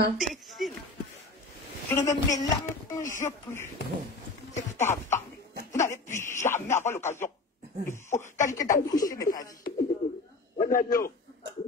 imbécile. Je ne me mélange plus. C'est que t'as avant. Vous n'allez plus jamais avoir l'occasion de qualité d'accoucher mes avis.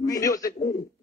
Oui, c'est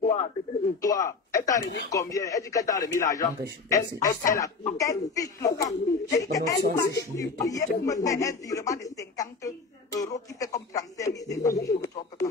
toi, c'est une histoire. Elle t'a remis combien? Elle dit qu'elle t'a remis l'argent. Elle a tout. Quelle fiche le camp? J'ai dit qu'elle m'a supplié pour me faire un virement de 50 € qui fait comme 35 000, si je ne me trompe pas.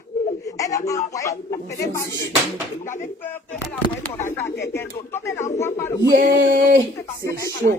Elle a envoyé, j'avais peur qu'elle envoie son argent à quelqu'un d'autre. Comme elle envoie pas le c'est chaud.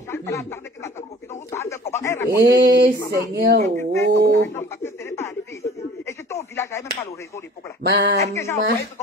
Seigneur, oh. Et j'étais au village, j'avais même pas le réseau d'époque là. Maman,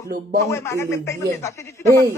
le bon et le bien. Hey,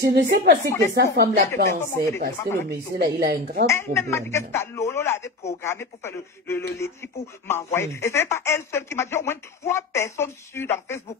je ne sais pas ce que sa femme la pense, parce que le monsieur là, il a un grave problème. Elle m'a dit que ta Lolo l'avait programmé pour faire le laitier pour m'envoyer. Et ce n'est pas elle seule qui m'a dit, au moins 3 personnes sûres dans Facebook.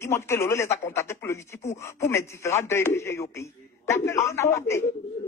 Ils m'ont dit que Lolo les a contactés pour le laitier pour mes différents deuils que j'ai eu au pays. D'après Lolo n'a pas fait.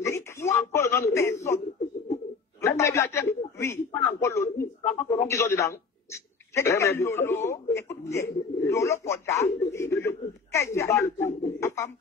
J'ai dit 3 personnes. Oui. Qu'ils ont dedans. J'ai dit que Lolo, écoute bien, Lolo Fonda, la femme,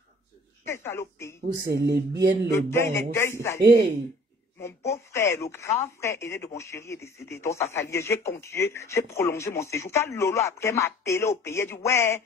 qu'elle est au pays. Où c'est les biens, les bons. Hey. Mon beau-frère, le grand frère aîné de mon chéri est décédé. Donc ça s'alliait. J'ai continué, j'ai prolongé mon séjour. Quand Lolo après m'a appelé au pays, elle dit ouais,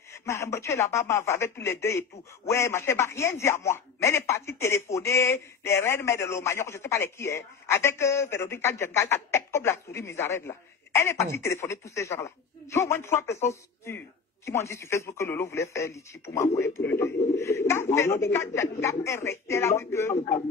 tu es là-bas avec tous les deux et tout. Ouais, ma chère, elle m'a rien dit à moi. Mais elle est partie téléphoner, les reines mères de l'Omagnon, je ne sais pas les qui, hein, avec Véronique Djengal, sa tête comme la souris misarène là. Elle est partie téléphoner tous ces gens-là. J'ai au moins 3 personnes sûres qui m'ont dit sur Facebook que Lolo voulait faire litchi pour m'envoyer pour le deuil. Quand Véronique Djengal est restée là,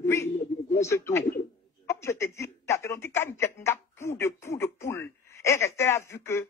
oui, c'est tout. Comme je te dis, la Véronique Djengal, pou de poule, est restée là vu que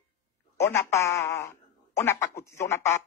on n'a pas cotisé, on n'a pas...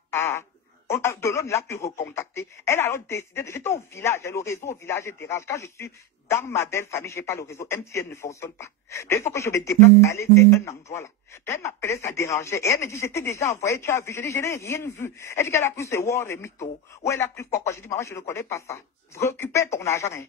de l'on l'a pu recontacter. Elle a alors décidé, j'étais au village, le réseau au village est dérange. Quand je suis dans ma belle famille, je n'ai pas le réseau, MTN ne fonctionne pas. Donc, il faut que je me déplace pour aller vers un endroit là. Elle m'appelait, ça dérangeait. Et elle me dit, j'étais déjà envoyé, tu as vu. Je dis, je n'ai rien vu. Elle dit qu'elle a pris ce War et Mytho. Ou elle a pris quoi. Je dis, maman, je ne connais pas ça. Récupère ton argent. Hein.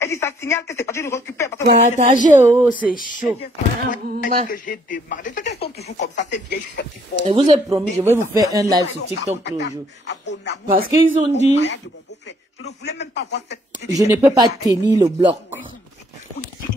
Elle dit, ça signale que c'est pas, je le récupère. Partagez, oh, c'est chaud. Est-ce que j'ai demandé? C'est qu'elles sont toujours comme ça, ces vieilles choses. Je vous ai promis, je vais vous faire un live sur TikTok le jour. Parce qu'ils ont dit, je ne peux pas tenir le bloc.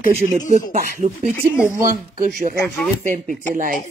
Que je ne peux pas. Le petit moment que je reste, je vais faire un petit live.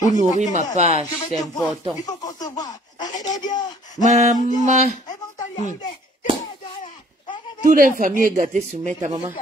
Pour nourrir ma page, c'est important. Maman. Toute la famille est gâtée sur ta maman.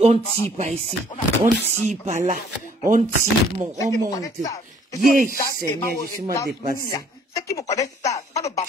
On tire pas ici. On tire pas là. On tire, on monte. Yes, Seigneur, je suis mal dépassé.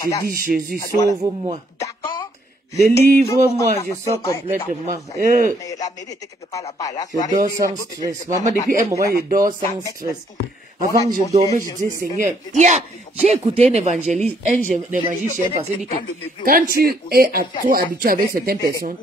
Je dis, Jésus, sauve-moi. Délivre-moi, je sors complètement. Je dors sans stress. Maman, depuis un moment, je dors sans stress. Avant que je dormais, je disais, Seigneur, j'ai écouté un évangéliste parce qu'il dit que quand tu es trop habitué avec certaines personnes,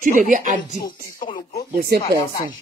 tu deviens addict de ces personnes.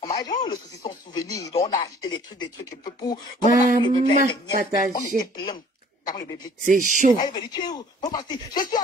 On m'a dit, oh, le saucisson souvenir, on a acheté des trucs pour... Maman, partagez. C'est chaud.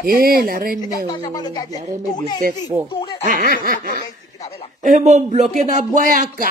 Et la reine me fait fort. Et m'ont bloqué dans Boyaka.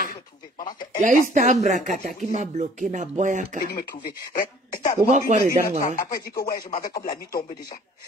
Il y a eu Stambrakata qui m'a bloqué dans Boyaka. Pourquoi quoi dedans, voilà?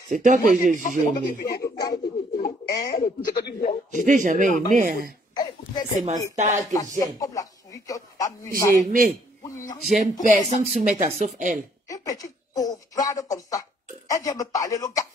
C'est toi que j'ai aimé. Je t'ai jamais aimé, hein. C'est ma star que j'aime. J'ai aimé. J'aime personne se mettre à sauf elle. Comme ça. Elle vient me parler, le gars.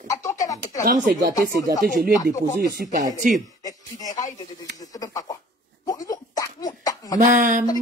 Quand c'est gâté, je lui ai déposé, je suis parti. Les funérailles de je sais même pas quoi. Maman.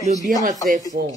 Le bien m'a fait fort.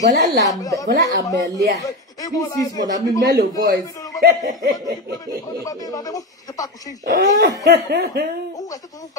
Voilà Amélia. This is mon ami, mets le voice.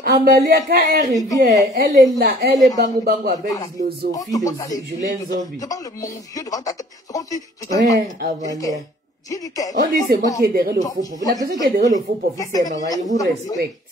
Amélia, quand elle revient, elle est là, elle est bango avec philosophie de Julien Zombie. Ouais, Amélia. On dit c'est moi qui est derrière le faux profil. La personne qui est derrière le faux profil, c'est normal, je vous respecte.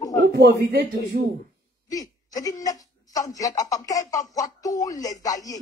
Vous profitez toujours. J'ai dit 900 direct à femme, qu'elle va voir tous les alliés.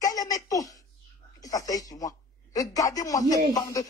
Qu'elle les met tous. Et ça s'est sur moi. Regardez-moi cette bande.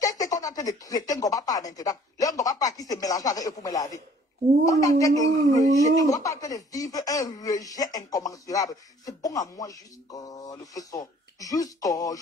Qu'est-ce qu'on est en train de traiter Ngobapa maintenant? Le Ngobapa qui se mélange avec eux pour me laver. On va dire de rejeter, on va pas de vivre un rejet incommensurable. C'est bon à moi jusqu'au le feu sort. Jusqu'au.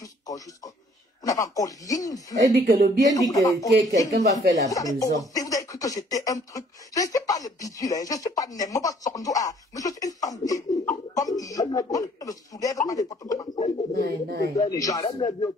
Vous n'avez encore rien vu. Elle dit que le bien dit que quelqu'un va faire la prison. Vous avez cru que j'étais un truc. Je ne suis pas le bidule, je ne suis pas Nemo, mais je suis une femme comme il. On ne soulève pas n'importe comment.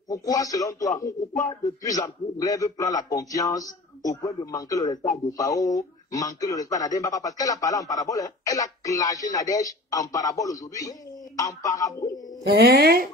Pourquoi, selon toi, pourquoi de plus en plus Rêve prend la confiance au point de manquer le respect de Fao, manquer le respect à Nadège Mbapa, parce qu'elle a parlé en parabole, hein? Elle a clashé Nadège en parabole aujourd'hui. En parabole. Hein?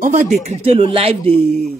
On va décrypter le live de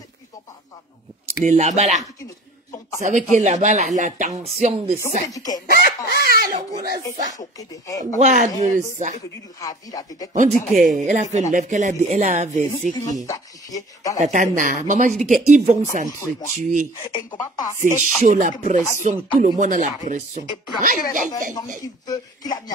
là-bas là. Vous savez que là-bas là, la tension de ça. Ça. On dit qu'elle a fait le live, elle a versé qui. Tatana, maman dit qu'ils vont s'entretuer. C'est chaud la pression, tout le monde a la pression.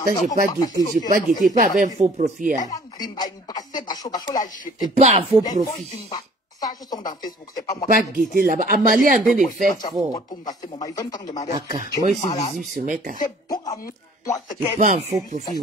J'ai pas guetté, pas avec un faux profit. Hein. Pas un faux profit. Pas guetter là-bas. Amalie est en train de faire fort. Aka, moi ici visible se mettre. C'est pas un faux profit.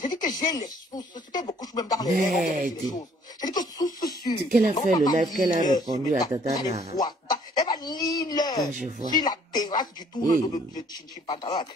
J'ai dit que j'ai les sources. C'était beaucoup même dans les choses. J'ai dit que sources sûres. C'est qu'elle a fait le live, qu'elle a répondu à Tatana. Elle va lire sur la terrasse du tour de Chinchipantalo.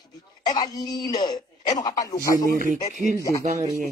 Elle va lire. Elle n'aura pas l'occasion de Je ne recule devant rien.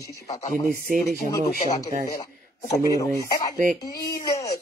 Je ne cède jamais au chantage. C'est le respect.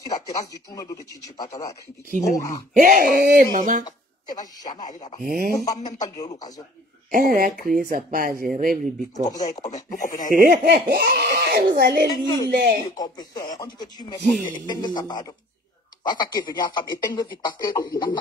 Sur la terrasse du tournoi de Chinchipantalo. Qui nous lit. Hé, maman. Elle va jamais aller là-bas. On ne va même pas lui donner l'occasion. Elle a créé sa page Rêve le Bicor. Vous comprenez? Vous allez lire. On dit que tu mets épingle sa page. Voilà ça qui est venu à femme, épingle vite parce que la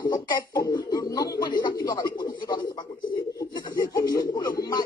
façon qu'elle fait, le nombre de gens qui doivent aller cotiser doivent se cotiser. C'est juste pour le mal.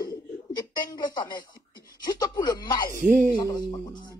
Épingle sa merci. Juste pour le mal. Ça doit se cotiser.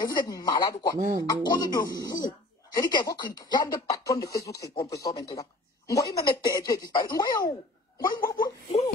Mais vous êtes malade ou quoi? À cause de vous. J'ai dit que votre grande patronne de Facebook, c'est qu'on peut sortir maintenant. Vous voyez même perdu et disparaît. Vous voyez où?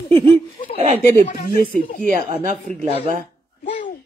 Elle est en train de plier ses pieds en Afrique là-bas.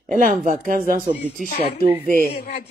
Elle est en vacances dans son petit château vert. Vous avez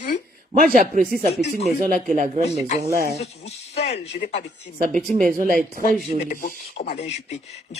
vu? Moi, j'apprécie sa petite maison là que la grande maison là. Sa petite maison là est très jolie.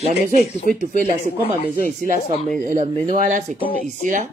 La maison est étouffée là. C'est comme ma maison ici là. La maison là, c'est comme ici là.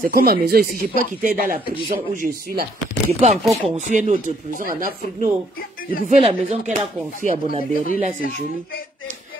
C'est comme ma maison ici. Je n'ai pas quitté dans la prison où je suis là. Je n'ai pas encore construit une autre prison en Afrique. Non. Je pouvais la maison qu'elle a confiée à Bonabéry là, c'est joli.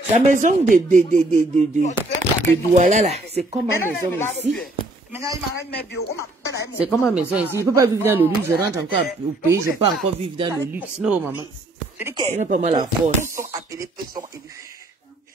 La maison de Douala là, c'est comme ma maison ici. C'est comme ma maison ici. Je ne peux pas vivre dans le luxe. Je rentre encore au pays. Je ne peux pas encore vivre dans le luxe. Non, maman. Je n'ai pas mal à force.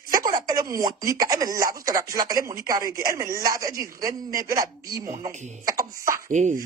C'est qu'on appelle Monica. Elle me lave, je l'appelais Monica Reggae. Elle me lave, elle dit Reine elle habille mon nom. C'est comme ça.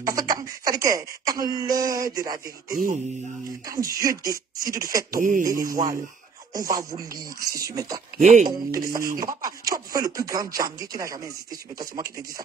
Parce que ça dit que quand l'heure de la vérité sonne, quand Dieu décide de faire tomber les voiles, on va vous lire ici sur Meta. La honte de ça. Tu vas faire le plus grand Django qui n'a jamais existé sur Meta. C'est moi qui te dis ça.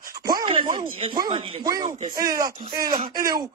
Voyons. Elle est où?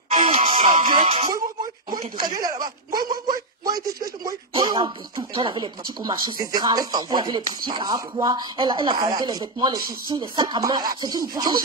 Elle avait les boutiques pour marcher sur crâne, elle avait les boutiques à quoi, elle a vendu les vêtements, les chaussures, les sacs à main. C'est une femme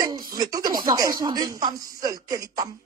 seule, telle femme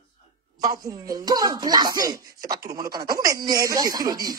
va vous montrer. C'est pas tout le monde au Canada. Vous m'énervez, j'ai écrit le livre.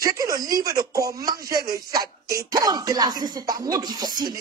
J'ai écrit le livre de comment j'ai réussi à détaliser c'est trop difficile.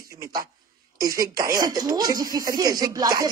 Et j'ai gagné. C'est trop difficile de blaguer.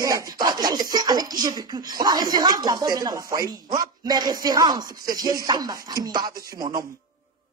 Je sais avec qui j'ai vécu. La référence d'abord vient dans ma famille. Mes références viennent dans ma famille. Qui bave sur mon homme.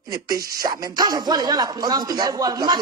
Il ne peut jamais. Quand je vois les gens à la présence, je vois le match.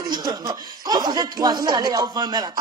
Quand vous êtes trois, je vais aller à 20 mètres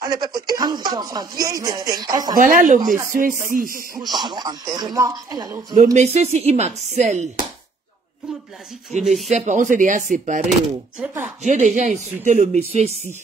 à la présence. Voilà le monsieur ici. Le monsieur ici, il m'accelle. Je ne sais pas, on s'est déjà séparés. Oh. J'ai déjà insulté le monsieur ici.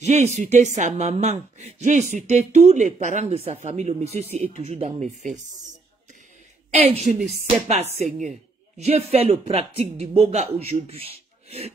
J'ai insulté sa maman. J'ai insulté tous les parents de sa famille. Le monsieur ici est toujours dans mes fesses. Et je ne sais pas, Seigneur. J'ai fait le pratique du boga aujourd'hui.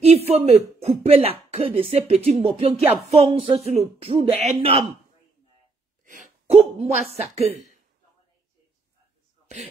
Il faut me couper la queue de ces petits mopions qui avancent sur le trou d'un homme. Coupe-moi sa queue.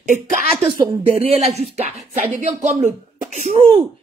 Et quatre sont derrière là jusqu'à... Ça devient comme le trou.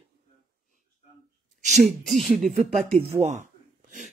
Je dis, je ne veux pas te voir.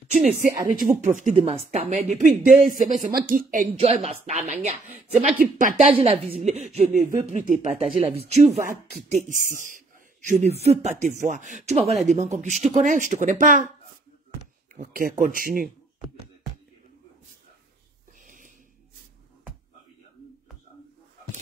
Tu ne sais, arrête, tu veux profiter de ma stamina. Depuis 2 semaines, c'est moi qui enjoy ma stamina. C'est moi qui partage la visibilité. Je ne veux plus te partager la visibilité. Tu vas quitter ici. Je ne veux pas te voir. Tu m'envoies la demande comme que je te connais pas. Ok, continue.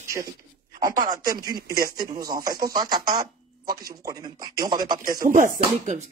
Chérie, on parle en termes d'université de nos enfants. Est-ce qu'on sera capable de voir que je ne vous connais même pas? Et on va même pas peut-être... On va saler comme ça.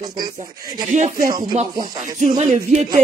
J'ai fait pour moi quoi? Seulement les vieux pères.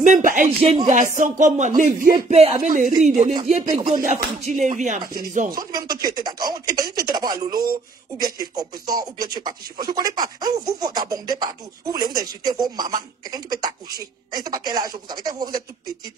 Même pas un jeune garçon comme moi. Les vieux pères avec les rides. Les vieux pères qui ont foutu les vies en prison. Sans même que tu étais d'accord. Tu étais d'abord à Lolo, ou bien chez Compressor, ou bien tu es parti chez Fort. Je ne connais pas. Vous abondez partout. Vous voulez vous insulter vos mamans. Quelqu'un qui peut t'accoucher. Je ne sais pas quel âge vous avez. Quand vous êtes toute petite.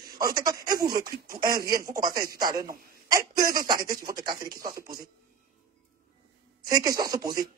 Et vous recrutez pour un rien. Vous commencez à insulter à leur nom. Elles peuvent s'arrêter sur votre cas. C'est des questions à se poser. C'est des questions à se poser.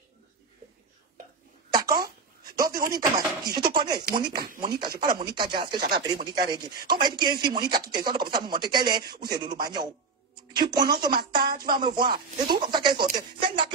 D'accord? Donc, Véronica Masuki, je te connais, Monica, je parle à Monica Jazz, que j'avais appelé Monica Reggae. Quand on m'a dit qu'il y a une fille, Monica, qui t'exhorte comme ça, me montrer qu'elle est, ou c'est Lolo Magnon. Tu prononces ma star, tu vas me voir. C'est tout comme ça qu'elle sortait.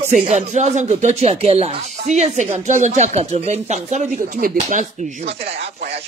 53 ans que toi, tu as quel âge? Si j'ai 53 ans, tu as 80 ans. Ça veut dire que tu me dépasses toujours.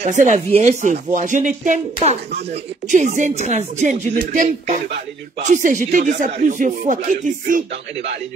Parce que la vieillesse se voit. Je ne t'aime pas. Tu es un transgène, je ne t'aime pas. Tu sais, je t'ai dit ça plusieurs fois. Quitte ici.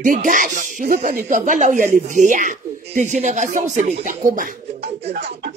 Dégage. Je ne veux pas de toi. Va là où il y a les vieillards. Tes générations, c'est les Takoba.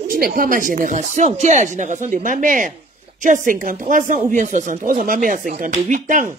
Tu n'es pas ma génération. Tu es la génération de ma mère. Tu as 53 ans ou bien 63 ans. Ma mère a 58 ans.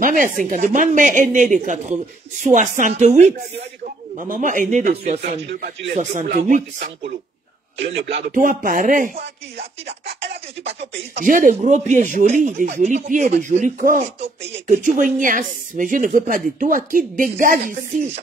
Ma mère a 52. Ma mère est née de 68. Ma maman est née de 68. Toi, pareil. J'ai de gros pieds jolis, de jolis pieds, de jolis corps. Que tu veux niasse, mais je ne veux pas de toi. Qui dégage ici?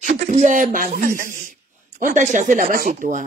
Tu pleures ma vie. On t'a chassé là-bas chez toi.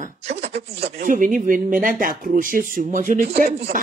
Tu es venu maintenant t'accrocher sur moi. Je ne t'aime pas.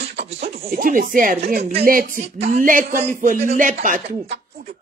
Et tu ne sais à rien. Lait comme il faut, lait partout.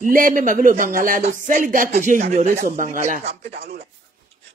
Lait même avec le bangala. Le seul gars que j'ai ignoré, son bangala.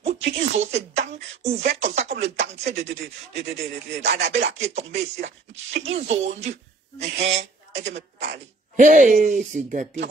Ils ont ces dents ouvertes comme ça, comme le dentier d'Annabelle qui est tombé ici. Là. Ils ont dit, elle vient me parler. Hey, c'est gâté.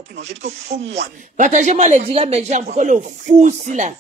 Partagez-moi les dires mes gens, pourquoi le fou ici là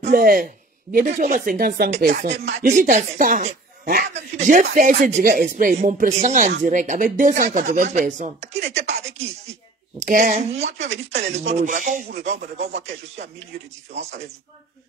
pleure. Bientôt tu vas voir 55 personnes. Je suis ta star. Hein? J'ai fait ce direct exprès, mon président en direct avec 280 personnes. Qui n'était pas avec qui ici? Ok? Moi, tu es venu faire les leçons de Boula. Quand vous regardez, on voit que je suis à milieu de différence avec vous.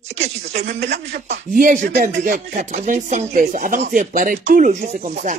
C'est qui je suis, ça ne me mélange pas. Hier, j'étais en direct 85 personnes. Avant que c'est pareil, tout le jour, c'est comme ça.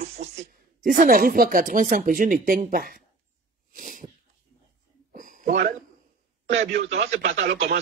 Si ça n'arrive pas à 85 personnes, je ne t'aigne pas.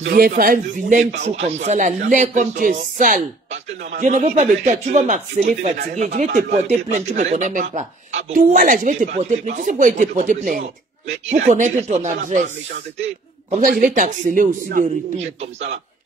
Viens faire un vilain trou comme ça, là, l'air comme tu es sale. Je ne veux pas de toi, tu vas m'harceler, fatigué. Je vais te porter plainte, tu ne me connais même pas. Toi, là, je vais te porter plainte. Tu sais pourquoi je vais te porter plainte? Pour connaître ton adresse. Comme ça, je vais t'harceler aussi de retour.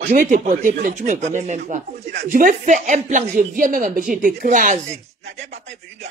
Je vais te porter plainte, tu ne me connais même pas. Je vais faire un plan, je viens même empêcher, je t'écrase.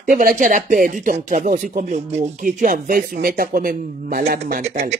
Tu voilà, tu as perdu ton travail aussi comme le moguier. Tu as veillé sur mettre comme un malade mental.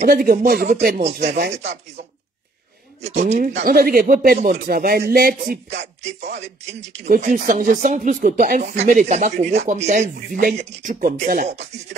On a dit que moi, je veux perdre mon travail. On a dit que je peux perdre mon travail. Les types que tu sens, je sens plus que toi, un fumé de tabac Congo comme tu as un vilain truc comme ça là.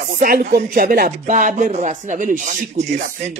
Sale comme tu avais la barbe, les racines, avec le chic au-dessus.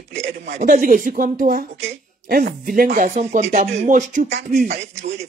On a dit que je suis comme toi. Un vilain garçon comme ta moche, tu pues.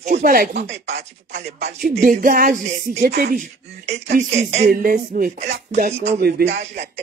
Tu parles à qui? Tu dégages ici. Je t'ai dit, laisse-nous. D'accord, bébé.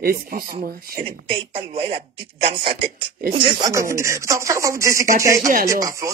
Excuse-moi. Elle ne paye pas le loyer, elle habite dans sa tête. Excuse-moi. Vous dites que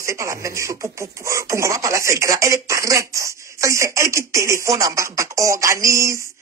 c'est pas la même chose. Pour qu'on va parler, c'est grave. Elle est prête. C'est elle qui téléphone en barbac, organise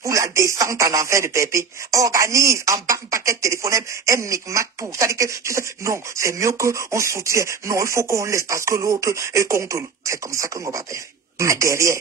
pour la descente en enfer de Pépé. Organise en paquet téléphonique, un micmac tout. Ça dit que, tu sais, non, c'est mieux qu'on soutient. Non, il faut qu'on laisse parce que l'autre est contre nous. C'est comme ça qu'on va faire. Derrière,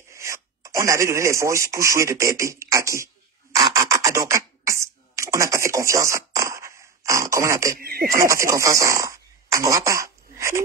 on avait donné les voices pour jouer de Pépé. À qui? À Dorcas. On n'a pas fait confiance comment on appelle? On n'a pas fait confiance à Ngwapa.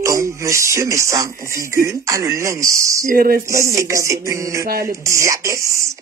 Donc, monsieur Messang, virgule, a le lens. C'est que c'est une diablesse.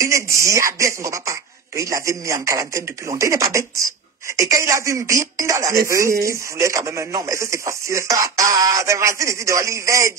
Une diablesse, on ne comprend pas. Il l'avait mis en quarantaine depuis longtemps. Il n'est pas bête. Et quand il a vu une bille dans la rêveuse, il voulait quand même un nom. Mais ça, c'est facile. C'est facile ici de l'hiver.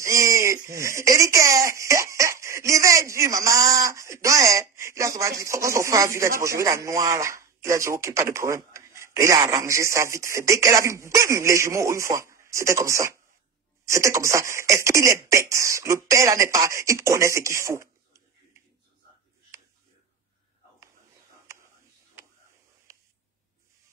Il dit que l'hiver, maman. Donc, il a souvent dit, quand son frère a vu, il a dit, bon, je veux la noire, là. Il a dit, ok, pas de problème. Donc, il a arrangé ça vite fait. Dès qu'elle a vu, bim, les jumeaux une fois. C'était comme ça. C'était comme ça. Est-ce qu'il est bête? Le père, là, n'est pas, il connaît ce qu'il faut.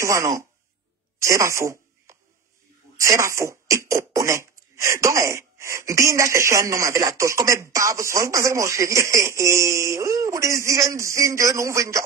Tu vois, non? C'est pas faux. C'est pas faux. Il connaît. Donc, Binda cherche un homme avec la torche. Comme elle bave, souvent, vous pensez que mon chéri, vous désirez un signe de non venir.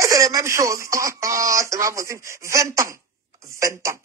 C'est les mêmes choses. C'est pas possible. 20 ans. 20 ans.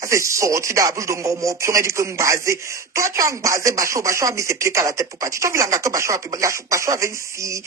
Ça, c'est sorti de la bouche de Ngomo. Puis on a dit que Mbazé. Toi, tu as Mbazé, Bacho a mis ses pieds à la tête pour partir. Tu as vu l'anga que Bacho avait une fille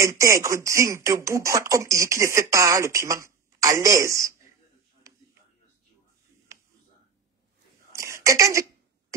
intègre, digne, debout, droite comme il qui ne fait pas le piment. À l'aise. Quelqu'un dit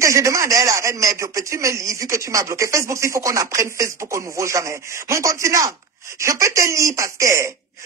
que je demande à la reine, mais peux-tu me lire, vu que tu m'as bloqué Facebook, il faut qu'on apprenne Facebook au nouveau genre. Mon continent, je peux te lire parce que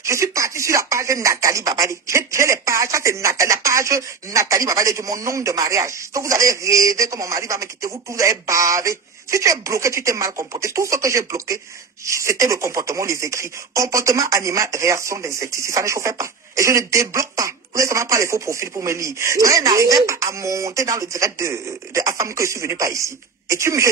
je suis partie sur la page Nathalie Babali. J'ai les pages, ça c'est la page Nathalie Babali de mon nom de mariage. Donc vous allez rêver que mon mari va me quitter, vous tous vous avez bavé. Si tu es bloqué, tu t'es mal comporté. Tout ce que j'ai bloqué, c'était le comportement, les écrits. Comportement animal, réaction d'insecticide. Ça ne chauffait pas. Et je ne débloque pas. Vous n'avez seulement pas les faux profils pour me lire. Je n'arrivais pas à monter dans le direct de la femme que je suis venue par ici. Et je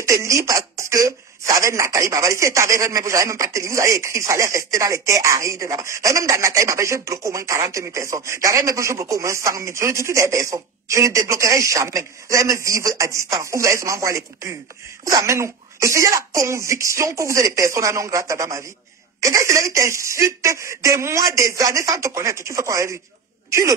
te lis parce que ça avait Nathalie Babali. Si tu avais même, vous n'avez même pas te lire. Vous allez écrire, ça allait rester dans les terres arides là-bas. Même dans Nathalie Babali, j'ai bloqué au moins 40 000 personnes. Dans même, j'ai bloqué au moins 100 000. Je dis toutes les personnes. Je ne débloquerai jamais. Vous allez me vivre à distance. Vous allez seulement voir les coupures. Vous amenez nous. Je suis à la conviction que vous êtes des personnes à non grata dans ma vie. Quelqu'un qui l'a t'insulte des mois, des années sans te connaître. Tu fais quoi avec lui? Tu le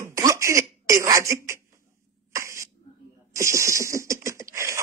bloques, tu l'éradiques.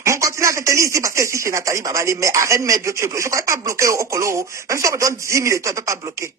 Mon continent, je te lis ici parce que ici chez Nathalie Babali, mais arrête mes blocs, je ne pourrais pas bloquer au colo. Même si on me donne 10 000 et toi, je ne peux pas bloquer.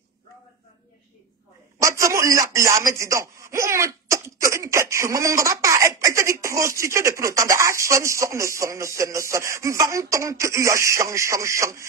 La me dis donc, mon papa, elle te dit prostituée depuis le temps de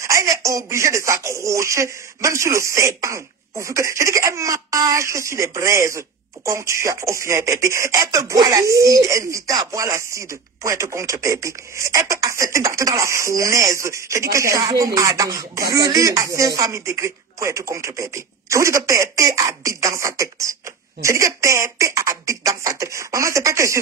elle est obligée de s'accrocher, même sur le serpent. Je dis qu'elle marche sur les braises. Pourquoi on tue au final Pépé? Elle peut boire l'acide, inviter à boire l'acide pour être contre Pépé. Elle peut accepter d'entrer dans la fournaise. Je dis que tu as comme Adam, brûlé à 500 000 degrés pour être contre Pépé. Je vous dis que Pépé habite dans sa tête. Je dis que Pépé habite dans sa tête. Maman, c'est pas que je suis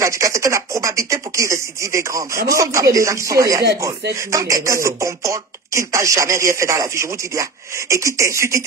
radical, c'est que la probabilité pour qu'il récidive est grande. Nous sommes comme des gens qui sont allés à l'école. Quand quelqu'un se comporte, qui ne t'a jamais rien fait dans la vie, je vous dis bien, et qui t'insulte,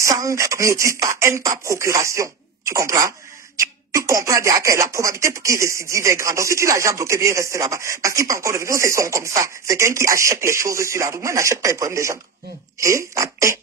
sans motif, pas haine, pas procuration. Tu comprends? Tu comprends déjà que la probabilité pour qu'il récidive est grande. Donc si tu l'as déjà bloqué, bien rester là-bas. Parce qu'il peut encore devenir, c'est son comme ça. C'est quelqu'un qui achète les choses sur la rue. Moi, je n'achète pas les problèmes des gens. Et la paix.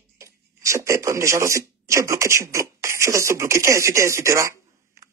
J'achète pas les problèmes des gens. Donc si tu es bloqué, tu bloques. Tu restes bloqué. Qui insulte, insultera.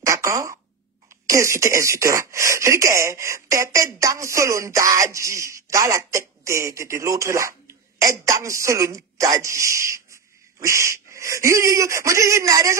D'accord? Qui insulte, insultera. Je dis que Pépé danse l'ondadji dans la tête de l'autre là. Elle danse l'ondadji. Oui. Moi, je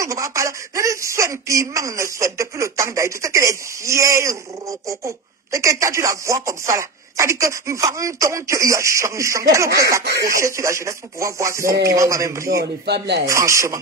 n'ai pas parlé. Ne soigne piment, ne soigne depuis le temps d'Aïe. C'est que les vieilles rococo. C'est que quand tu la vois comme ça, là, ça dit que, il a changé. Elle peut s'accrocher sur la jeunesse pour pouvoir voir si son piment va même briller. Non, les femmes là. Franchement.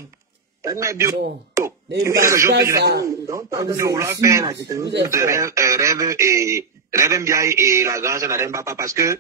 Non. Les Rêve Mbiaye et la grande Nadège Papa parce que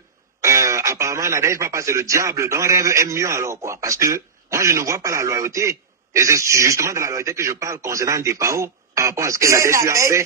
apparemment Nadège Papa c'est le diable, donc Rêve aime mieux alors quoi. Parce que moi je ne vois pas la loyauté. Et c'est justement de la loyauté que je parle concernant des PAO par rapport à ce que Nadège lui a fait.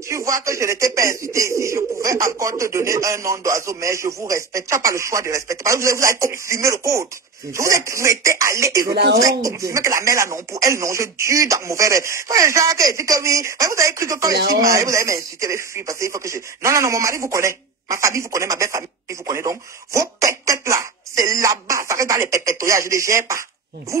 Tu vois que je n'étais pas incité ici, je pouvais encore te donner un nom d'oiseau, mais je vous respecte. Tu n'as pas le choix de respecter. Parce que vous avez confirmé le code. Je vous ai prêté aller et retour. Vous avez confirmé que la mère là non, pour elle non, je tue dans mauvais rêve. Quand Jacques dit que oui, mais vous avez cru que quand je suis mariée, vous allez m'insulter les filles parce qu'il faut que je... Non, mon mari vous connaît. Ma famille vous connaît, ma belle famille vous connaît. Donc, vos pépettes là, c'est là-bas, ça reste dans les pépettes-là, je ne les gère pas. Vous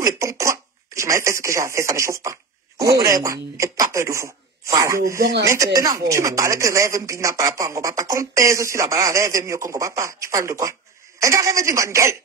répondez quoi? Je m'avais fait ce que j'ai à faire, ça ne chauffe pas. Vous comprenez quoi? J'ai pas peur de vous. Voilà. Maintenant, tu me parlais que Rêve Mbina par rapport à Ngobapa. Qu'on pèse sur la balance, Rêve mieux que Ngobapa. Tu parles de quoi? Regarde, Rêve dit Gondel.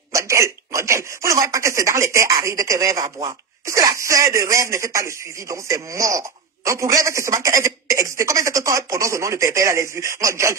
Vous ne voyez pas que c'est dans les terres arides que Rêve a boire. Puisque la sœur de Rêve ne fait pas le suivi, donc c'est mort. Donc pour Rêve, c'est seulement qu'elle veut exister. Comment est-ce que quand elle prononce le nom de Pépé, elle a les yeux? Gondel,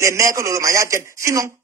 les mères que le Maya viennent. Sinon,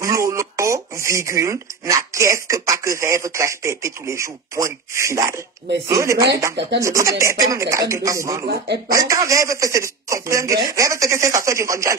Lolo, virgule, n'a qu'est-ce que pas que Rêve clash Pépé tous les jours. Point final. Mais c'est vrai, c'est pour ça que Pépé même ne calcule pas souvent Lolo. Quand Rêve fait son plein de... Rêve fait que c'est sa soeur dit Gondel.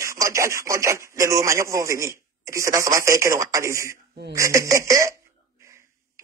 Les Loromaniens vont venir. Et puis c'est là ça va faire qu'elle n'aura pas les vues.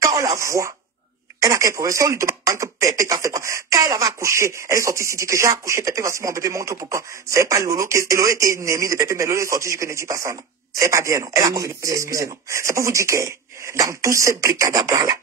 Quand on la voit, elle a quel problème? Si on lui demande que Pépé t'a fait quoi? Quand elle avait accouché, elle est sortie ici, dit que j'ai accouché, Pépé, voici mon bébé, montre pourquoi. C'est pas Lolo qui est... Lolo était ennemi de Pépé, mais Lolo est sorti, je ne dis pas ça, non. C'est pas bien, non. Elle a convenu de s'excuser, non. C'est pour vous dire que dans tous ces bricadabras là,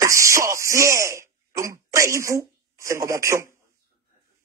la sorcière, le paye-vous, c'est un gommon pion.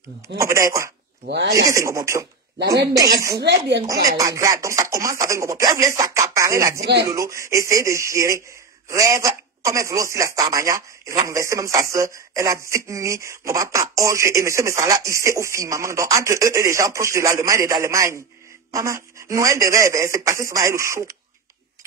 Vous comprenez quoi? Voilà. C'est que c'est un gommon pion. La reine mère a très bien On n'est pas grave, donc ça commence avec un gommon pion. Elle voulait s'accaparer la team de Lolo, essayer de gérer. Rêve, comme elle voulait aussi la Starmania, renverser même sa soeur. Elle a vite mis, mon papa, Orge et monsieur Messala, il sait au film, maman. Donc entre eux et les gens proches de l'Allemagne et d'Allemagne. Maman, Noël de rêve, elle s'est passée sur le show.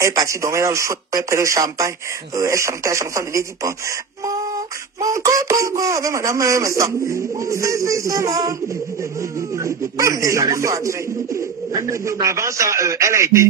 Elle est partie dormir dans le show, près le champagne. Elle chantait la chanson de Lady Pond. Mon quoi, avec madame, mais ça. C'est ça, là. Même des gens sont entrés. Avant ça, elle a été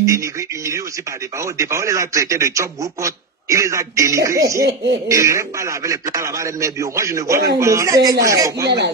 dénigrée, humiliée aussi par des paroles. Des paroles, les a traitées de job group. Il les a dénigrés ici. Et il ne pas laver les plats là-bas, elle met bio. Moi, je ne vois même pas.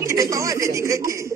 Des paroles dénigrées qui?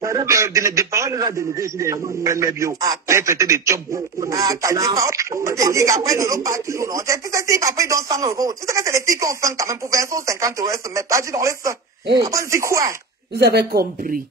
Des paroles, les a dénigrées ici, elle met bio. Elle traitait de job group. Ah, t'as dit paroles. On te dit qu'après, Lolo part toujours, non? Tu sais, si après, ils donnent 100 €. Tu sais que c'est les filles qui ont faim quand même pour 20 ou 50 €, elles se mettent. T'as dit, on laisse ça. Après, on dit quoi? Vous avez compris.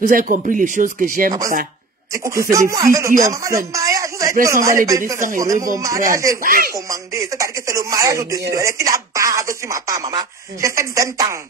Vous avez compris les choses que j'aime pas. Que c'est des filles qui ont faim. Après, on va les donner 100 €, ils vont prendre. C'est-à-dire que c'est le mariage au-dessus de elle. Si la bave sur ma part, maman, j'ai fait 20 ans.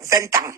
20 ans.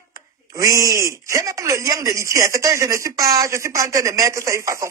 Oui. J'ai même le lien de litière. C'est que je ne suis pas en train de mettre ça d'une façon.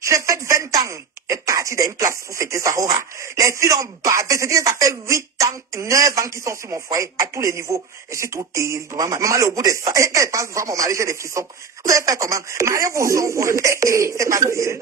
J'ai fait 20 ans. Elle est partie d'une place pour fêter sa hora. Les filles ont bavé. C'est-à-dire que ça fait 8 ans, 9 ans qu'ils sont sur mon foyer, à tous les niveaux. Et c'est tout terrible. Maman, au bout de ça, et quand elle passe voir mon mari, j'ai des frissons. Vous allez faire comment? Mariez-vous envoie. C'est facile.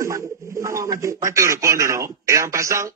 Pas te répondre, non? Et en passant,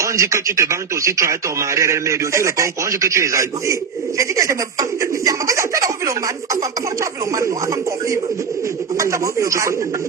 on dit que tu te vantes aussi, toi et ton mari, elle met tu réponds quoi? On dit que tu es exagéré. J'ai dit que je me vante spécialement. Mais tu as d'abord vu le man. Avant, tu as vu le man, non? Avant, me confirme. Avant, tu as d'abord vu le man.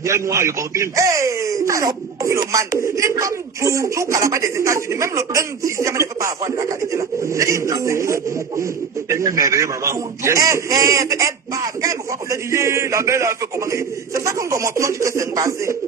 Bien noir, je confirme. Hey, tu as d'abord vu le man. C'est comme Joujou Kalaba des États-Unis. Même le 1/10 ne peut pas avoir de la qualité là. J'ai dit Joujou. Elle rêve, maman. Elle rêve, elle bave. Quand elle me voit comme ça, elle dit, la belle, elle fait comment? C'est ça qu'on commence, on dit que c'est une basée.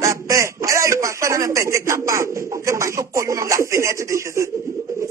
La belle. Elle a eu pas ça, elle n'a même pas été capable. Elle pas connu même la fenêtre de chez eux.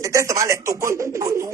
C'était seulement les tocos autour.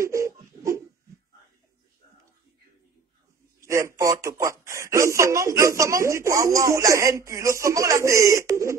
N'importe quoi. Le saumon dit quoi? Wow, la haine pue. Le saumon là,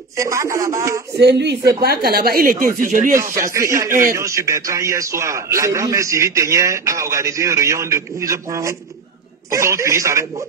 c'est pas Calabar. C'est lui, c'est pas Calabar. Il était ici, je lui ai chassé. Il y a eu une réunion sur Bertrand hier soir. La grand-mère Sylvie Ténière a organisé une réunion de prise pour qu'on finisse avec moi.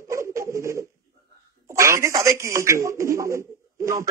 Pourquoi on finisse avec qui? Non,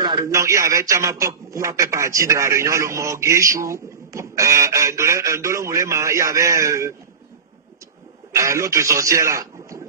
il y avait Chamapok qui a fait partie de la réunion, le Morguéchou, Ndolo Moulema, il y avait l'autre sorcière là,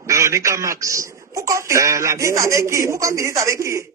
Véronica Max. Pourquoi finisse avec qui? Pourquoi finisse avec qui?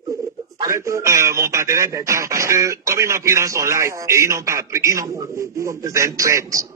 Avec mon partenaire Bertrand, parce que comme il m'a pris dans son live et ils n'ont pas appris, ils n'ont pas appris, c'est un traite.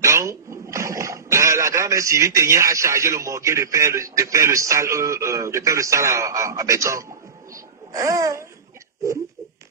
Donc, la grand-mère Sylvie Ténière a chargé le Morgué de faire le sale à Bertrand.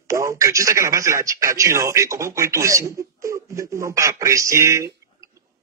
Donc, tu sais que là-bas, c'est la dictature, non? Et Coco Kouetou aussi, ils n'ont pas apprécié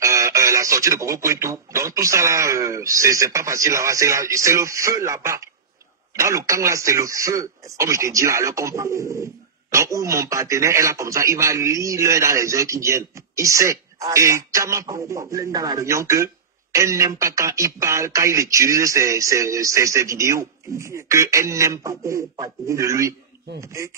la sortie de Coco Kouetou. Donc, tout ça là, c'est pas facile là-bas. C'est le feu là-bas. Dans le camp là, c'est le feu. Comme je te dis là, le combat. Donc, où mon partenaire est là comme ça, il va lire dans les heures qui viennent. Il sait. Et Chama plein dans la réunion que elle n'aime pas quand il parle, quand il utilise ses vidéos. Qu'elle n'aime pas quand il parle de lui.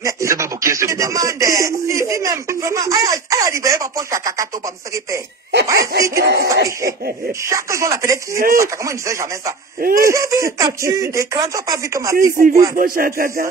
Mais je ne sais pas pour qui elle se demande, si même, vraiment, elle a libéré ma poche à Kakato, pour me se répéter. Ouais, qui nous pousse à pécher. Chaque jour, la pédette, Sylvie Poche à Kaka, moi, je ne disais jamais ça. Mais j'ai vu une capture d'écran, tu n'as pas vu que ma fille, Sylvie Poche à Kaka.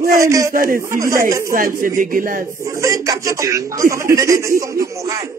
Ouais, l'histoire de Sylvie là est sale, c'est dégueulasse. C'est une capture comme ça va donner des leçons de morale.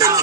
Ça,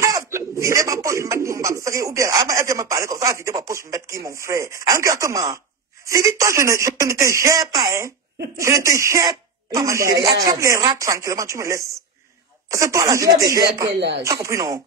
vider ma poche, me mettre mon bamserie, ou bien, elle vient me parler comme ça, vider ma poche, me mettre qui, mon frère. Alors, comment? Sylvie, toi, je ne te gère pas, hein. Je ne te gère pas, ma chérie. Attrape les rats tranquillement, tu me laisses. Parce que toi, là, je ne te gère pas. Tu as compris, non?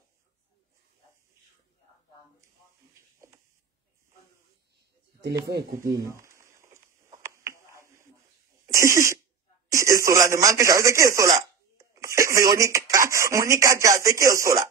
Le téléphone est coupé. Et Sola demande que j'avais. C'est qui est Sola? Véronique, Monica Jazz, c'est qui est Sola?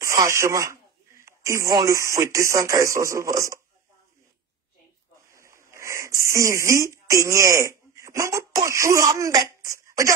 Franchement, ils vont le fouetter sans qu'elle soit ce poisson. Sylvie Ténière. Maman, pochou, rambette. Elle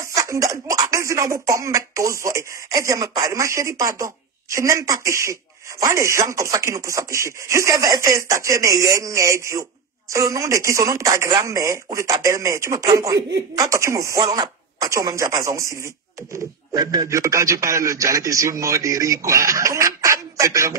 vient me parler. Ma chérie, pardon. Je n'aime pas pécher. Voilà les gens comme ça qui nous poussent à pécher. Jusqu'à faire un statut, mais Dieu. C'est le nom de qui? C'est le nom de ta grand-mère ou de ta belle-mère. Tu me prends quoi? Quand toi, tu me vois, là, on a parti au même diapason, Sylvie. Quand tu parles le dialecte, c'est une mort de rire, quoi. C'est un...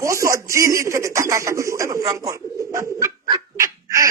On soit 10 litres de caca chaque jour. Elle me prend quoi? Je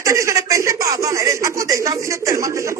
te dis, je ne péchais pas avant. À cause des gens, j'ai tellement péché.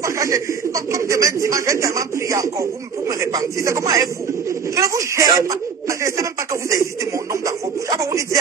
Comme demain dimanche, j'ai tellement prié encore pour me repentir. C'est comment est vous? Je ne vous gère pas. Je ne sais même pas que vous existez mon nom dans vos bouches. Ah, bah, vous le dites.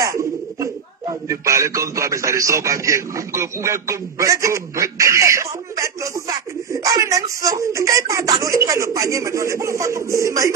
Tu parlais comme toi, mais ça ne sort pas bien. Comme sac. Ah, mais même ça. Quand il part dans l'eau, il prend le panier, il me donne. Pour une fois, il me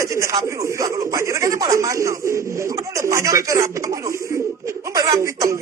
dit de remplir le flux avec le panier. Regardez-moi la malchance. Le panier, on peut remplir le flux. On peut remplir ton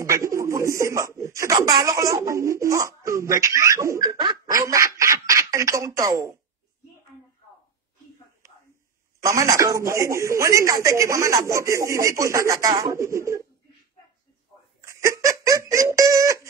pour le ciment. C'est comme ça, alors là. Maman n'a pas oublié. On dit quand c'est que maman n'a pas oublié. Sylvie pour sa caca.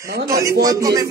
Maman n'a pas oublié.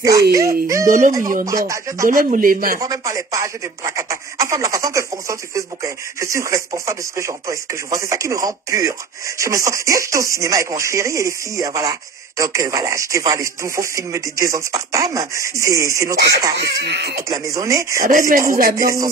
C'est Ndolo Miondo. Ndolo Moulema. Je ne vois même pas les pages de Bracata. Enfin, la façon que fonctionne sur Facebook, je suis responsable de ce que j'entends et ce que je vois. C'est ça qui me rend pur. Je me sens... Hier, j'étais au cinéma avec mon chéri et les filles, voilà. Donc voilà, j'étais voir les nouveaux films de Jason Statham. C'est notre star de film pour toute la maisonnée. Arrête, mais nous avons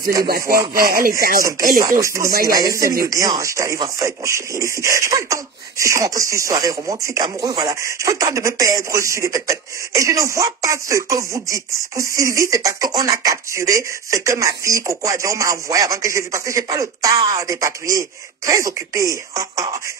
célibataire. Elle était au cinéma, il y a une semaine. J'étais allé voir ça avec mon chéri et les filles. Je n'ai pas le temps. Si je rentre sur une soirée romantique, amoureux, voilà. Je n'ai pas le temps de me perdre sur les pètes. Et je ne vois pas ce que vous dites. Pour Sylvie, c'est parce qu'on a capturé ce que ma fille Coco a dit. On m'a envoyé avant que j'ai vu. Parce que j'ai pas le temps de patrouiller. Très occupée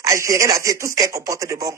à gérer la vie et tout ce qu'elle comporte de bon.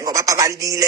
On va pas mal dire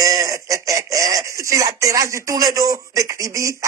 sur la terrasse du Tournedo de Kribi.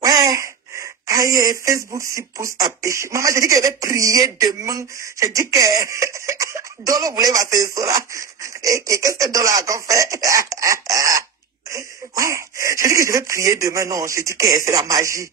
Ouais. Aïe, Facebook s'y pousse à pécher. Maman, j'ai dit qu'elle avait prié demain. J'ai dit que Dolo voulait passer ça là. Qu'est-ce que Dolo a encore fait? Ouais. J'ai dit que je vais prier demain. Non, j'ai dit que c'est la magie.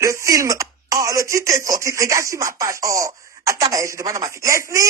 Le film. Oh, le titre est sorti. Regarde sur ma page. Oh. Attends, je demande à ma fille. Leslie?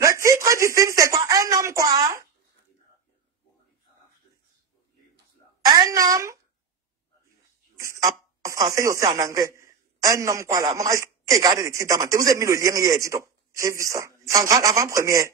Le titre du film, c'est quoi? Un homme quoi? Un homme? En français et aussi en anglais. Un homme quoi là? Maman, j'ai regardé le titre dans ma tête. Vous avez mis le lien hier, dis donc. J'ai vu ça. C'est en avant-première.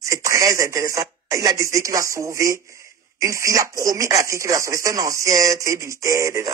C'est très intéressant. Il a décidé qu'il va sauver une fille. Il a promis à la fille qu'il va la sauver. C'est un ancien, tu sais, militaire. Il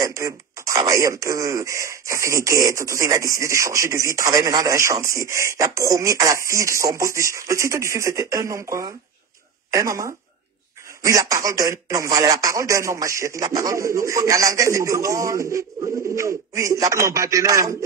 a un peu travaillé un peu. Il a fait les guerres, tout ça. Il a décidé de changer de vie. Il travaille maintenant dans un chantier. Il a promis à la fille de son boss. Le titre du film, c'était Un homme quoi? Hein, maman? Oui, la parole d'un homme. Voilà, la parole d'un homme, ma chérie. La parole d'un homme. Et en anglais, c'est The Wall. Oui, la parole d'un homme.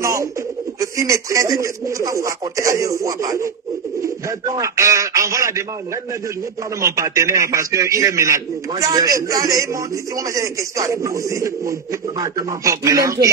Non, le film est très intéressant. Je ne peux pas vous raconter. Allez le voir, pardon. D'accord, envoie la demande. Je vais prendre mon partenaire parce qu'il est menacé. Prends-le, il monte ici. Moi, j'ai des questions à lui poser. Maintenant, il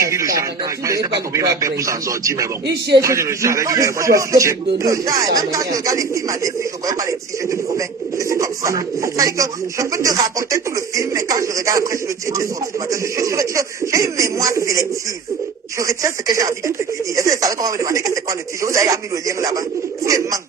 vit le chantage. Je ne sais pas comment il va faire pour s'en sortir, mais bon. Moi, je le sais avec lui. Même quand je regarde les films à Netflix, je ne connais pas les films, je te promets. Je suis comme ça. C'est-à-dire que je peux te raconter tout le film, mais quand je regarde après, je le titre est sorti du matin. J'ai une mémoire sélective. Je retiens ce que j'ai envie de te dire. Est-ce que vous savez comment me demander que c'est quoi le titre? Je vous ai mis le lien là-bas. C'est man.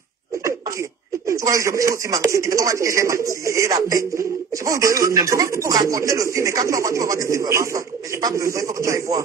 Ok. Tu vois, je me suis aussi menti. Mais on m'a dit que j'ai menti. Et la paix. Je peux vous donner, je peux tout raconter le film, mais quand tu vas voir, tu vas voir que c'est vraiment ça. Mais j'ai pas besoin, il faut que tu ailles voir.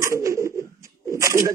Il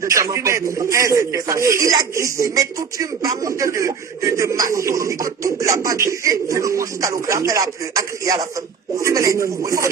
a décimé toute une bande de maçons, toute la bande, tout le monde jusqu'à l'Ogram, elle a crié à la fin. Il faut que tu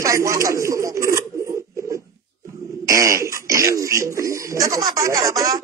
ailles voir ça le second. C'est comment on parle là-bas?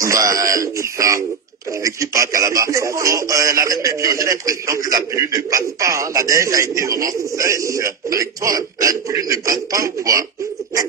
Bah, tout ça. C'est qui part là-bas. Bon, la reine des Dieux, j'ai l'impression que la pilule ne passe pas. Hein. La neige a été vraiment sèche avec toi. La pilule ne passe pas ou quoi?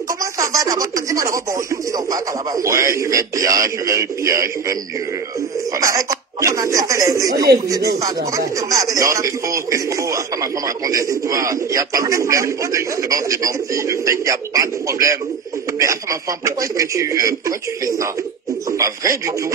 Comment ça va d'abord? Dis-moi d'abord bonjour si on va là-bas. Ouais, je vais bien, je vais mieux. Voilà. Comment on a fait les réunions pour te défendre? Comment tu te mets avec les gens? Non, c'est faux. À ça, ma femme raconte des histoires. Il n'y a pas de problème. Je voudrais justement démentir le fait qu'il n'y a pas de problème. Mais à ça, ma femme, pourquoi est-ce que pourquoi tu fais ça? C'est pas vrai du tout.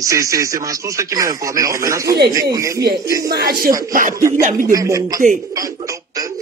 C'est ma source qui m'a informé. Il était ici, il marche partout, il a mis de monter.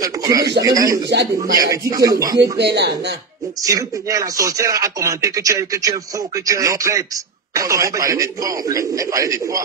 seul Je problème n'ai avec jamais vu Thérèse. le genre de Il y avait maladie ça, que le quoi. vieux père là en a. Sylvie Peignel, la sorcière, a commenté que tu es faux, que tu es un traître. Non, elle parlait de toi, en fait. Elle parlait de toi.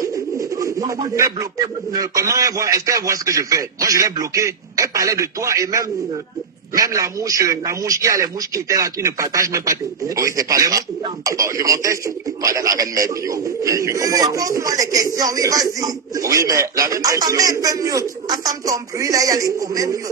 Moi, je l'ai bloqué. Comment elle voit? Est-ce qu'elle voit ce que je fais? Moi, je l'ai bloqué. Elle parlait de toi et même la mouche, il y a les mouches qui étaient là, qui ne partagent même pas tes idées. Oui, c'est pas Les ça. mouches étaient en- Ah bon, je montais surtout parler à la reine Mebio. Mais je Oui, comprends. pose-moi les questions. Oui, vas-y. Oui, mais la reine Attends, mets un Mebio. peu mute. Attends ton bruit, là, il y a l'écho. Mets mute.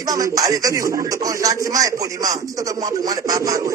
Il va me parler. Va lui répondre gentiment et poliment. Tu sais que moi, pour moi, ne parle pas loin.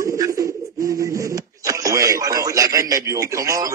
Ouais, bon, la reine Mebio, comment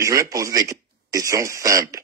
je vais poser des questions simples.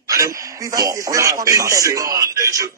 Oui, Bon, vas-y, je on vais a, prendre une peine.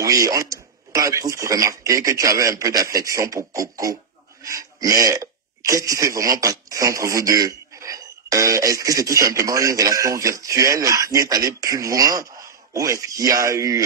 oui, on a tous remarqué que tu avais un peu d'affection pour Coco. Mais qu'est-ce qui s'est vraiment passé entre vous deux? Est-ce que c'est tout simplement une relation virtuelle qui est allée plus loin, ou est-ce qu'il y a eu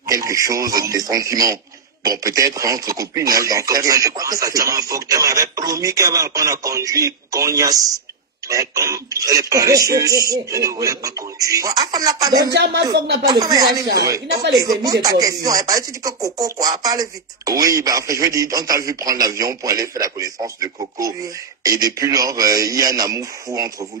quelque chose, des sentiments? Bon, peut-être entre copines, hein, j'en sais rien. Je crois que ça elle m'avait promis qu'elle va apprendre à conduire cognasse. Mais comme elle est paresseuse, je ne voulais pas conduire. Bon, Afam n'a pas Donc, Jama Fong n'a pas le Afam est courage. animé. Il n'a pas Ok, le permis repose de ta question. conduire. Tu dis que Coco, quoi. Parle vite. Oui, ben, en fait, je veux dire, on t'a vu prendre l'avion pour aller faire la connaissance de Coco. Oui. Et depuis lors, il y a un amour fou entre vous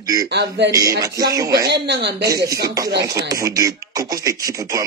deux. Avec Et ma question, qu'est-ce qui se passe entre vous deux? Coco, c'est qui pour toi,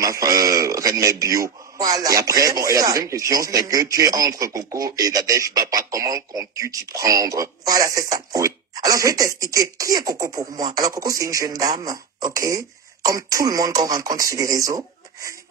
reine Mebio? Voilà. Et après, bon, et la Ça. deuxième question, c'est que tu es entre Coco et Nadège Bapa. Comment comptes-tu t'y prendre? Voilà, c'est ça. Oui. Alors, je vais t'expliquer qui est Coco pour moi. Alors, Coco, c'est une jeune dame, ok, comme tout le monde qu'on rencontre sur les réseaux,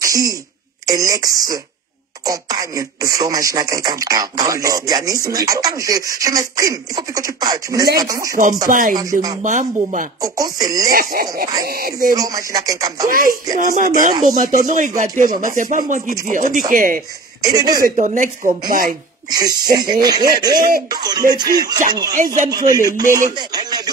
qui est l'ex-compagne de Flor Magina Kenkam dans le lesbianisme. Oui. Attends, je m'exprime. Il faut plus que tu parles. Tu me laisses pas. L'ex-compagne de Mamboma. Coco, c'est l'ex-compagne de Flor Magina Kenkam dans le lesbianisme. Maman, Mamboma, ton nom est gâté, maman. C'est pas moi qui dis. On dit que Coco, c'est ton ex-compagne. Je suis les filles Chang, elles aiment trop les lélés.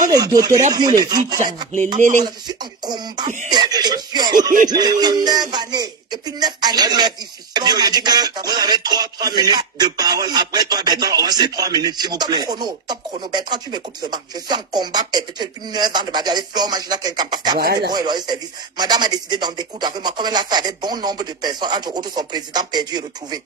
On est doctorat pour les filles Chang, les lélés. Je suis en combat perpétuel depuis 9 années. Depuis 9 années de ma vie. Je dis que vous avez 3 minutes de parole. Après toi, Bertrand, on va ces 3 minutes, s'il vous plaît. Top chrono. Bertrand, tu m'écoutes seulement. Je suis en combat perpétuel depuis 9 ans de ma vie avec Flor Magina Kenkam. Parce qu'après les bons et loyaux services, madame a décidé d'en découdre avec moi, comme elle a fait avec bon nombre de personnes, entre autres son président perdu et retrouvé.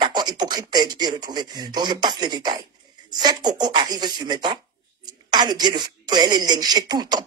D'accord, hypocrite perdu et retrouvé. Donc je passe les détails. Cette Coco arrive sur Meta, par le biais de Flor, elle est lynchée tout le temps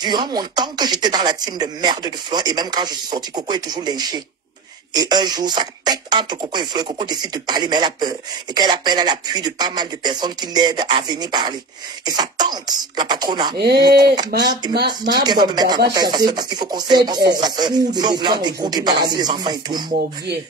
durant mon temps que j'étais dans la team de merde de Flor, et même quand je suis sortie, Coco est toujours lynchée. Et un jour, ça pète entre Coco et Flor, et Coco décide de parler, mais elle a peur. Et quand elle appelle à l'appui de pas mal de personnes qui l'aident à venir parler. Et sa tante, la patronat, parce qu'il faut qu'on sait, on sauve sa soeur. Flor voulant dégoûter, balancer les enfants et tout.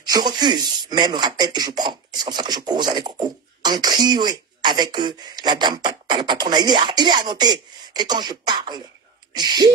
Je refuse, mais elle me rappelle et je prends. Et c'est comme ça que je cause avec Coco. En crié avec la dame, la patronat. Il est annoté que quand je parle,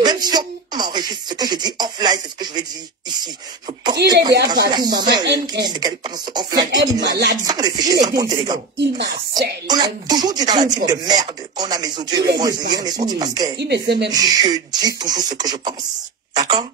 même si on m'enregistre, ce que je dis offline, c'est ce que je vais dire ici. Je porte il est déjà pas partout, maman. c'est qu'elle pense offline. C'est un malade. Sans réfléchir, sans compter les gars. Il m'harcèle. On a toujours dit dans la team de merde qu'on a mes audios et rien n'est sorti parce que je dis toujours ce que je pense. D'accord?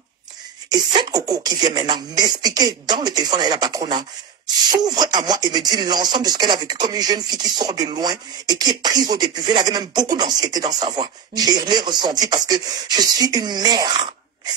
Et cette Coco qui vient maintenant m'expliquer dans le téléphone avec la patronat, s'ouvre à moi et me dit l'ensemble de ce qu'elle a vécu comme une jeune fille qui sort de loin et qui est prise au dépourvu. Elle avait même beaucoup d'anxiété dans sa voix. Je l'ai ressenti parce que je suis une mère.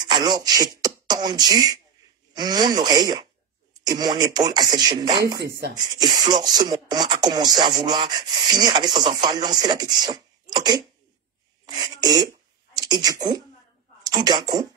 Alors, j'ai tendu mon oreille et mon épaule à cette jeune dame. Oui, c'est ça. Et Flor, ce moment, a commencé à vouloir finir avec ses enfants, à lancer la pétition. OK? Et du coup, tout d'un coup,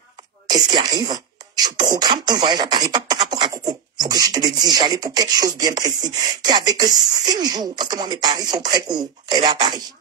qu'est-ce qui arrive? Je programme un voyage à Paris, pas par rapport à Coco. Faut que je te le dise, j'allais pour quelque chose bien précis, qui avait que 5 jours, parce que moi, mes paris sont très courts. Elle est à Paris.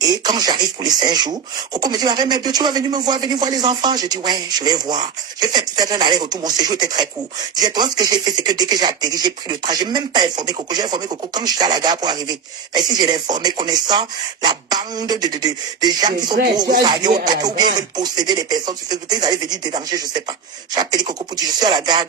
Et quand j'arrive pour les 5 jours, Coco me dit, mais tu vas venir me voir, venir voir les enfants. Je dis, ouais, je vais voir. J'ai fait peut-être un aller-retour, mon séjour était très court. Directement, ce que j'ai fait, c'est que dès que j'ai atterri, j'ai pris le train. J'ai même pas informé Coco. J'ai informé Coco quand j'étais à la gare pour arriver. Mais si j'ai informé, connaissant la bande de gens qui sont pour aller au Dakar, ou bien ils veulent posséder les personnes, peut-être ils allaient venir déranger, je sais pas. J'ai appelé Coco pour dire, je suis à la gare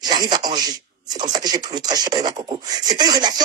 j'arrive à Angers. C'est comme ça que j'ai pris le train chez Eva Coco. C'est pas une relation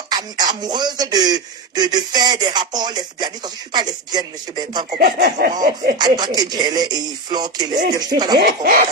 amoureuse de faire des rapports lesbianistes. Parce que je suis pas lesbienne, monsieur Bertrand. Vraiment, à toi qui est Djelé et Flor qui est lesbienne, je suis pas là pour commenter.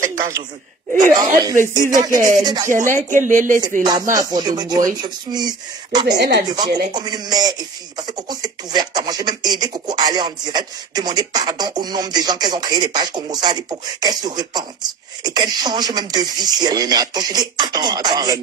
Je fais quand je veux. Elle précise que Djelé, que Lélé, c'est la main pour Dongoy. Je me suis mise devant Coco comme une mère et fille. Parce que Coco s'est ouverte à moi. J'ai même aidé Coco à aller en direct, demander pardon au nombre de gens qu'elles ont créé les pages Congo ça à l'époque, qu'elles se repentent. et qu'elle change même de vie si elle... Oui, mais donc je l'ai attends, accompagnée. Attends,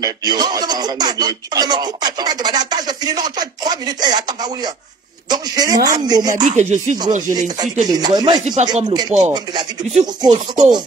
Ne me coupe pas, tu vas demander, attends, je finis, non, tu as 3 minutes, attends, va où lire. Donc je l'ai moi, amenée. on m'a dit que je suis grosse, je l'insulte de Ngoï. Moi, je ne suis pas comme le porc. Je suis costaud.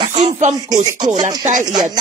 Je suis une femme costaud, la taille, il y a tout.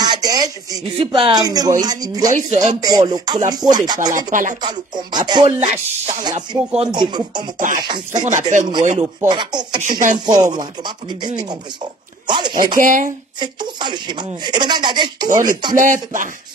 Je ne suis pas Ngoï. Ngoï, c'est un porc, la peau de palapala. La peau lâche, la peau qu'on découpe partout. C'est ça qu'on appelle Ngoï, le porc. Je ne suis pas un porc, moi. Ok? C'est tout ça le schéma. Et maintenant, Nadège, tout le temps,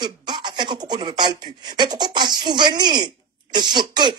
se bat à faire que Coco ne me parle plus. Mais Coco, par souvenir de ce que,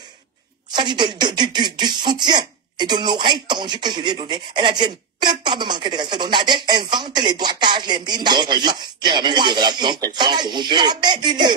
ça dit du soutien et de l'oreille tendue que je lui ai donné, elle a dit, elle ne peut pas me manquer de respect. Donc Nadège invente les doigtages, les mbindas. Donc, ça veut dire qu'il y a même eu des relations sexuelles entre vous deux. Jamais eu lieu.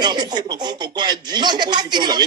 Non, Coco a dit, non, j'ai Coco pas dit que fini. vous avez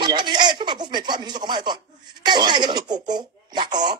Tu me bouffes mes 3 minutes, comment est toi? Quand je suis arrivé chez Coco, d'accord?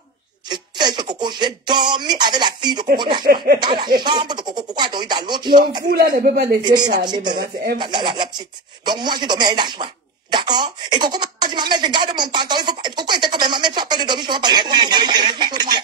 J'étais chez Coco, j'ai dormi avec la fille de Coco Nashma. Dans la chambre de Coco, Coco a dormi dans l'autre chambre. Le fou là ne peut pas laisser parler, la petite. Donc moi j'ai dormi avec Nashma. D'accord? Et Coco m'a dit, maman, je garde mon pantalon. Coco était comme maman, tu as peur de dormir sur mon pantalon.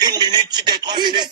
une minute, tu t'es 3 minutes.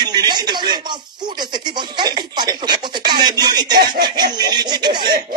Une minute, s'il te plaît. Je m'en fous de ce qu'ils vont dire. Quand je suis parti chez Coco, c'est Mais Dieu, il te reste une minute, s'il te plaît.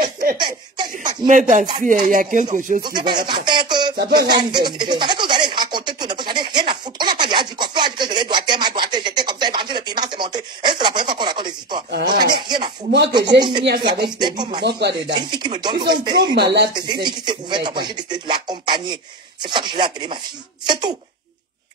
Mais ta fille, il y a quelque chose qui va pas. Ça peut rendre je savais que vous allez raconter tout, j'en ai rien à foutre. On n'a pas dit quoi. Flo a dit que je l'ai doigté, j'étais comme ça, vendu le piment, c'est monté. Et c'est la première fois qu'on raconte des histoires. J'en ai rien à foutre. Moi que j'ai une niaque avec tes billes, moi quoi dedans? C'est une fille qui me donne Ils le sont respect. trop malades. C'est une fille qui s'est ouverte à moi, j'ai décidé de l'accompagner. C'est pour ça que je l'ai appelée ma fille. C'est tout.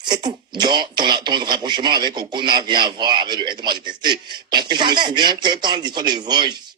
C'est tout. Donc, ton rapprochement avec Coco n'a rien à voir avec le aide-moi à détester. Parce que je me souviens que quand l'histoire de Voice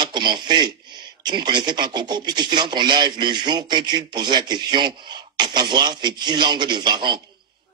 a commencé, tu ne connaissais pas Coco, puisque c'était dans ton live le jour que tu posais la question à savoir c'est qui l'angle de Varan.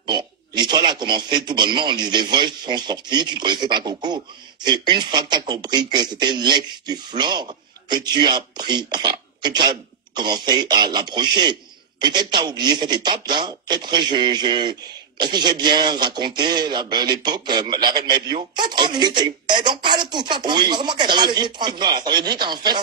Bon, l'histoire là a commencé tout bonnement, les Voice sont sortis, tu ne connaissais pas Coco. C'est une fois que tu as compris que c'était l'ex de Flore que tu as pris, enfin, que tu as commencé à l'approcher. Peut-être tu as oublié cette étape-là. Peut-être est-ce que j'ai bien raconté l'époque, la reine Médio? 3 minutes. Donc parle tout. Oui, ça veut dire qu'en fait,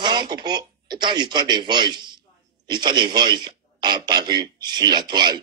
quand l'histoire des Voice a apparu sur la toile,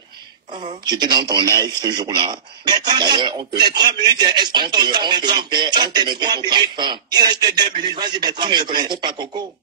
j'étais dans ton live ce jour-là. D'ailleurs, on te mettait au parfum. Il reste 2 minutes. Vas-y, Bertrand. Tu ne connaissais pas Coco.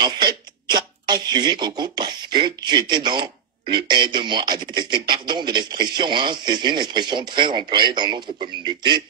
En fait, tu as suivi Coco parce que tu étais dans le aide-moi à détester. Pardon de l'expression, hein, c'est une expression très employée dans notre communauté.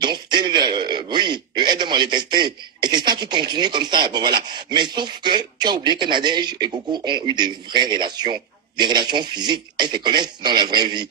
Donc, c'était le aide-moi à détester. Et c'est ça qui continue comme ça. Bon, voilà. Mais sauf que tu as oublié que Nadège et Coco ont eu des vraies relations, des relations physiques. Elles se connaissent dans la vraie vie.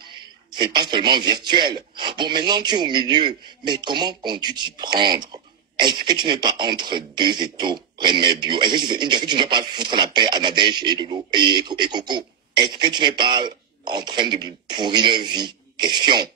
C'est pas seulement virtuel. Bon, maintenant, tu es au milieu. Mais comment comptes-tu t'y prendre? Est-ce que tu n'es pas entre deux étaux, Reine Médio? Est-ce que tu ne dois pas foutre la paix à Nadège et Lolo et Coco? Est-ce que tu n'es pas en train de pourrir leur vie? Question.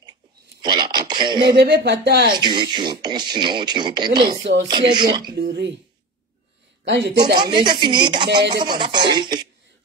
Voilà, après... Mais bébé patate. Si tu veux, tu réponds, sinon tu ne réponds que pas. Les sorciers viennent pleurer. Quand j'étais dans les films de merde comme ça,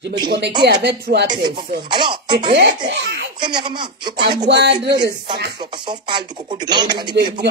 je me connectais avec 3 personnes. Alors, premièrement, je connais Coco depuis les temps de Flore, parce qu'on parle de Coco depuis l'époque.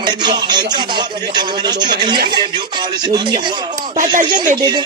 Partagez mes bébés.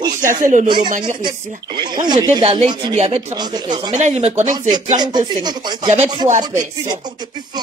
Où c'est le Lolo Manioc ici là? Quand j'étais dans les il y avait 30 personnes. Maintenant, je me connecte, c'est 35. J'avais 3 personnes.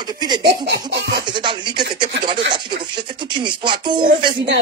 Depuis les bisous que Flore faisait dans le lit, que c'était pour demander au statut de refuge, c'est toute une histoire. Tout Facebook.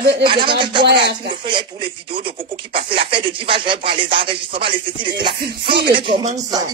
Tous les vidéos de Coco qui passaient, l'affaire de Diva Joël pour les enregistrements, les ceci, les cela. Si, comment ça?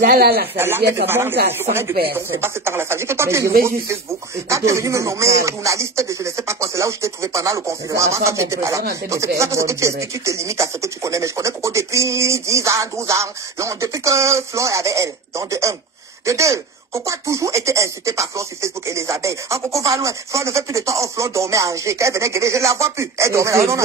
Là, ça veut dire que manque à 100 personnes. C'est pas ce temps-là. Ça veut dire que toi, tu es nouveau sur Facebook. Quand tu es venu me nommer journaliste de je ne sais pas quoi, c'est là où je t'ai trouvé pendant le confinement. Avant ça, tu n'étais pas là. Donc, c'est pour ça que ce que tu expliques, tu te limites à ce que tu connais. Mais je connais Coco depuis 10 ans, 12 ans. Donc, depuis que Flore est avec elle. Donc, de 1. De 2. Coco a toujours été insulté par Flore sur Facebook et les abeilles. Ah, Coco va loin. Flore ne fait plus de temps. Oh, Flore dormait à Angers. Quand elle venait guérir, je ne la vois plus. Elle dormait là. Non,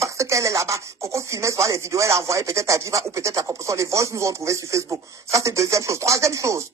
parce qu'elle est là-bas. Coco filmait soit les vidéos, elle envoyait peut-être à Diva ou peut-être à Compression. Les voices nous ont trouvés sur Facebook. Ça, c'est deuxième chose. Troisième chose.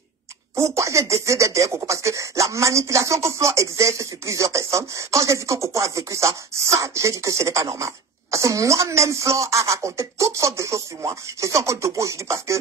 Pourquoi j'ai décidé d'être derrière Coco? Parce que la manipulation que Flore exerce sur plusieurs personnes, quand j'ai vu que Coco a vécu ça, j'ai dit que ce n'est pas normal. Parce que moi-même, Flore a raconté toutes sortes de choses sur moi. Je suis encore debout aujourd'hui parce que,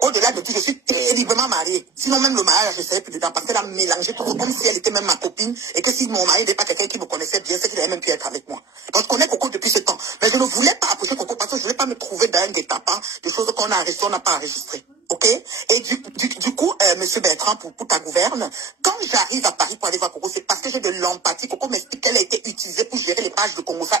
au-delà de tout, je suis terriblement mariée. Sinon, même le mariage, je ne serais plus dedans parce qu'elle a mélangé tout comme si elle était même ma copine et que si mon mari n'était pas quelqu'un qui me connaissait bien, c'est qu'il avait même pu être avec moi. Donc, je connais Coco depuis ce temps. Mais je ne voulais pas approcher Coco parce que je ne voulais pas me trouver dans un guet-apens de choses qu'on a enregistrées, on n'a pas enregistrées. Ok? Et du coup, monsieur Bertrand, pour ta gouverne, quand j'arrive à Paris pour aller voir Coco, c'est parce que j'ai de l'empathie. Coco m'explique qu'elle a été utilisée pour gérer les pages de Congo, ça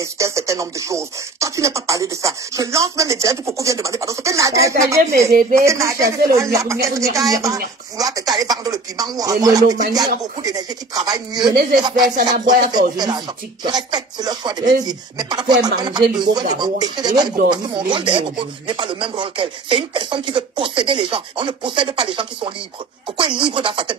insulte un certain nombre de choses. Toi, tu n'as pas parlé de ça. Je lance même les directs où Coco vient demander pardon. C'est que Nadège n'a pas fait. Parce que Nadège est là, parce qu'elle dit qu'elle va vouloir peut-être aller vendre le piment ou avoir la petite qui a beaucoup d'énergie, qui travaille mieux. Je les ai fait, ça n'a pas encore, je je respecte, c'est leur choix de métier. Mais par rapport à ça, on n'a pas besoin de m'empêcher d'être avec Coco, parce que mon rôle derrière Coco n'est pas le même rôle qu'elle. C'est une personne qui veut posséder les gens. On ne possède pas les gens qui sont libres. Coco est libre dans sa tête,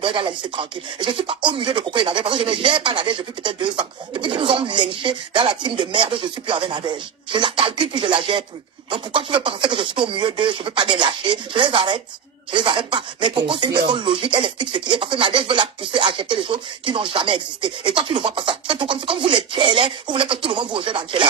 de la laisser tranquille. Et je ne suis pas au milieu de Coco et Nadège parce que je ne gère pas Nadège depuis peut-être 2 ans. Depuis qu'ils nous ont lynché dans la team de merde, je ne suis plus avec Nadège. Je la calcule puis je la gère plus. Donc pourquoi tu veux penser que je suis au milieu d'eux, je ne veux pas les lâcher, je les arrête. Je les arrête pas. Mais Coco, c'est une personne logique, elle explique ce qui est. Parce que Nadège veut la pousser à acheter des choses qui n'ont jamais existé. Et toi, tu ne vois pas ça. C'est tout comme vous les tchélés, vous voulez que tout le monde vous rejette dans le tchélé.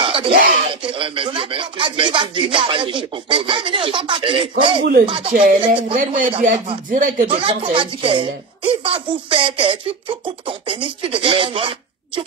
Comme vous le tchélé, Reine a dit direct que Bertrand c'est un tchélé. Il va vous faire que tu coupes ton pénis, tu deviens un gars. Tu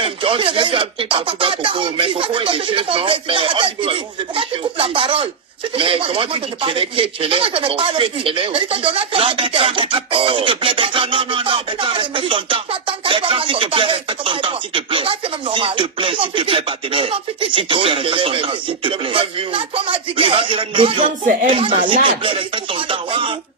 coupes la parole. Mais comment tu dis tchélé qui est tchélé? Bon, tu es tchélé aussi. Non, Bertrand, s'il te plaît, Bertrand, non, Bertrand, respecte son temps. Bertrand, s'il te plaît, respecte son temps, s'il te plaît. S'il te plaît, partenaire. S'il te plaît, respecte son temps, s'il te plaît. Bertrand, c'est un malade. S'il te plaît, respecte son temps,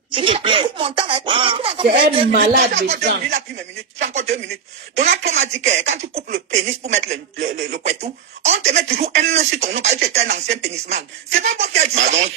s'il te plaît. C'est un malade, Bertrand. J'ai encore 2 minutes. Donald Trump m'a dit que quand tu coupes le pénis pour mettre le couetou, on te met toujours un main sur ton nom parce que tu étais un ancien pénisman. C'est pas moi qui a dit ça. On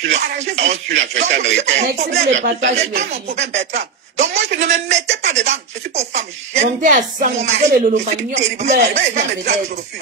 suit la fête américaine. C'est pas mon problème, Bertrand. Donc moi, je ne me mettais pas dedans. Je suis pas femme. J'aime Montez à 100, mon tu mari. fais le Je suis lolomagnon. terriblement. Je refuse.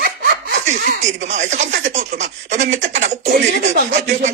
Parce que je suis terriblement. C'est comme ça, c'est pas autrement. Donc ne me mettez pas dans vos conneries de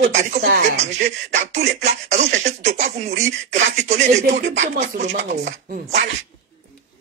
paris que vous pouvez manger dans tous les plats. Vous cherchez de quoi vous nourrir, grafitonner des dos de partout. Voilà.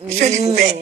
Je suis ouvert.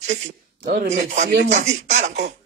C'est fini. Vas-y, parle encore.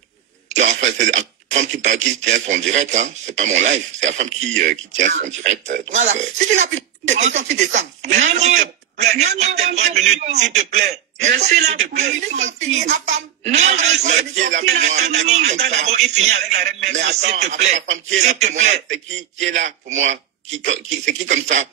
Non, enfin, c'est la femme qui tient son direct, hein. C'est pas mon live. C'est la femme qui tient son direct. Donc, voilà. Si tu n'as plus de questions, tu descends. Non, s'il te plaît, respecte 3 minutes, s'il te plaît. Je suis là pour lui. Non, qui est là pour moi? Attends d'abord, il finit avec la reine mère, Mais s'il te attends, plaît. la femme qui est là pour moi, c'est qui est là pour moi? C'est qui comme ça?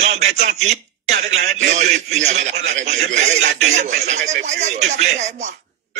Non, Bertrand, finis avec la reine mère et puis tu vas prendre la troisième personne, la deuxième personne, s'il te plaît.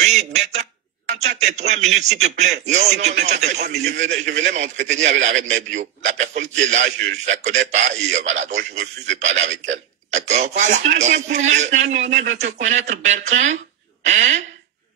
Oui, Bertrand, tu as tes 3 minutes, s'il te plaît. Non, s'il te plaît, tu as tes 3 minutes. Je venais m'entretenir avec la reine Mebio. La personne qui est là, je la connais pas et voilà, donc je refuse de parler avec elle. D'accord? Voilà. Donc, pour moi, c'est un honneur de te connaître, Bertrand. Hein?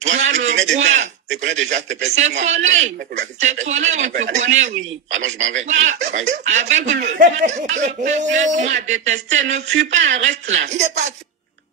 Toi, je te connais déjà, s'il te plaît. C'est collé, on te connaît, oui. Pardon, je m'en vais. Avec le peuple, moi, détesté, ne fuis pas, reste là.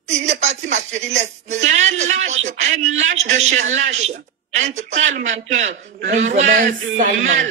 Il est parti, ma chérie, laisse. C'est un lâche de chez lâche. Un sale menteur, le roi du mal,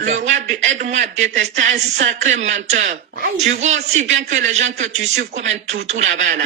le roi du aide-moi à détester, un sacré menteur. Tu vois aussi bien que les gens que tu suives comme un toutou là-bas, là.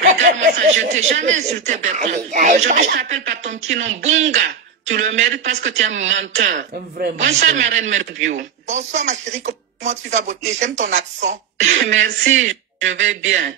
Regarde-moi ça, je ne t'ai jamais insulté, Bertrand. Aujourd'hui, je t'appelle par ton petit nom, Bunga. Tu le mérites parce que tu es un menteur. Bonsoir, ma reine Merbio. Bonsoir, ma chérie, comment tu vas, beauté? J'aime ton accent. Merci, je vais bien.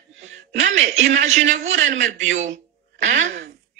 Non, mais imaginez-vous, reine Merbio, hein?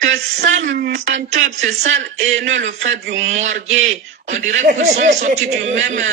Ce sale menteur, ce sale haineux, le frère du morguet, on dirait qu'ils sont sortis du même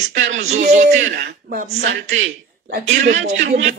sperme zozoté, là, saleté. Il ment sur moi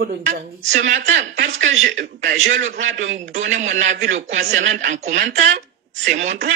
ce matin parce que j'ai le droit de me donner mon avis le concernant en commentaire. C'est mon droit,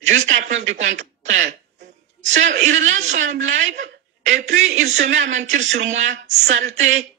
jusqu'à preuve du contraire. Il lance son live et puis il se met à mentir sur moi, saleté.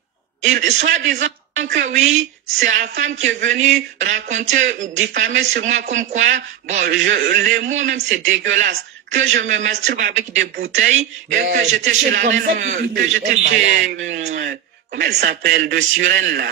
Soi-disant que oui, c'est la femme qui est venue raconter, diffamer sur moi comme quoi, bon, les mots même c'est dégueulasse, que je me masturbe avec des bouteilles et que j'étais chez la reine, que j'étais chez, comment elle s'appelle, de Surène là,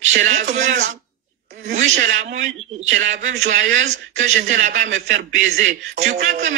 chez la veuve, oui, chez la veuve joyeuse, que j'étais là-bas à me faire baiser. Tu crois que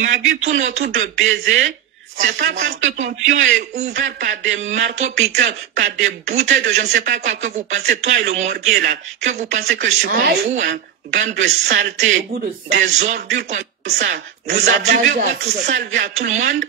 ma vie tourne autour de baiser? C'est pas parce que ton fion est ouvert par des marteaux piqueurs, par des bouteilles de je ne sais pas quoi que vous pensez, toi et le morguet là, que vous pensez que je suis comme vous, hein, bande de saleté, des ordures comme ça. Vous attribuez votre sale vie à tout le monde.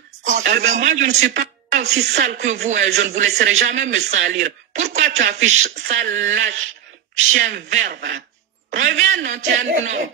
Eh ben moi, je ne suis pas aussi sale que vous, hein, je ne vous laisserai jamais me salir. Pourquoi tu affiches ça, lâche, chien verbe, hein? Reviens, non, tiens, non.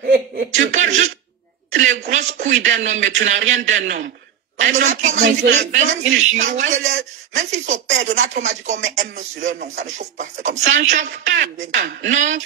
Tu portes juste les grosses couilles d'un homme, mais tu n'as rien d'un homme. Elles ont quitté la baisse, une girouette. Même si son père, Donald Trump, a dit qu'on met M sur leur nom, ça ne chauffe pas, c'est comme ça. Ça ne chauffe pas, non.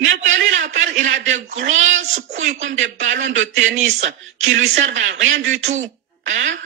Mais celui-là, il a des grosses couilles comme des ballons de tennis qui lui servent à rien du tout. Hein?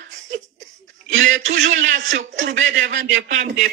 Il est toujours là, se courber devant des femmes, des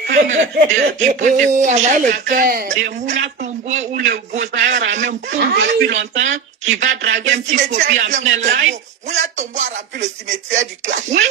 moulas Combo ou le Beaux-Arts a même pour depuis longtemps, qui va draguer un petit copier en plein live. Moula Tombo a rempli le cimetière du clash. Oui.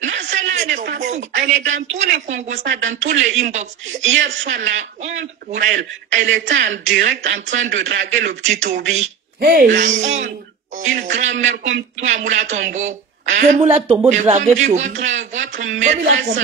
Non, celle-là, elle est partout. Elle est dans tous les Congosas, dans tous les inbox. Hier soir, la honte pour elle. Elle était en direct en train de draguer le petit Toby. Hey. La honte. Une grand-mère comme toi, Moula Tombo. Que Moula Tombo draguer Toby. Votre maîtresse,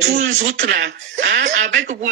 tous autres là, avec vos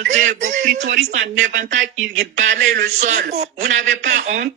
clitoris en éventail qui balayent le sol. Vous n'avez pas honte?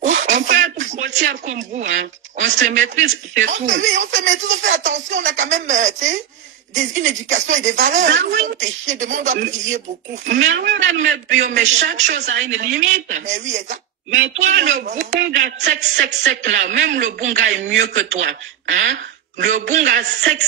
On peut être grossière comme vous, hein. On se maîtrise, c'est tout. Oui, on se maîtrise, on fait attention, on a quand même, tu sais, une éducation et des valeurs. Ben oui. Péché, de monde doit prier beaucoup. Mais oui, mais chaque chose a une limite. Mais oui, exact. Mais toi, le bon gars sec là, même le bon gars est mieux que toi, hein. Le bon gars sec.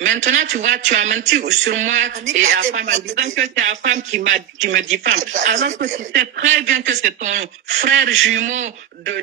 Maintenant, tu vois, tu as menti sur moi et la femme en disant que c'est la femme qui me diffame. Alors que tu sais très bien que c'est ton frère jumeau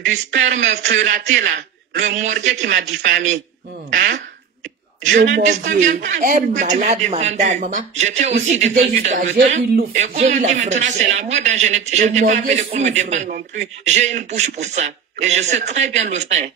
du sperme frelaté là, le morgue qui m'a diffamé. Hein? Je ne dis combien de temps que tu m'as défendu. J'étais aussi défendu dans le temps. Et comme on dit maintenant, c'est la mode, je ne t'ai pas appelé pour me défendre non plus. J'ai une bouche pour ça. Et je sais très bien le faire.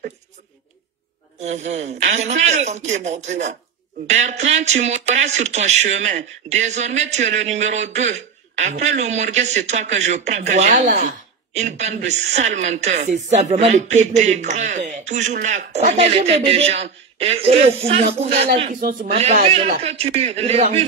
Bertrand, tu mourras sur ton chemin. Désormais, tu es le numéro 2. Après le morgue, c'est toi que je prends quand j'ai envie. Une bande de sales menteurs. C'est ça, vraiment le peuple des menteurs. Toujours là, cogner les têtes des gens. Et ça, qui sont sur ma page là. Tu te remplis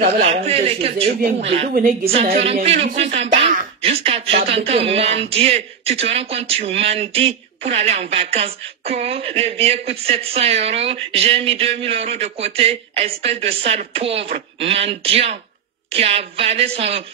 le compte en banque jusqu'à tu t'entends mendier. Tu te rends compte, tu mendies pour aller en vacances. Que le billet coûte 700 €, j'ai mis 2000 € de côté, espèce de sale pauvre, mendiant, qui a avalé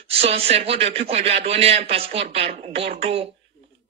son cerveau depuis qu'on lui a donné un passeport Bordeaux.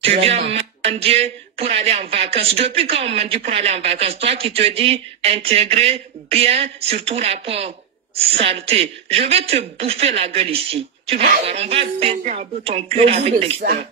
Tu viens mendier pour aller en vacances. Depuis quand on mendie pour aller en vacances? Toi qui te dis intégrer bien sur tout rapport saleté. Je vais te bouffer la gueule ici. Tu vas voir, on va baiser un peu ton cul avec l'extérieur.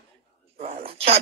Voilà. Tu as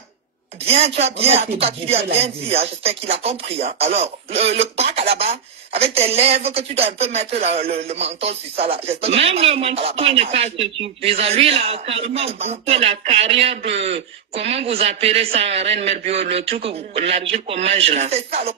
bien, en tout cas tu lui as bien dit, hein. J'espère qu'il a compris. Hein. Alors, le pack là-bas, avec tes lèvres que tu dois un peu mettre le menton sur ça là. Même le menton n'est pas suffisant. Lui, il a carrément bouffé la carrière de, comment vous appelez ça, Reine Merbio, le truc, l'argile qu'on mange là. C'est ça, le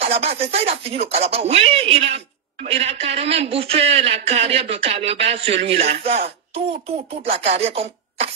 Calaba, c'est ça, il a fini le Calaba. Oui, il a carrément bouffé la carrière de Calaba, celui-là. C'est ça, toute la carrière qu'on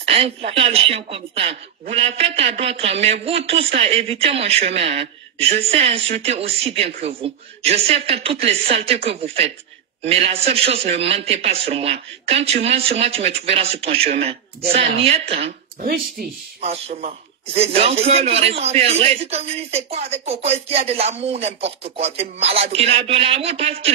un sale chien comme ça. Vous la faites à d'autres, mais vous tous là, évitez mon chemin. Hein. Je sais insulter aussi bien que vous. Je sais faire toutes les saletés que vous faites. Mais la seule chose, ne mentez pas sur moi. Quand tu mens sur moi, tu me trouveras sur ton chemin. Ça n'y est, hein. Richtig. Franchement. Donc, le respect. C'est quoi avec Coco? Est-ce qu'il y a de l'amour, n'importe quoi? Tu es malade. Il a de l'amour parce qu'il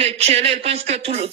est chélé. Il pense que tout. Je vous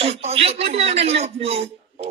dis,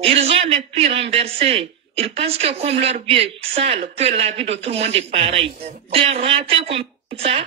ils ont l'esprit renversé. Ils pensent que comme leur vie est sale, que la vie de tout le monde est pareille. Des ratés comme ça,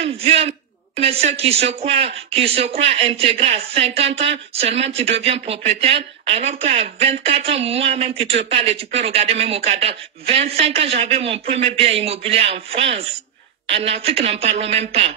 un vieux monsieur qui se croit intégré à 50 ans, seulement tu deviens propriétaire, alors qu'à 24 ans, moi-même qui te parle, et tu peux regarder même au cadre, 25 ans, j'avais mon premier bien immobilier en France. En Afrique, n'en parlons même pas.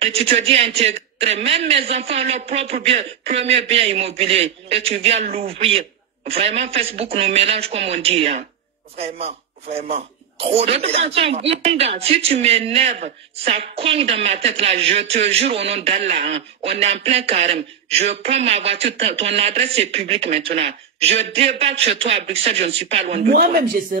Et tu te dis intégré. Même mes enfants ont leur propre premier bien immobilier. Et tu viens l'ouvrir. Vraiment, Facebook nous mélange comme on dit. Hein. Vraiment. Trop de toute façon, Bunga, si tu m'énerves, ça cogne dans ma tête là, je te jure au nom d'Allah, hein, on est en plein carême. Je prends ma voiture, ton adresse est publique maintenant. Je débarque chez toi à Bruxelles, je ne suis pas loin de toi. Moi-même, je serai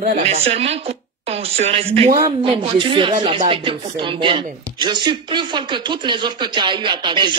là-bas. Mais seulement qu'on se respecte. Moi-même, je serai là-bas à Bruxelles. Je suis plus folle que toutes les autres que tu as eues à ta vie.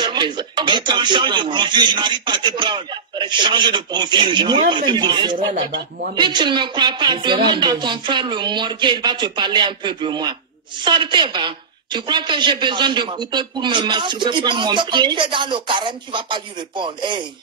Mais quand change de profil, je n'arrive pas à te prendre. Change de profil. Moi-même, je serai là-bas. Si tu ne me crois pas, demande à ton frère le morgue, il va te parler un peu de moi. Sortez, va. Tu crois que j'ai besoin de bouteilles pour me masturber pour mon pied? Quand tu es dans le carême, tu ne vas pas lui répondre. Hey.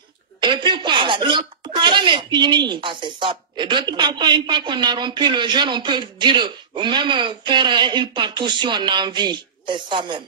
Et puis quoi? Le carême est fini. Ah, c'est ça. Et de toute façon, une fois qu'on a rompu le jeûne, on peut dire, ou même faire une partout si on a envie. C'est ça même.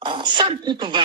Ah. Ça, tout va.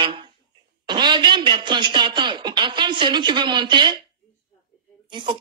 Reviens, Bertrand, je t'attends. Afam, c'est lui qui veut monter. Il faut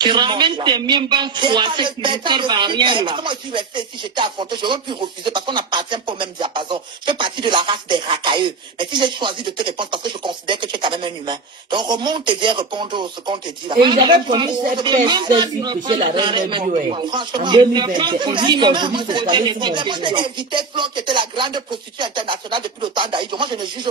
Tu ramènes tes membres froissés qui ne servent à rien là. Comment tu l'as fait si j'étais affrontée? J'aurais pu refuser parce qu'on n'appartient pas au même diapason. Je fais partie de la race des racailleux. Mais si j'ai choisi de te répondre parce que je considère que tu es quand même un humain. Donc remonte et viens répondre ce qu'on te dit là. Et j'avais commis cette peste chez la reine Nebio en 2021. J'ai invité Flo qui était la grande prostituée internationale depuis le temps d'Aïdjo. Moi je ne juge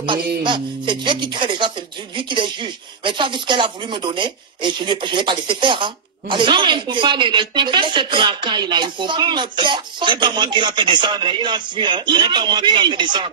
pas les humains. C'est Dieu qui crée les gens, c'est lui qui les juge. Mais tu as vu ce qu'elle a voulu me donner et je ne l'ai pas laissé faire. Hein. Allez, non, il ne faut pas le laisser faire cette racaille là. Il ne faut pas. C'est pas moi qui l'a fait descendre. Il a fui. Hein. Ce n'est pas moi qui l'a fait descendre.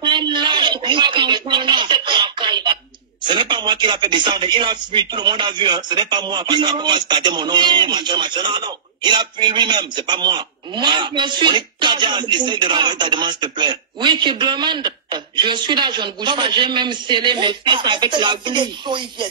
Ce n'est pas moi qui l'a fait descendre. Il a fui. Tout le monde a vu. Hein. Ce n'est pas moi. Parce qu'après moi, c'était mon nom. Machin. Non. Il a fui lui-même. C'est pas moi. Moi, je suis. Essaye de renvoyer ta demande, s'il te plaît. Oui, tu demandes. Je suis là, je ne bouge pas. J'ai même scellé mes fesses avec la glue.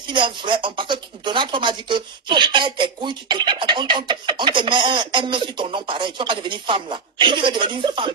S'il est un vrai homme, parce que Donald Trump a dit que tu perds tes couilles, on te met un M sur ton nom pareil. Tu ne vas pas devenir femme là. Si tu veux devenir une femme,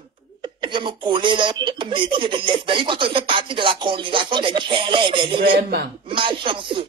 tu viens me coller le métier de lesbienne. Il faut que tu fais partie de la congrégation des Tchélés et des Lévés. Vraiment. Malchanceux.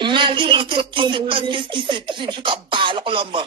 Qu'est-ce qui se trime? Je suis comme ballon l'homme.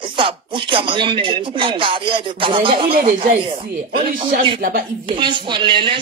Et ça bouge qui a mangé toute la carrière de Calabar. Il est déjà ici. On lui chasse là-bas, il vient ici.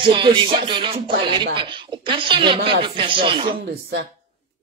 Je te chasse, tu pars là-bas. Personne n'a peur de personne. De ça.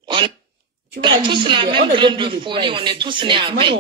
On a tous la même graine de folie, on est tous nés avec.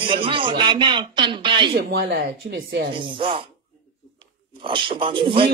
Seulement on la met en stand-by. Chez moi là, tu ne sais rien. C'est ça. Franchement, tu vois.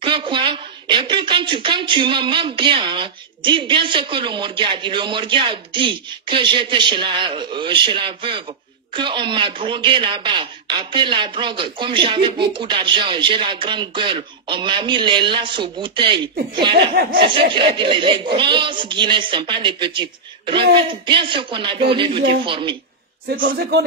Que quoi? Et puis quand tu m'as bien, hein, dis bien ce que le Morgue a dit. Le Morgue a dit que j'étais chez la veuve, qu'on m'a drogué là-bas. Après la drogue, comme j'avais beaucoup d'argent, j'ai la grande gueule, on m'a mis les laces aux bouteilles. Voilà, c'est ce qu'il a dit. Les grosses Guinness, pas les petites. Répète bien ce qu'on a dit au lieu de déformer. C'est comme ça qu'on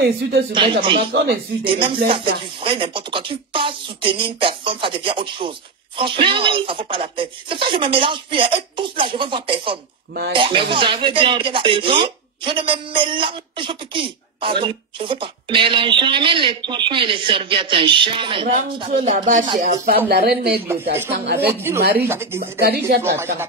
insulte sur les gens, qu'on insulte. Et même ça, c'est du vrai n'importe quoi. Tu pas soutenir une personne, ça devient autre chose. Franchement, ça vaut pas la peine. C'est ça que je me mélange plus. Et tous là, je veux voir personne. Mais vous avez bien raison. Je ne me mélange que qui? Pardon, je ne veux pas. Mélange jamais les torchons et les serviettes, jamais. Rentre là-bas chez la femme, la reine Nebio t'attend avec du mari. Karija t'attend.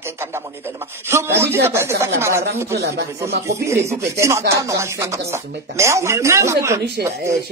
Karija t'attend là-bas, rentre là-bas. C'est ma copine depuis peut-être 4 ans, 5 ans. Mais on est connu chez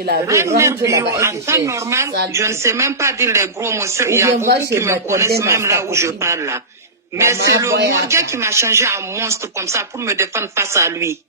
la reine, rentre là-bas. En temps normal, je ne sais même pas dire les gros mots. Il y a beaucoup qui me connaissent même là où je parle là. Mais c'est le Morgue qui m'a changé en monstre comme ça pour me défendre face à lui.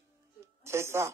C'est ça.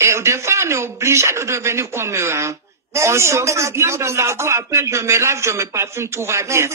Et des fois, on est obligé de devenir comme eux. Hein. On se met bien dans la boue, après je me lave, je me parfume, tout va bien.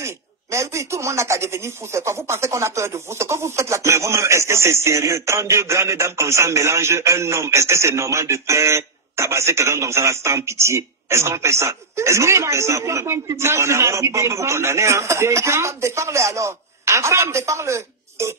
Mais oui, tout le monde n'a qu'à devenir fou. C'est quoi? Vous pensez qu'on a peur de vous? C'est que vous faites la... Mais vous-même, est-ce que c'est sérieux? Quand deux grandes dames comme ça mélangent un homme, est-ce que c'est normal de faire tabasser quelqu'un comme ça là, sans pitié? Est-ce qu'on fait ça? Est-ce qu'on fait ça vous-même? C'est qu'on a pas vous condamner, hein? Afam, défends-le alors. Afam, défends-le.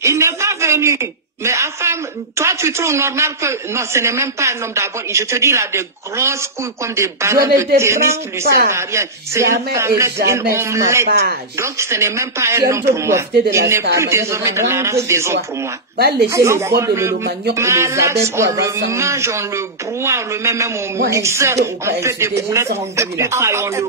Il n'est pas venu. Mais Afam, toi tu trouves normal que... Non, ce n'est même pas un homme d'abord. Je te dis, il a des grosses couilles comme des ballons de tennis qui lui servent à rien. C'est une femmelette, une omelette. Donc ce n'est même pas un homme pour moi. Il n'est plus désormais dans la race des hommes pour moi. Va lécher le bois de l'olomagnoc et des abeilles pour avoir ça. On le mange, on le broie, on le met même au mixeur. On fait des boulettes de pépaille, on le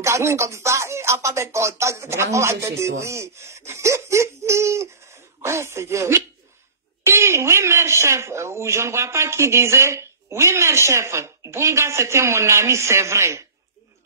broue. Comme ça, Afam est content. C'est qu'on va faire des rires. Ouais, Seigneur. Oui, mère chef, ou je ne vois pas qui disait, oui, mère chef, Bunga c'était mon ami, c'est vrai.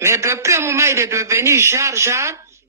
Mais depuis un moment, il est devenu Jar,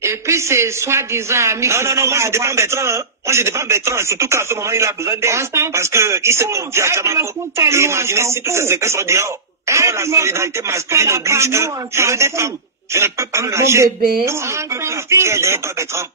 et puis c'est soi-disant ami. Non, moi je défends Bertrand, hein. Moi je défends Bertrand, surtout qu'à ce moment il a besoin d'aide. Parce qu'il s'est confié à Chamako. Et imaginez si tous ces secrets sont dehors. Quand la solidarité masculine oblige que je le défends. Je ne peux pas le lâcher.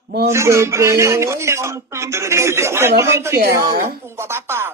Mon bébé. Mon bébé. Ça va me faire.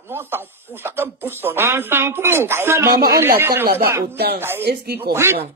Nous, on s'en fout. Chacun bouffe son On s'en fout. Maman, on l'attend là-bas autant. Est-ce qu'il comprend?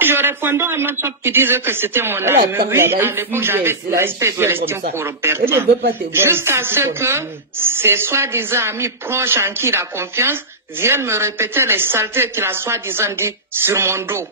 Je répondais à ma soeur qui disait que c'était mon ami. Oui, à l'époque, j'avais du respect de l'estime pour Bertrand. Jusqu'à ce que ses soi-disant amis proches en qui il a confiance viennent me répéter les saletés qu'il a soi-disant dit sur mon dos.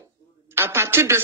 À partir de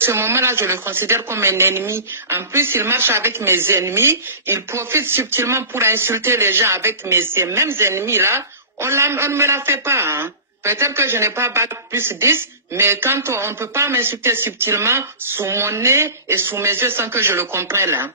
ce moment-là, je le considère comme un ennemi. En plus, il marche avec mes ennemis. Il profite subtilement pour insulter les gens avec ces mêmes ennemis-là. On ne me la fait pas. Hein. Peut-être que je n'ai pas bac plus 10, mais quand on ne peut pas m'insulter subtilement sous mon nez et sous mes yeux sans que je le comprenne là.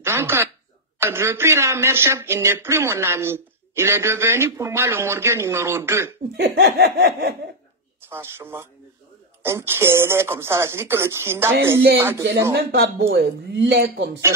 Donc, depuis la mère chef, il n'est plus mon ami. Il est devenu pour moi le morgue numéro 2. Franchement. Un tchélé comme ça, là. Je dis que le Tchinda principal de Flore. Elle n'est même pas beau, lait comme ça.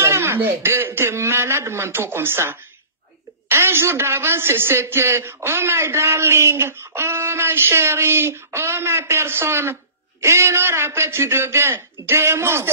Des malades mentaux comme ça. Un jour d'avance, c'était « Oh my darling, oh my chérie, oh my personne ». Une heure après, tu deviens démon,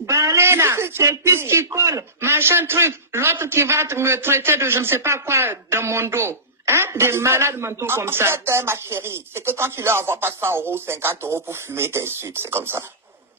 baleine, c'est qui qui colle, machin truc. L'autre qui va me traiter de je ne sais pas quoi dans mon dos. Hein? Des malades mentaux comme ça. En fait, ma chérie, c'est que quand tu leur envoies pas 100 €, 50 € pour fumer, t'es insultes, c'est comme ça.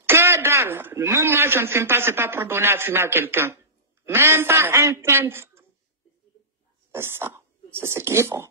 Que dalle. Moi, je ne fume pas, c'est pas pour donner à fumer à quelqu'un. Même pas un cent. C'est ça. C'est ce qu'ils font.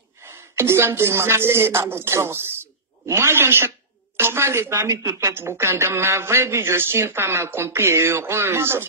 Des mentir à outrance. Moi, je ne cherche pas les amis sur Facebook. Dans ma vraie vie, je suis une femme accomplie et heureuse.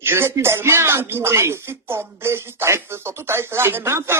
Je suis bien entourée. Je suis comblée jusqu'à ce soir. Tout à l'heure, sera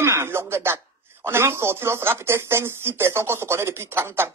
même une longue date. On a une sortie, on sera peut-être 5-6 personnes qu'on se connaît depuis 30 ans.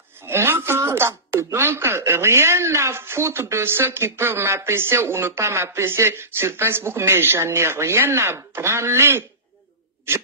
Donc, rien à foutre de ceux qui peuvent m'apprécier ou ne pas m'apprécier sur Facebook, mais j'en ai rien à branler. Je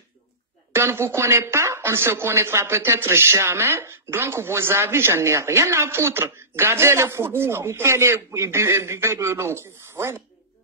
ne vous connais pas, on ne se connaîtra peut-être jamais, donc vos avis, j'en ai rien à foutre. Gardez-les pour vous, buvez de l'eau. Ouais,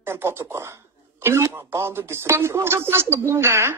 n'importe quoi. Bande de ceux qui se Bunga.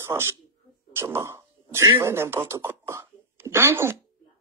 Franchement, tu fais n'importe quoi. Donc,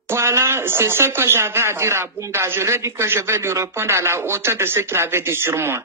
voilà, c'est ce que j'avais à dire à Bunga. Je lui ai dit que je vais lui répondre à la hauteur de ce qu'il avait dit sur moi.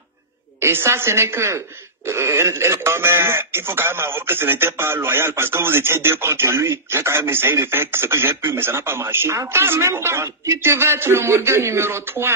Et ça, ce n'est que... non, mais il faut quand même avouer que ce n'était pas loyal parce que vous étiez deux contre lui. J'ai quand même essayé de faire ce que j'ai pu, mais ça n'a pas marché. Enfin, même quand si tu veux être le morgue numéro 3,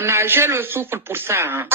on a j'ai le souffle pour ça. Hein.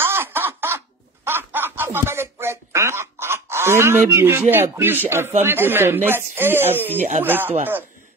J'ai appris à femme que ton ex-fille a fini avec toi.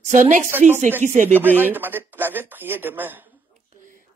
Son ex-fille, c'est qui c'est, bébé?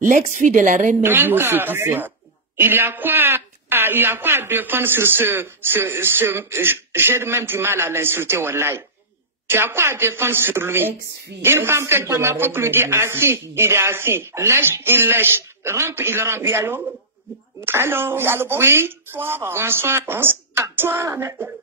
L'ex-fille de la reine Mébio, c'est qui c'est? Il y a quoi à défendre sur j'ai même du mal à l'insulter, wallahi. Tu as quoi à défendre sur lui? Une femme fait comme ma faute lui dit assis, il est assis. Lèche, il lèche. Rampe, il rampe. Oui, allô? Allô? Oui? Bonsoir.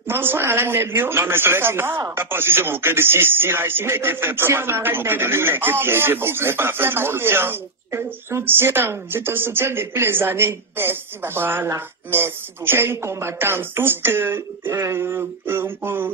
Bonsoir, Alain Mébio. Non, mais c'est vrai qu'il n'a pas si se moquer de si il a été fait pour se moquer de lui, il a été piégé. Bon, ce n'est pas la fin du monde, tiens. Je te soutiens depuis les années. Merci, ma voilà. Merci beaucoup. Tu es une combattante. Tout ce que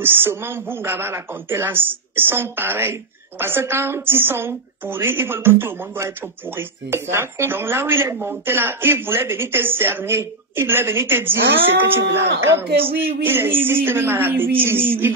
ce Bunga va raconter là sont pareils. Parce que quand ils sont pourris, ils veulent que tout le monde doit être pourri. Donc là où il est monté là, il voulait venir te cerner. Il voulait venir te dire ce que tu voulais entendre. Okay, il insiste même à la bêtise. Il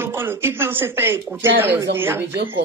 peut se faire écouter dans le lien.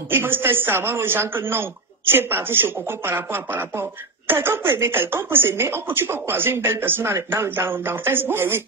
Il veut se faire savoir aux gens que non, tu es parti chez Coco par rapport. Quelqu'un peut aimer, quelqu'un peut s'aimer. Tu peux croiser une belle personne dans Facebook. Oui.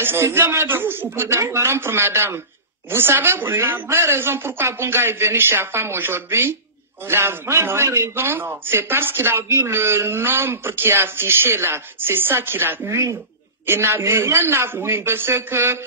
Excusez-moi de vous interrompre, madame. Vous savez, la vraie raison pourquoi Bunga est venu chez la femme aujourd'hui, la vraie raison, c'est parce qu'il a vu le nombre qui est affiché là. C'est ça qu'il a vu. Il n'avait rien à foutre de ce que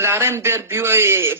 la reine Berbio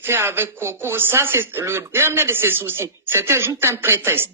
fait avec Coco. Ça, c'est le dernier de ses soucis. C'était juste un prétexte.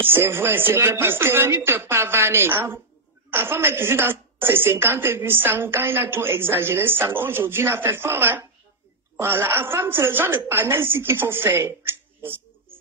C'est vrai, parce que... Il est venu te pavaner. Avant, mais toujours dans ses 50 vues 100, quand il a tout exagéré, 100, aujourd'hui, il a fait fort, hein. Voilà, à femme, c'est le genre de panel ici qu'il faut faire.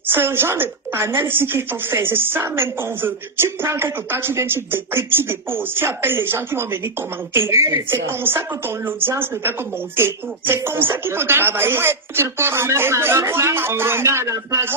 C'est le genre de panel ici qu'il faut faire. C'est ça même qu'on veut. Tu prends quelque part, tu viens, tu décryptes, tu déposes, tu appelles les gens qui vont venir commenter. C'est comme ça que ton audience ne fait que monter. C'est comme ça qu'il faut travailler. Tu peux remettre à la place.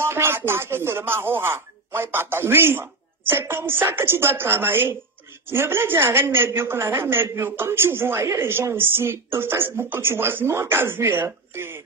Oui, c'est comme ça que tu dois travailler. Je voulais dire à la reine Mébio que la reine Mébio, comme tu vois, il y a les gens aussi, le Facebook que tu vois, nous on t'a vu, hein.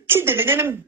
Tu devenais même,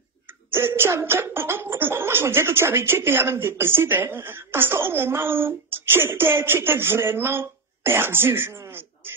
moi je me disais que tu étais même dépressive, hein. Parce qu'au moment où tu étais vraiment perdu.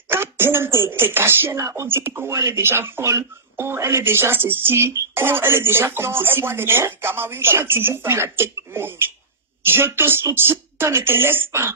Quand elle t'es cachée là, on dit qu'elle est déjà folle, elle est déjà ceci, elle est déjà comme ceci, mais tu as toujours pris la tête haute. Je te soutiens Ça ne te laisse pas.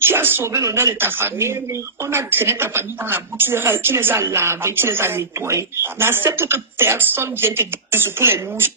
Tu as sauvé l'honneur de ta famille. On a traîné ta famille dans la boue. Tu les as lavés, tu les as nettoyés. N'accepte que personne vienne te dire, surtout les mouches.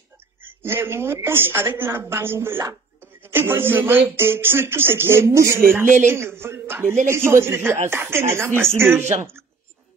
Les mouches avec la bande là. Ils veulent vraiment détruire tout ce qui est mouches, bien là. Ils ne veulent pas. Les lélés qui veulent toujours assurer sur les gens.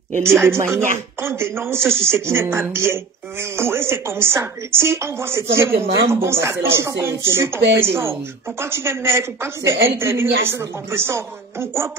Et les manias. On dénonce sur ce qui n'est pas bien. Pour eux, c'est comme ça. Si on voit ce qui est mauvais, on s'accroche, on tue compresseur. Pourquoi tu veux mettre, pourquoi tu veux intervenir sur le compresseur? Pourquoi?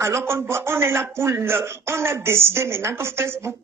Alors on est là pour on a décidé maintenant que Facebook,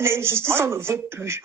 l'injustice, on ne veut plus.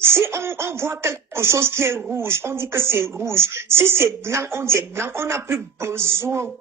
Si on voit quelque chose qui est rouge, on dit que c'est rouge. Si c'est blanc, on dit blanc. On n'a plus besoin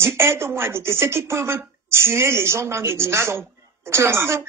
du aide-moi de ceux qui peuvent tuer les gens dans les maisons. Parce que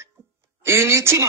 inutile.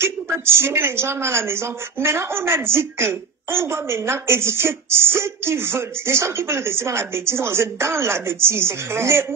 Qui peuvent tuer les gens dans la maison. Maintenant, on a dit que on doit maintenant édifier ceux qui veulent. Les gens qui veulent rester dans la bêtise, on est dans la bêtise.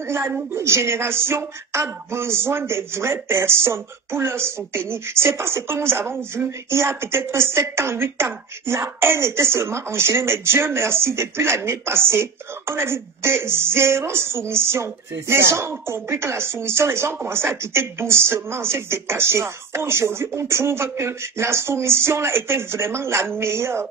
La nouvelle génération a besoin des vraies personnes pour leur soutenir. C'est pas ce que nous avons vu il y a peut-être 7 ans, 8 ans. La haine était seulement enchaînée, mais Dieu merci, depuis l'année passée, on a dit zéro soumission. Les gens ont compris que la soumission, les gens ont commencé à quitter doucement, se détacher. Aujourd'hui, on trouve que la soumission là était vraiment la meilleure.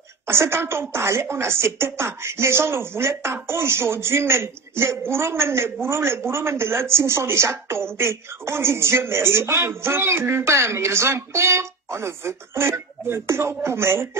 Parce que quand on parlait, on n'acceptait pas. Les gens ne voulaient pas. Aujourd'hui même, les bourreaux même de leur team sont déjà tombés. On dit Dieu merci. On ne veut plus. Ils ont peur. On ne veut plus. Ils ont pour mais.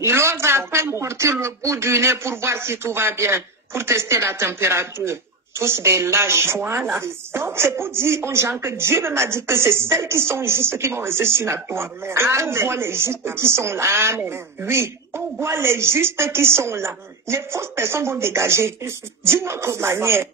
Ils osent à peine porter le bout du nez pour voir si tout va bien, pour tester la température. Tous des lâches. Voilà. Donc, c'est pour dire aux gens que Dieu même a dit que c'est celles qui sont justes qui vont rester sur la toile. Et on voit les justes qui sont là. Amen. Oui, on voit les justes qui sont là. Les fausses personnes vont dégager. D'une autre manière,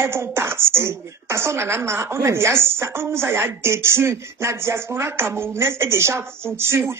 elles vont partir. Parce qu'on en a marre. On nous a détruit. La diaspora camerounaise est déjà foutue. Nous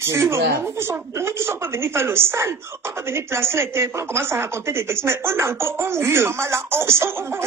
tous, on peut venir faire le sale. On peut venir placer les téléphones. On commence à raconter des bêtises. Mais on a encore honte. Oui, maman, la honte,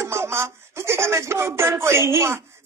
maman. Tu t'es jamais dit que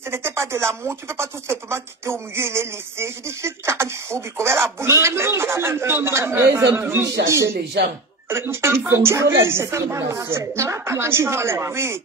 ce n'était pas de l'amour. Tu ne peux pas tout simplement quitter au milieu et les laisser. Je dis, je suis transphobe. Comment la bouche. Ils ont pu chercher les gens. Ils font trop la discrimination. Oui.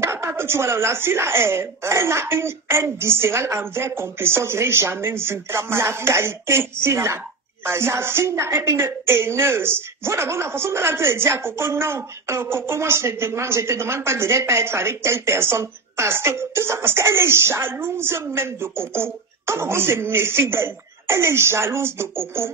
Pas que tu vois là, la fille là, elle a une haine viscérale envers compétition, je n'ai jamais vu. La qualité, c'est là. La fille là est une haineuse. Voilà, bon, la façon dont elle a dit à Coco, non, Coco, moi je te demande pas de ne pas être avec telle personne. Parce que, tout ça, parce qu'elle est jalouse même de Coco. Quand Coco se méfie d'elle, elle est jalouse de Coco.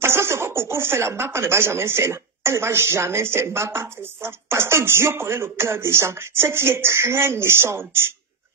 Parce que ce que Coco fait là, Mbapa ne va jamais faire là. Elle ne va jamais faire Mbapa. Parce que Dieu connaît le cœur des gens. C'est qui est très méchante.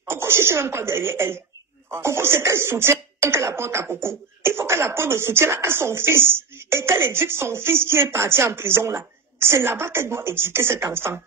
Coco cherche même quoi derrière elle. Coco, c'est quel soutien qu'elle apporte à Coco. Il faut qu'elle apporte le soutien à son fils. Et qu'elle éduque son fils qui est parti en prison là. C'est là-bas qu'elle doit éduquer cet enfant.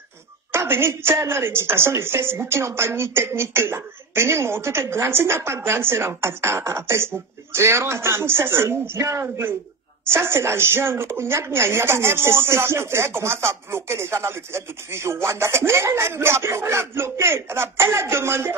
Pas venir faire leur éducation de Facebook qui n'ont pas ni tête ni queue là. Venir montrer que grande, s'il n'a pas de grande sœur à Facebook. À Facebook, ça c'est une jungle. Ça, c'est la jungle. Elle commence à bloquer les gens dans le direct de Twitch. Elle a bloqué. Elle a demandé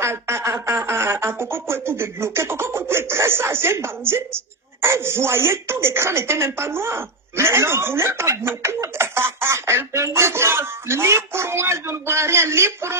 à Coco Kouetou de bloquer. Coco Kouetou est très sage, c'est une bandite. Elle voyait tout l'écran n'était même pas noir. Mais elle ne voulait pas bloquer. Elle dit, lis pour moi, je ne vois rien, lis pour moi.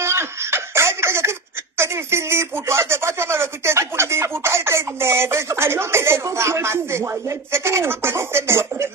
Elle dit que je suis venue ici lire pour toi. C'est quoi tu vas me recruter ici pour lire pour toi? Elle était nerveuse. Alors que Coco Kouetou voyait tout. C'est qu'elle ne m'a pas laissé m'exprimer.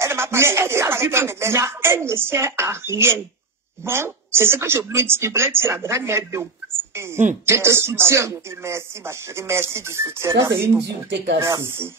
Elle ne m'a pas laissé. Mais elle a vu que la haine ne sert à rien. Bon, c'est ce que je voulais dire. Je voulais dire la dernière vidéo. Je te soutiens. Merci, ma chérie. Merci du soutien. Ça, c'est une dureté cassée. Merci.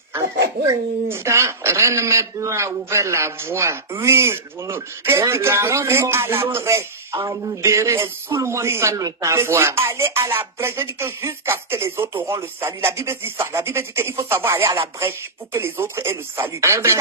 Quand Reine Medbio a ouvert la voie, oui, la Reine à la brèche. À libérer, tout le monde peut le savoir. Je suis allée à la brèche. Je dis que jusqu'à ce que les autres auront le salut. La Bible dit ça. La Bible dit qu'il faut savoir aller à la brèche pour que les autres aient le salut. Eh bien,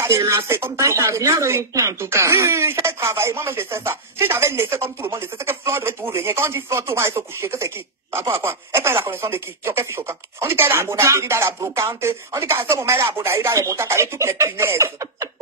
c'est comme ça, ça a bien réussi en tout cas. Oui, j'ai travaillé. Moi-même, je sais ça. Si j'avais laissé comme tout le monde, c'est que Flore devait tout régner. Quand on dit Flore, tout le monde est se coucher. Que c'est qui? Par rapport à quoi? Elle perd la connexion de qui? Joker Fichoka. On dit qu'elle a abonné dans la brocante. On dit qu'à ce moment, elle a abonné dans les montagnes avec toutes les punaises.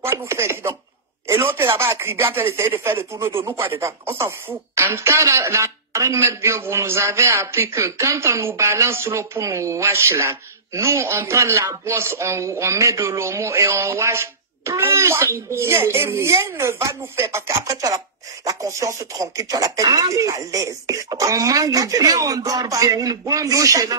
Quoi nous faire, dis donc? Et l'autre est là-bas à crier en train d'essayer de faire le tournoi de nous, quoi, dedans. On s'en fout. En tout cas, la Reine Medbio, vous nous avez appris que quand on nous balance l'eau pour nous wash là, nous, on prend la bosse, on met de l'homo et on wash Et rien ne va nous faire, parce qu'après, tu as la conscience tranquille, tu as la peine d'être à l'aise. On mange bien, on dort bien, une bonne douche, et là,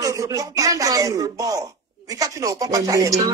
on peut bien dormir. Oui, quand tu ne réponds pas, tu as les rebords.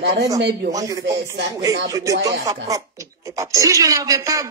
La reine m'a bien fait ça. Je te donne ça propre. Si je n'avais pas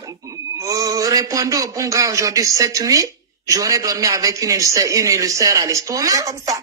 répondu au bon gars aujourd'hui, cette nuit, j'aurais dormi avec une ulcère à l'estomac. C'est comme ça.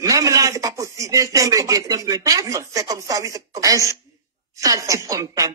Même là, c'est pas possible. C'est comme ça, oui, c'est comme ça. Un sale type comme ça.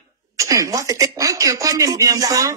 Moi, c'était. Ok, comme il ne vient pas.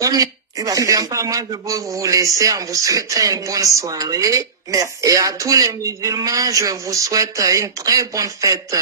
Comme il ne vient pas, moi, je veux vous laisser en vous souhaitant une bonne soirée. Merci. Et à tous les musulmans, je vous souhaite une très bonne fête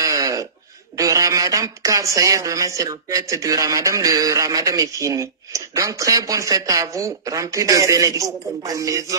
de Ramadan, car ça y est, demain c'est la fête de Ramadan. Le Ramadan est fini. Donc, très bonne fête à vous, remplie de bénédictions dans vos maisons.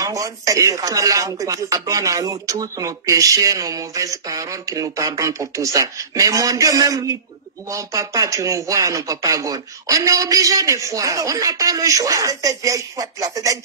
Et qu'Allah nous pardonne à nous tous nos péchés, nos mauvaises paroles, qu'il nous pardonne pour tout ça. Mais mon Dieu, même lui, mon papa, tu nous vois, non, papa God. On est obligé des fois, on n'a pas le choix. Ces vieilles chouettes là, c'est la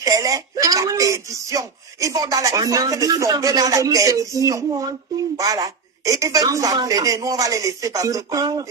perdition. Ils vont dans la, ils sont en train de tomber dans la perdition. Voilà. Et ils veulent nous entraîner, nous on va les laisser passer quoi.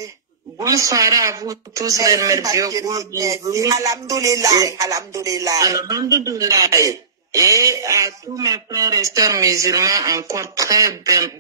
Bonne soirée à vous tous, les merveilleux. Alhamdoulilah, alhamdoulilah. Alhamdoulilah. Et à tous mes frères et sœurs musulmans, encore très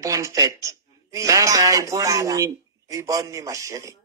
bonne fête. Oui, bye bye, bonne nuit. Oui, bonne nuit, ma chérie.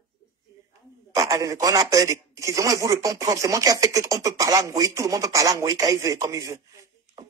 On a peur de questions. Moi, je vous réponds propre. C'est moi qui a fait qu'on peut parler en goï. Tout le monde peut parler en goï quand il veut, comme il veut.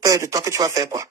Peur de toi que tu vas faire quoi?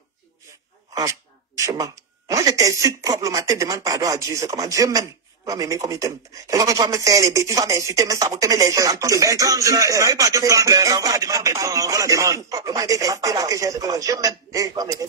Franchement. Moi, je t'insulte propre le matin, demande pardon à Dieu. C'est comment Dieu m'aime. Tu vas m'aimer comme il t'aime. C'est vrai que tu vas me faire les bêtises, tu vas m'insulter, me saboter, mais les gens dans ton je n'avais pas de problème. On va la demander. On va la demander.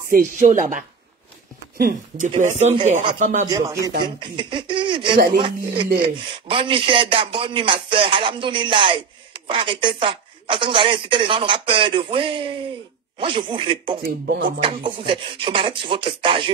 C'est chaud là-bas. Des personnes qui a femme à bloquer tant pis. Vous allez lire. Bonne nuit, chère dame, bonne nuit, ma soeur. Alhamdoulilah. Faut arrêter ça. Parce que vous allez insulter les gens, on aura peur de vous. Moi, je vous réponds. C'est bon, autant que vous êtes. Je m'arrête sur votre stage.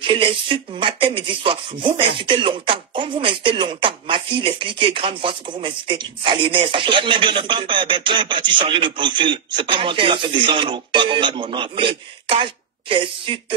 Je l'insulte matin, midi, soir. Vous m'insultez longtemps. Comme vous m'insultez longtemps, ma fille Leslie qui est grande voit ce que vous m'insultez. Ça l'énerve. Ça choque. Mais bien, ne pas faire. Bertrand est parti changer de profil. C'est pas moi qui l'a fait descendre. Pas qu'on garde mon nom après. Oui. Quand j'insulte,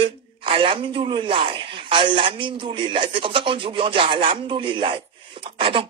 Alhamdoulilah. Alhamdoulilah. C'est comme ça qu'on dit, on dit Alhamdoulilah. Pardon.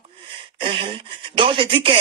Donc, je dis que,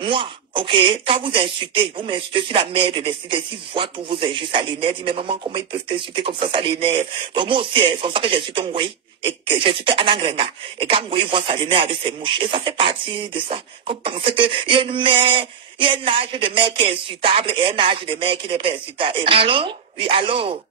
moi, ok, quand vous insultez, vous m'insultez sur la mère de Leslie. Leslie voit tous vos injures, ça l'énerve. Dit, mais maman, comment ils peuvent t'insulter comme ça l'énerve. Donc, moi aussi, c'est comme ça que j'insulte un Ngoï. Et que j'insulte Anangrenga. Et quand Ngoï voit ça l'énerve avec ses mouches. Et ça fait partie de ça. Qu'on pense qu'il y a une mère, il y a un âge de mère qui est insultable et un âge de mère qui n'est pas insultable. Et allô? Oui, allô?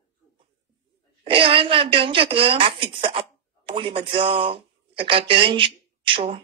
Eh, on a bien dit que... Ah, fixe, ah, oui, madame. Catherine Chaud.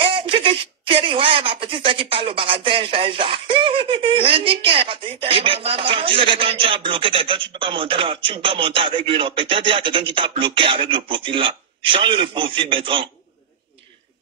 Eh, tu sais, chérie, ouais, ma petite soeur qui parle le barantin, Chaïja. Je dis que... Quand tu sais que quand tu as bloqué quelqu'un, tu ne peux pas monter là. Tu ne peux pas monter avec lui, non. Peut-être il y a quelqu'un qui t'a bloqué avec le profil là. Change le profil, Bertrand.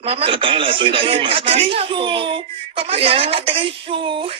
Maman, c'est quand même la solidarité masculine. Catherine Chou. Comment ça va, Catherine Chou?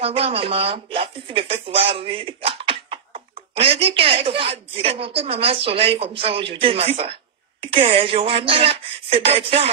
Ça va, maman. La fille qui me fait souvent rire. Je dis que... Comment que maman soleil comme ça aujourd'hui, ma soeur? Que Johanna, c'est Bertrand.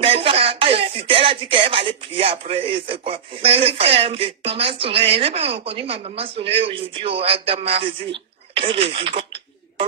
Elle a dit qu'elle va aller prier après. C'est quoi? Mais que maman soleil, elle n'a pas reconnu ma maman soleil aujourd'hui au Adama.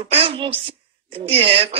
Un jour, si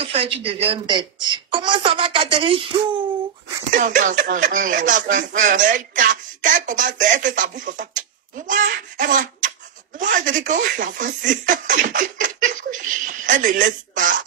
frère, tu deviens bête. Comment ça va, Catherine Chou? Ça va, ça va. Quand elle commence, elle fait sa bouche comme ça. Moi, je dis que l'enfant, si. Elle ne laisse pas.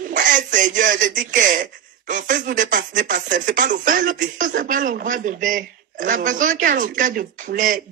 Ouais, Seigneur, je dis que le Facebook n'est pas simple. C'est pas le vrai bébé. C'est pas le vrai bébé. La personne qui a le cas de poulet,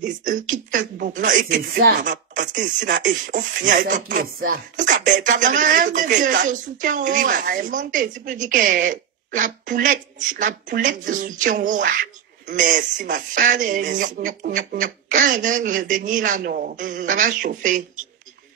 qui te fait beaucoup. Non, écoute, maman, parce que ici, là, on finit avec un peu. Parce qu'à Bertrand, je soutiens, elle monte, tu peux dire que la poulette de soutien, merci, ma fille. Pas de quand elle est le déni, là, non, ça va chauffer.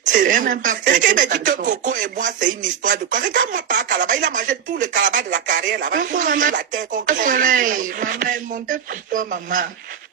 C'est même pas fait. Quelqu'un m'a dit que Coco et moi, c'est une histoire de quoi. Regarde-moi pas, Calaba. Il a mangé tout le Calaba de la carrière là-bas. Maman, la terre, maman, elle montait pour toi, maman.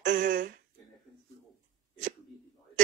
Je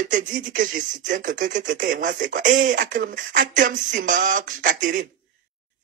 te dis que je soutiens quelqu'un et moi, c'est quoi? Eh, Atom si, Catherine.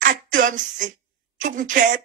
Atom si. Tu me quittes.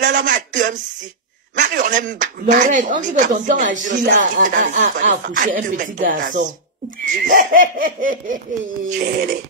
Là, Atom si. Marie, on aime. Lorette, on dit que tonton Achille a accouché un petit garçon. Chérie.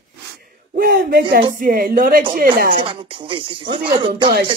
Ouais, mais t'as si, Laurette, tu es là. Tu vas nous trouver ici. On dit que tonton a chillé.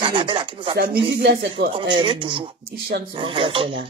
Sa musique là, c'est quoi? Toujours. Il chante souvent ça, c'est là.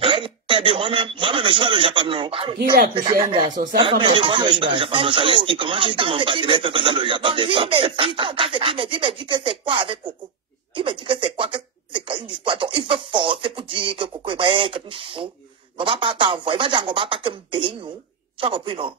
Moi-même, je suis dans le Japon, non. Qui a accouché un garçon? Sa femme a accouché un garçon. Comment tu dis mon partenaire fait dans le Japon des femmes? Il me dit que c'est quoi avec Coco? Il me dit que c'est quoi, que c'est une histoire. Donc, il veut forcer pour dire que Coco est que tu fous. On va pas t'envoyer. Il va dire qu'on va pas que me paye, nous. Tu as compris, non?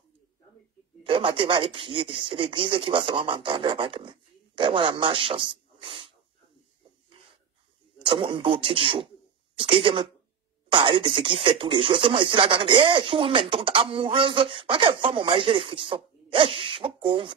Demain matin, il va aller prier. C'est l'église qui va seulement m'entendre là-bas demain. Donne-moi la malchance. C'est mon petit jour. Parce qu'il vient me parler de ce qu'il fait tous les jours. C'est moi ici là, dans le. Eh, je suis maintenant amoureuse. Moi, quelle femme, mon mari, j'ai les frictions. Eh, je me convainc.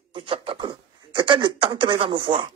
C'est quand le temps que tu vas me voir.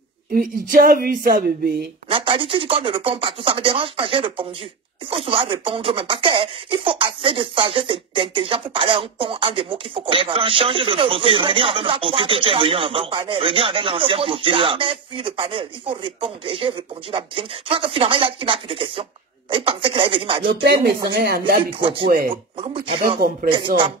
Tu as vu ça, bébé? Nathalie, tu dis qu'on ne répond pas. Tout ça me dérange pas, j'ai répondu. Il faut souvent répondre même. Parce qu'il faut assez de sagesse et d'intelligence pour parler en des mots qu'il faut comprendre. Mais quand change de profil, reviens avec le profil que tu es venu avant. Reviens avec l'ancien profil là. Il ne faut jamais fuir le panel. Il faut répondre. Et j'ai répondu là bien. Tu vois que finalement, il a dit qu'il n'a plus de questions. Il pensait qu'il allait venir m'acheter. Le père me serait en dehors du coco, avec compresseur.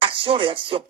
Action-réaction.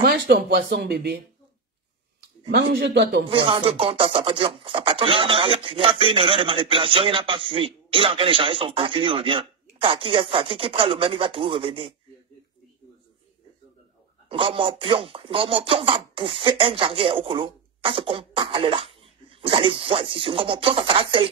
Mange ton poisson, bébé. Mange-toi ton poisson. Vous vous rendez compte à sa patronne. Non, il n'a pas fait une erreur de manipulation, il n'a pas fui. Il est en train de changer son profil, il revient. Qui est ça? Qui prend le même, il va toujours revenir. Ngomorpion va bouffer un janvier au colo. Parce qu'on parle là. Vous allez voir ici. Ngomorpion, ça sera celle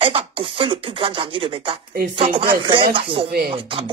elle va bouffer le plus grand janvier de Meka. Et c'est vrai, ça va chauffer.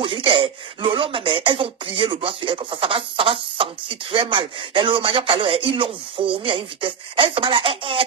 J'ai dit que Lolo même, elles ont plié le doigt sur elle comme ça. Ça va sentir très mal. Les Lolo Maniok, ils l'ont vomi à une vitesse. Elle se met là,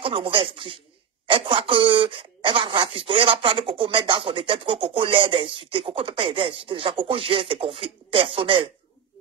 comme le mauvais esprit. Elle croit que elle va rafistoler, elle va prendre Coco, mettre dans son état pour que Coco l'aide à insulter. Coco ne peut pas aider à insulter. Déjà, Coco gère ses conflits personnels.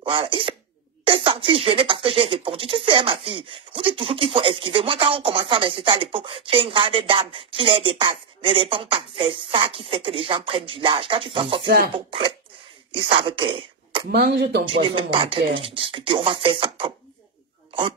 Voilà. Il s'est senti gêné parce que j'ai répondu. Tu sais, ma fille, vous dites toujours qu'il faut esquiver. Moi, quand on commençait à m'insulter à l'époque, tu es une grande dame, tu les dépasses, ne réponds pas. C'est ça qui fait que les gens prennent du large. Quand tu t'en sortir le bon prêt, ils savent que mange ton tu n'es même pas en train de discuter. On va faire ça propre. On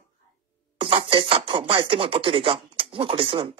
va faire ça propre. Moi, est-ce que moi, porter les gars? Vous me connaissez même.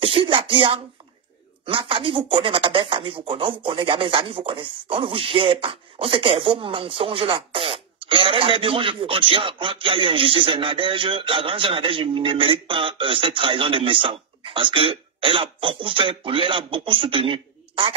Je suis de la Pian. Ma famille vous connaît, ma belle famille vous connaît. On vous connaît, mes amis vous connaissent. On ne vous gère pas. On sait que vos mensonges là. Mais la reine des bureaux, je continue à croire qu'il y a eu injustice. Nadège, la grande sœur Nadège ne mérite pas cette trahison de Messan. Parce que elle a beaucoup fait pour lui, elle a beaucoup soutenu.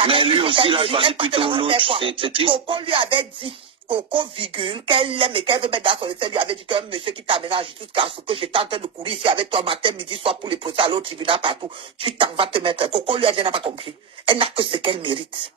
Mais lui aussi, il a choisi plutôt l'autre. C'est triste. Coco lui avait dit, Coco, virgule, qu'elle l'aime et qu'elle veut mettre dans son essai, lui avait dit qu'un monsieur qui t'amène en justice, car ce que j'étais en train de courir ici avec toi matin, midi, soir pour les procès à l'autre tribunal partout, tu t'en vas te mettre. Coco lui a dit, elle n'a pas compris. Elle n'a que ce qu'elle mérite.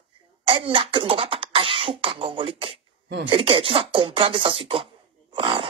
Elle n'a que, on va pas achouka ngongolique. C'est-à-dire que tu vas comprendre ça sur toi. Voilà.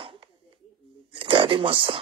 Regardez-moi ça.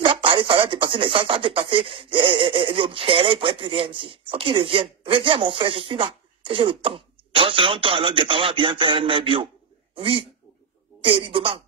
Il a parlé, ça va dépasser, ça va dépasser le chéri, il ne pourrait plus rien dire. Il faut qu'il revienne. Reviens, mon frère, je suis là. Que j'ai le temps. Donc, selon toi, alors, des parents bien faire un bio. Oui. Terriblement.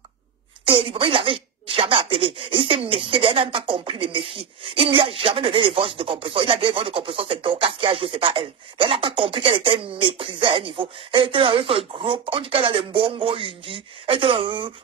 Terriblement. Il n'avait jamais appelé. Et il s'est méfié. Elle n'a même pas compris les méfis. Il ne lui a jamais donné les voices de compresseur. Il a donné les voices de compresseur, c'est Dorcas qui a joué, c'est pas elle. Elle n'a pas compris qu'elle était méprisée à un niveau. Elle était là avec son groupe. On dit qu'elle a les mbongo indi. Elle était là,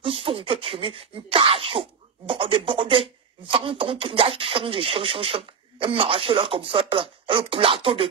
son que tu mets, une tâche. Bordé. Vends ton truc, change. Elle marche là comme ça, là. Le plateau de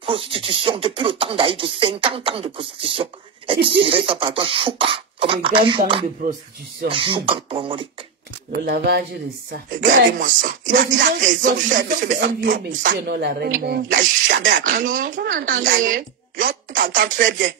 prostitution depuis le temps d'Aïe, de 50 ans de prostitution. Elle tirait ça par toi, chouka. 50 ans de prostitution. Chouka, mongolique. Le lavage de ça. Regardez-moi ça. Il a raison, cher monsieur, mais ça propre ça. Non, la reine. Il n'a jamais appris. Alors, vous m'entendez? Je t'entends très bien.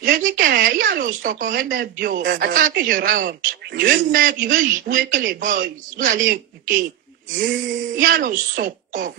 Je dis qu'il y a le socorro de bio. Attends que je rentre. Je veux jouer que les boys. Vous allez écouter. Il y a le socorro.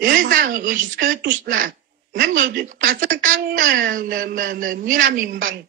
Je vais enregistrer tout cela. Même parce que quand Mila Mimbang,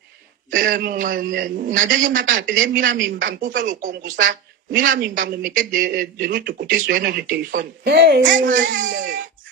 Nadège m'a pas appelé Mila Mimbang pour faire le Congo ça. Mila Mimbang me mettait de l'autre côté sur un autre téléphone. Hey!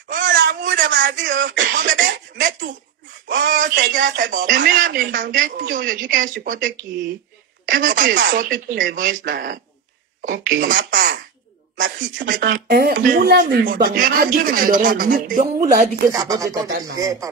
Oh, l'amour de ma vie. Mon bébé, mets tout. Oh, Seigneur, c'est bon. Et Mila Mimbang, aujourd'hui qu'elle supporte qui? Elle veut que je sorte tous les voices là. Ok. Non, ma fille, tu mets... Moula Mimbang a dit que donc Moula a dit que c'est pas Tata.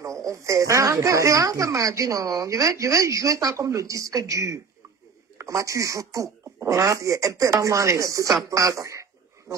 On fait ça. Je vais jouer ça comme le disque dur. Maman, tu joues tout. Voilà. Un peu. Comment ça passe?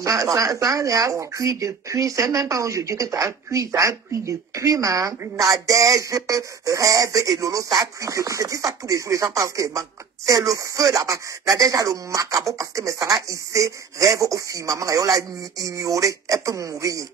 Ça a cuit depuis, c'est même pas aujourd'hui que ça a cuit depuis, man. Nadège, Rêve et Lolo, ça a cuit depuis. Je dis ça tous les jours, les gens pensent qu'il manque. C'est le feu là-bas. Nadège a le macabre parce que mes Sarah, il sait Rêve au film, maman, et on l'a ignoré. Elle peut mourir.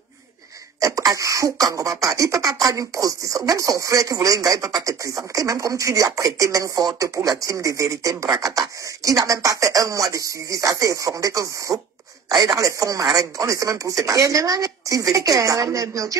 Elle peut il peut pas prendre une prostitution. Même son frère qui voulait une gars, il peut pas te présenter. Même comme tu lui as prêté main forte pour la team de vérité Bracata, qui n'a même pas fait 1 mois de suivi, ça s'est effondré que vous. Aller dans les fonds marins. On ne sait même plus c'est passé. Tu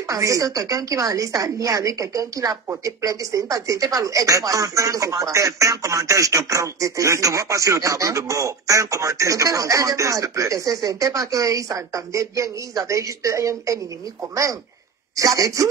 pensais que quelqu'un qui va aller s'allier avec quelqu'un qui l'a porté plainte, c'était pas le aide-moi. Fais un commentaire, je te prends. Je te vois pas sur le tableau de bord. Fais un commentaire, je te prends un commentaire, s'il te plaît. C'était pas qu'ils s'entendaient bien, ils avaient juste un ennemi commun. J'avais dit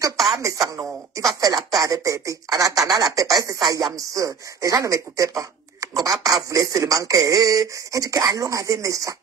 que par mes sangs, non, il va faire la paix avec Pépé. En attendant la paix, parce que c'est sa yamse. Les gens ne m'écoutaient pas. Comment pas voulait seulement que, elle dit que allons avec mes sangs.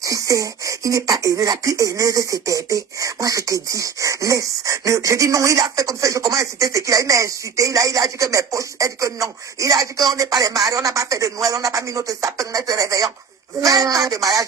Tu sais, il n'est pas haineux, la plus haineuse c'est Pépé. Moi je te dis, laisse. Je dis non, il a fait comme ça, je commence à insulter ce qu'il a, il m'a insulté, il a dit que mes poches, elle dit que non. Il a dit qu'on n'est pas les maris, on n'a pas fait de Noël, on n'a pas mis notre sapin, notre réveillon. 20 ans de mariage,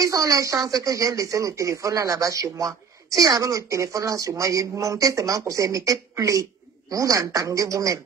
ils ont la chance que j'ai laissé le téléphone là-bas chez moi. Si j'avais le téléphone là sur moi, j'ai monté seulement pour ça, mettez play. Vous entendez vous-même.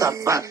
Ça pack.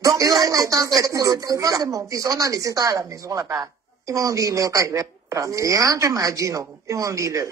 Donc, ils ont la chance que le téléphone de mon fils, on a laissé ça à la maison là-bas. Ils vont dire le quand il va rentrer. Tu m'as dit non. Ils vont dire le.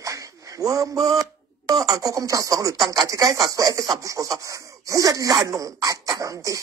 Encore comme tu as souvent le temps, quand elle s'assoit, elle fait sa bouche comme ça. Vous êtes là, non? Attendez.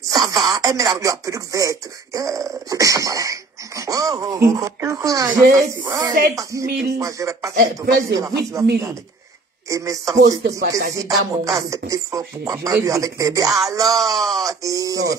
Ça va, elle met la perruque verte. J'ai 7000, presque 8000 posts partagés dans mon groupe. Pourquoi pas lui avec bébé? Alors,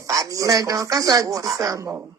famille. Mais donc, quand ça dit ça, non.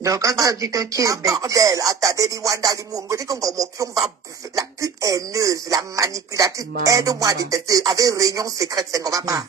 Donc, quand ça dit que tu es bête. Bordel, attendez, Wanda Limoun, on dit qu'on va bouffer. La plus haineuse, la manipulatrice, aide-moi à détester. Avec réunion secrète, c'est qu'on va pas.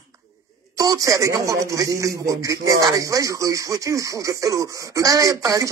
Toutes ces réunions vont nous trouver sur Facebook. Je rejoue, tu joues, je fais le elle est partie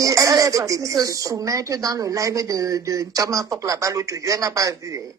se soumettre dans le live de Chama Fok là-bas l'autre jour. Elle n'a pas vu.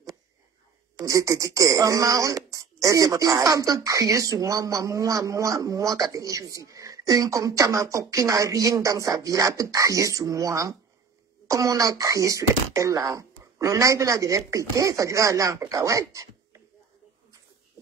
Je te dis que... Une femme peut crier sur moi, quand elle est aussi. Une comme Chama Fok qui n'a rien dans sa vie, là, peut crier sur moi. Comme on a crié sur elle là. Le live là devait péter, ça devait aller en cacahuète.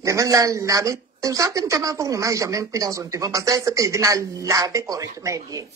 Devait la laver. C'est pour ça que Chama Fok ne m'a jamais pris dans son téléphone, parce que c'est que je vais la laver correctement bien.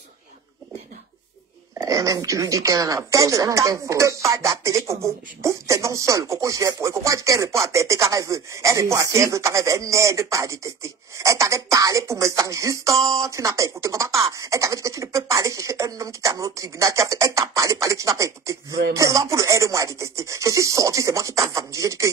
Même tu lui dis qu'elle a la force. Elle ne pas d'appeler Coco. Bouffe tes noms seuls. Coco, je pour Coco a dit qu'elle répond à Pépé quand elle veut. Elle répond à qui elle veut quand elle veut. Elle n'aide pas à détester. Elle t'avait parlé pour me sentir juste quand tu n'as pas écouté. Comment pas? Elle t'avait dit que tu ne peux pas aller chercher un homme qui t'a amené au tribunal. Elle t'a parlé, tu n'as pas écouté. Seulement pour le aide-moi à détester. Je suis sortie, c'est moi qui t'a vendu. J'ai dit que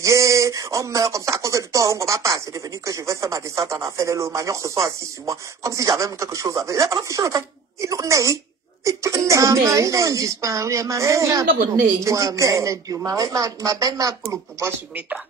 on meurt comme ça à cause de toi. On va pas. C'est devenu que je vais faire ma descente en affaire. Le manion se sont assis sur moi. Comme si j'avais même quelque chose avec. Elle a fiché le temps. Ils l'ont né. Ils ont disparu. Ma belle-mère pour le pouvoir sur Meta.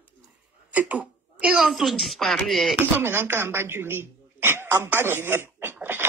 C'est tout. Ils ont tous disparu. Ils sont maintenant qu'en bas du lit. En bas du lit.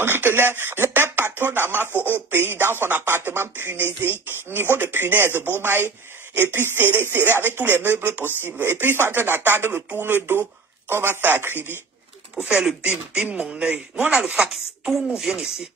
On dit que le patron d'Amaf au pays, dans son appartement punaiséique, niveau de punaise, Beaumaï, et puis serré avec tous les meubles possibles. Et puis ils sont en train d'attendre le tourne d'eau qu'on va faire à Kribi pour faire le bim mon œil. Nous on a le fax. Tout nous vient ici.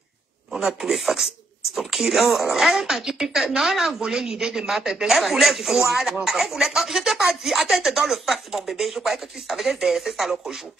On a tous les fax. Donc, elle a volé l'idée de ma bébé. Elle voulait, je t'ai pas dit, attends, t'es dans le fax, mon bébé, je croyais que tu savais, j'ai versé ça l'autre jour.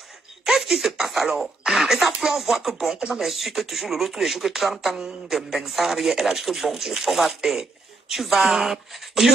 Qu'est-ce qui se passe alors? Et ça, Flore voit que bon, comme on m'insulte toujours le lot tous les jours, que 30 ans de Mbensa, elle a dit que bon, tu sais ce qu'on va faire. Tu vas créer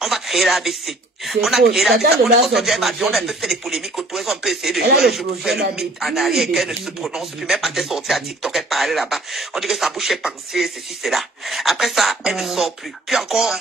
on va créer l'ABC. On a créé l'ABC. On a un peu fait des polémiques autour. On peut essayer de jouer. Je peux faire le mythe en arrière qu'elle ne se prononce plus. Même quand elle est sortie à TikTok, elle parlait là-bas. On dit que sa bouche est pensée, ceci, cela. Après ça, elle ne sort plus. Puis encore,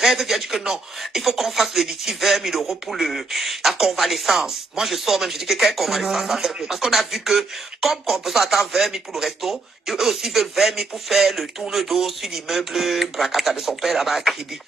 Rêve vient dire que non, il faut qu'on fasse le litige 20 000 € pour la convalescence. Moi, je sors même, je dis que quelle convalescence à faire? Parce qu'on a vu que, comme on peut attendre 20 000 pour le resto, eux aussi veulent 20 000 pour faire le tourne d'eau sur l'immeuble Bracata de son père là-bas à Kribi.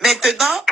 Maintenant,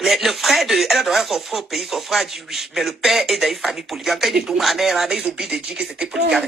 Le frère elle a donné son frère au pays, son frère a dit oui, mais le père est dans une famille polygame. Quand il dit tout ma mère, ils oublient de dire que c'était polygame.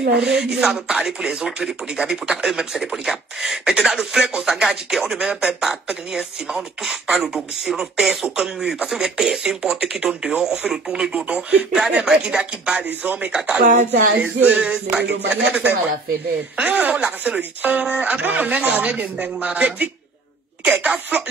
Ils savent parler pour les autres des polygamies, pourtant eux-mêmes c'est des polygames. Maintenant, le frère consanguin a dit qu'on ne met même pas ni un ciment, on ne touche pas le domicile, on ne perce aucun mur, parce que les perces, c'est une porte qui donne dehors, on fait le tour de dodon. Là, des Magida qui bat les hommes et Tata, les œufs, spaghetti. Ils ont lancé le litige. Après, on met dans les Mbengma. Quelqu'un Flore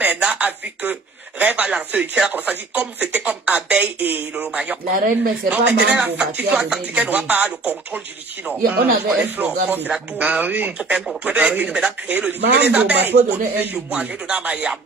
maintenant a vu que Rêve a lancé le tir comme ça, dit comme c'était comme Abeille et Lolo Magnon. La reine, mais c'est pas maintenant Mambo la qui a donné tactique n'aura pas le contrôle du litige, non. On avait un programme c'est la tour. Bah oui. Maintenant créer le litige. Mambo Les m'a abeilles, pas donné un moi, j'ai donné à Mayam.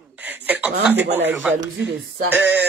C'est comme ça, Mambo c'est bon. la jalousie de ça.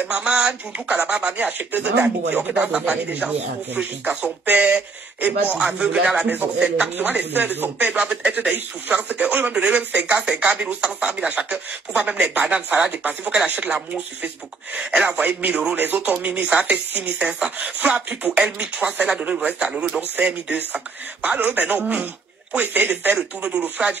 Maman, Doudou Kalaba, mamie a acheté d'amitié. On fait dans sa famille, les gens souffrent jusqu'à son père. Et bon, aveugle dans la maison, 7 ans. Souvent, les sœurs de son père doivent être dans une souffrance. On lui même donné même 50 000 ou 100 000 à chacun pour voir même les bananes, ça l'a dépassé. Il faut qu'elle achète l'amour sur Facebook. Elle a envoyé 1 000 €. Les autres ont mis 1000, ça a fait 6 500. Flo a pris pour elle 1 300. Elle a donné le reste à l'euro, donc 5 200. Bah, l'euro, maintenant, au pays. Pour essayer de faire le tour de l'offrage,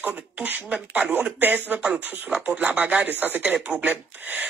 qu'on ne touche même pas on ne pèse même pas le trou sous la porte. La bagarre de ça, c'était les problèmes.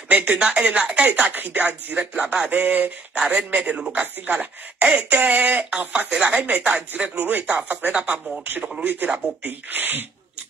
Maintenant, elle est là, quand elle était accridée en direct là-bas avec la reine mère de Lolo Kassinga là, elle était en face, la reine mère était en direct, Lolo était en face, mais elle n'a pas montré, donc Lolo était là-bas au pays.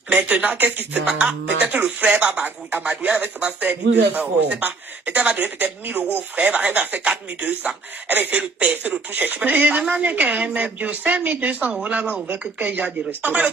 Maintenant, qu'est-ce qui se passe? Ah, peut-être le frère va Amadou, elle avait seulement 5 200 €, je sais pas. Peut-être elle va donner peut-être 1 000 € au frère, elle va faire 4 200. Elle va essayer de percer le tout, chercher. Mais je demande qu'elle met 5 200 € là-bas ouvert que qu'il y a des restaurants. Le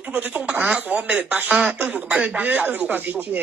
tour de dos, on va souvent mettre les bâches.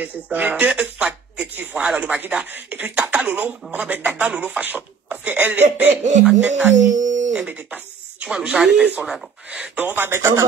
C'est ça. Les 2 spaghettis, voilà, le Magida. Et puis Tata Lolo, on va mettre Tata Lolo fashion. Parce qu'elle est belle, elle me dépasse. Tu vois le genre de personnes là, non? Donc on va mettre Tata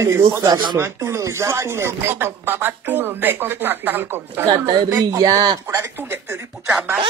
Lolo fashion. Tout le make-up comme ça. Kataria. Avec tous les perruques pour ta marche.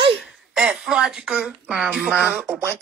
Flo a dit que, au moins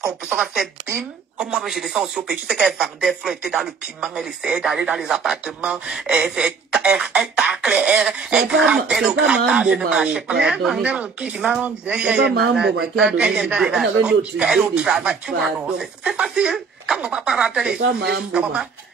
qu'on peut faire bim. Comme moi, je descends aussi au pays. Tu sais qu'elle vendait, Flo était dans le piment, elle essayait d'aller dans les appartements, elle taclait, elle grattait le grattage, elle ne marchait pas. Elle vendait le piment, on disait C'est pas Mambo qui a donné l'idée. On avait l'autre idée. Elle au travail, tu vois, non, c'est facile. Quand on va pas rentrer les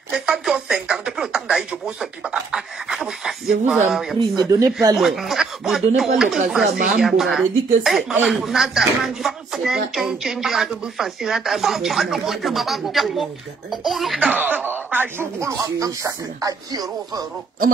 les femmes qui ont 5 ans, depuis le temps d'aller, je bosse, puis je vous en prie, ne donnez pas l'occasion à Mambo. On a dit que c'est elle. On m'a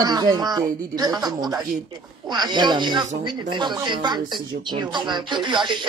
déjà interdit de mettre mon pied dans la maison, dans la chambre si je continue. Mais voici.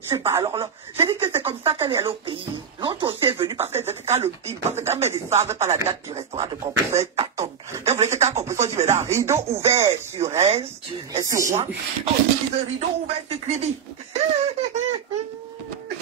Je sais pas, alors là, j'ai dit que c'est comme ça qu'elle est allée au pays. L'autre aussi est venue parce qu'elle disait que quand le bim, parce que quand elle ne savait pas la date du restaurant de Compresseur, elle tâtonne. Elle voulait que quand Compresseur dit, mais là, rideau ouvert sur Reims et sur Rouen, on dit rideau ouvert sur Kribi.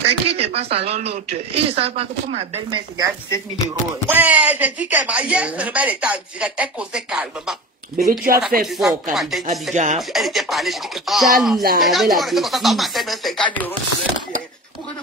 C'est qui te passe alors l'autre? Ils ne savent pas que pour ma belle-mère, c'est 17 000 €. Ouais, j'ai dit qu'elle m'a hier, elle était en direct, elle causait calmement. Bébé, tu as fait fort, Adija. Elle était parlée, j'ai dit que... Tu as lavé la bêtise.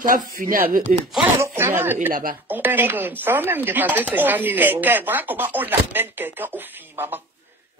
Tu as fini avec eux. Tu as fini avec eux là-bas. Ça va même dépasser 50 000 €. Voilà comment on amène quelqu'un aux filles, maman.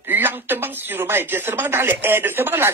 Lentement, sûrement, et bien seulement dans les aides. C'est vraiment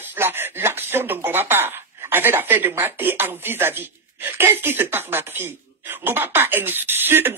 l'action de Ngomapa avec l'affaire de Maté en vis-à-vis. Qu'est-ce qui se passe, ma fille? Ngomapa insulte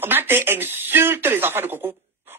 les enfants de Coco.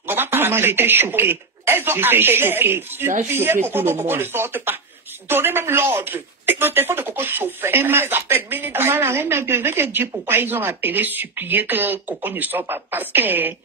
Moi, j'étais choquée. Elles ont appelé, supplié pour que Coco ne sorte pas. Donnez même l'ordre. Le téléphone de Coco chauffait. Elle les appelle voilà, même je vais te dire pourquoi ils ont appelé, supplié que Coco ne sorte pas. Parce que,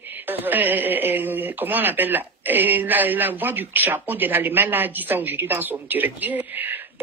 comment on appelle la voix du chapeau de l'Allemagne a dit ça aujourd'hui dans son direct.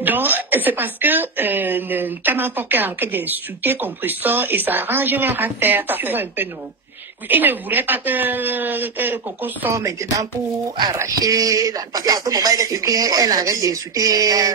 Donc, c'est parce que Tama Fokke a en train d'insulter Compresseur et ça arrange leur affaire. Tu vois un peu, non? Il ne voulait pas que Coco sorte maintenant pour arracher la pièce et qu'elle arrête d'insulter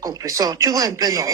Compresseur. Tu vois un peu, non?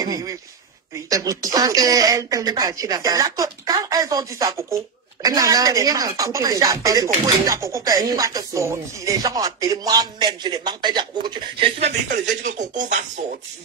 C'est pour ça qu'elle est partie là-bas. C'est là que, quand elles ont dit ça à Coco, elle n'a rien à foutre j'ai appelé Coco, j'ai dit à Coco qu'elle va te sortir. Les gens ont appelé moi-même, je les manque pas dit à Coco. Je suis même venu que le jeu dit que Coco va sortir.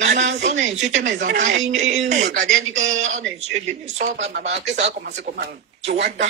Maman, on a insulté mes enfants. Ils me regardaient, ils disent qu'on ne sort pas, maman. Que ça a commencé comment? Joanda.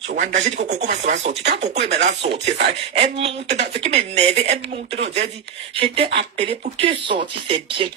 J'ai dit que Coco va sortir. Quand Coco est maintenant sorti, elle monte dans, ce qui m'énervait, elle monte dans, j'ai dit, j'étais appelée pour tu es sorti, c'est bien.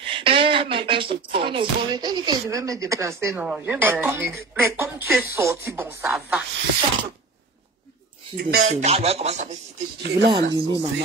Ma personne, je vais me déplacer, non. Mais comme tu es sorti, bon, ça va. Je voulais allumer, maman.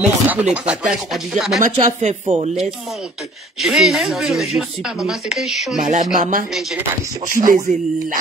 Merci pour les partages. Maman, tu as fait fort. Laisse. Je suis plus malade. Maman, tu les es là.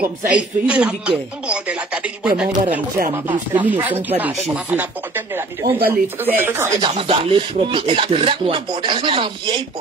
Comme ça, ils ont dit que on va rentrer en brise. Que nous ne sommes pas des chez eux. On va les faire dans les propres territoires.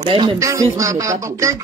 Même Facebook n'est pas pour eux.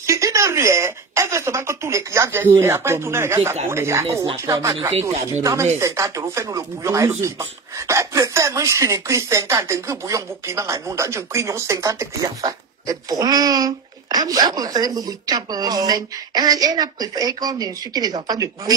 C'est une rue, elle veut seulement que tous les clients viennent et après tourner les gars à la communauté camerounaise, 50 €, fais-nous le bouillon avec le piment. Elle préfère moi je suis une cuisse 50, un bouillon au piment à nous, dans une cuisse 50 clients, ça. Elle a préféré qu'on insulte les enfants de Coco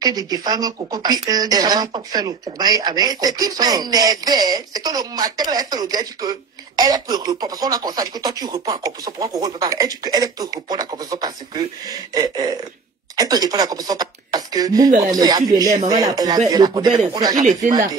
que de défendre Coco parce que des enfants peuvent faire le travail avec Coco. Ce qui m'énervait, c'est que le matin, elle fait le gars, elle dit que elle peut répondre, parce qu'on a constaté que toi tu réponds à composition, pourquoi Coco ne peut pas? Elle dit qu'elle peut répondre à composition parce que elle peut répondre à composition parce que le poubelle, il était là.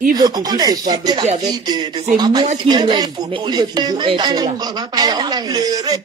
Il veut toujours se fabriquer avec. C'est moi qui rêve, mais il veut toujours être là. Elle a pleuré,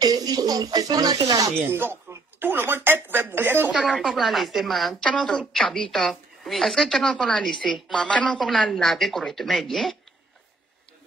tout le monde, elle pouvait mourir. Est-ce que tu vas encore la laisser, man? Tu vas encore Chabita? Est-ce que tu vas encore la laisser? Tu vas encore la laver correctement, bien?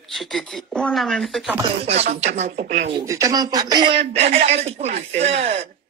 Je te dis. On a même fait comme ça, tu vas encore la haut. Tu vas encore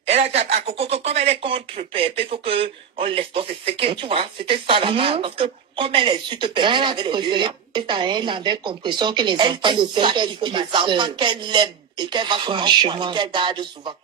elle a dit à Coco que comme elle est contre Pépé, il faut qu'on laisse dans ses séquelles, tu vois. C'était ça là-bas. Parce que comme elle est sur Pépé, elle avait les yeux. Elle avait compris que les enfants de celle qu'elle dit les enfants qu'elle aime et qu'elle va souvent, qu'elle garde souvent.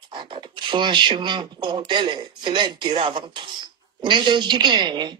Franchement. Bon, c'est l'intérêt avant tout. Mais je dis que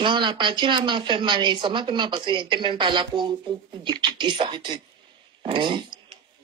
non, la partie là m'a fait mal. Ça m'a fait mal parce qu'elle n'était même pas là pour décrypter ça.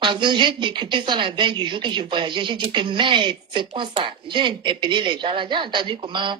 Parce que j'ai décrypté ça la veille du jour que je voyageais. J'ai dit que, mais c'est quoi ça? J'ai interpellé les gens là. J'ai entendu comment,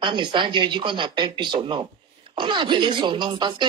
par message, j'ai dit qu'on n'appelle plus son nom. On a appelé son nom parce qu'il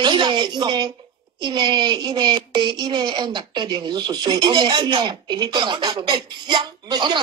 il est un acteur des réseaux sociaux. On appelle Pian. Monsieur,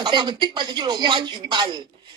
moi j'ai dit le roi du mal.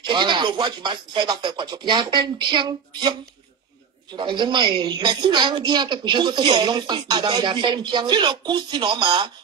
J'ai dit même le roi du mal, ça va faire quoi? Il appelle Pian. Moi, il y a quelque chose que son nom passe dedans. Il appelle Pian. Sur le coup, sinon,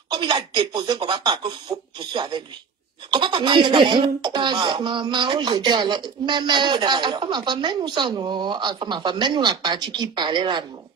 comme il a déposé qu'on va pas que je suis avec lui. Comment pas parler d'abord? Maman, je dis alors. Mais, à ma femme, même nous ça, non. À ma femme, même nous la partie qui parlait là, non.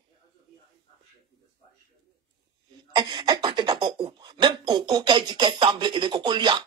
Elle partait d'abord où? Même Coco, quand elle dit qu'elle semble aimer, Coco lui a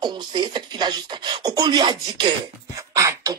conseillé cette fille-là jusqu'à. Coco lui a dit que, pardon.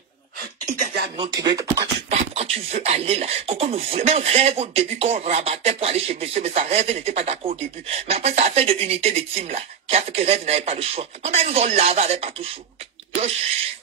Il t'a dit, ah non, pourquoi tu pars, pourquoi tu veux aller là? Coco ne voulait, même rêve au début qu'on rabattait pour aller chez monsieur, mais sa rêve n'était pas d'accord au début. Mais après, ça a fait de unité des teams là, qui a fait que rêve n'avait pas le choix. Maman, ils nous ont lavé avec pas tout chaud. Yosh.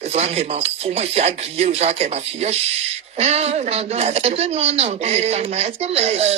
Les gens qui m'en foutent, moi, ici, à griller le genre qui est ma fille. Yosh. Est-ce que nous, on a encore les femmes? Est-ce que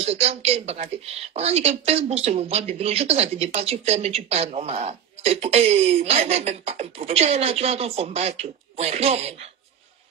quelqu'un qui est baraté? On a dit que Facebook, c'est le boîte de vélo. Le jour que ça te dépasse, tu fermes et tu pars, non, ma. C'est tout. Et moi, il n'y a même pas un problème. Tu es là, tu vas t'en combattre.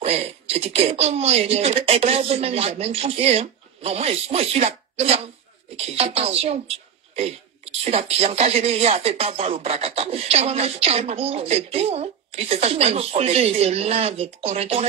Ouais, j'ai dit que. Comme moi, il est même jamais touché, hein. Non, moi, je suis la pire. Attention. Je suis la pire. Quand je n'ai rien à faire, pas voir le bracata. C'est tout, hein. Oui, c'est ça, je me se lave correctement,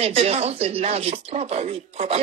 on se lave. Propre, oui. Propre.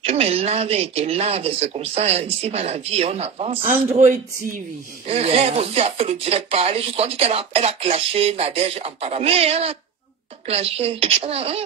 Tu me laves et te laves, c'est comme ça. Ici, va la vie, on avance. Android TV. Rêve aussi a fait le direct parler. Je crois qu'elle a clashé Nadège en parabole. Oui, elle a clashé.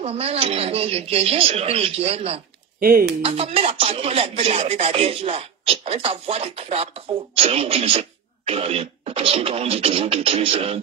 Maman, elle a parlé aujourd'hui. J'ai écouté le direct là. Enfin, mais la parole, elle a fait la Nadège là. Avec sa voix de crapaud. C'est un mot qui ne sert à rien. Parce que quand on dit toujours que tu es, c'est un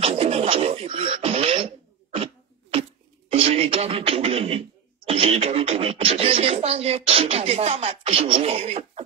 truc commun, tu vois. Mais, le véritable problème, c'est que je vois,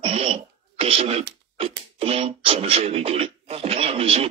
moi, personnellement, ça me fait rigoler. Dans la mesure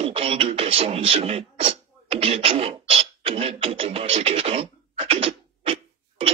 où quand deux personnes se mettent, ou bien toi, se mettent pour combattre quelqu'un, tout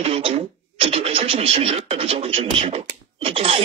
d'un coup, est-ce que tu me suis? J'ai l'impression que tu ne me suis pas. Non, parce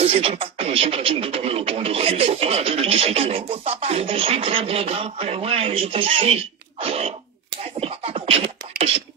que si tu ne me suis pas, tu ne peux pas me répondre comme il faut. On a fait de discuter, non? Je te suis très bien, grand frère. Ouais, je te suis.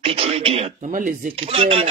Très bien. Maman, les écouteurs là.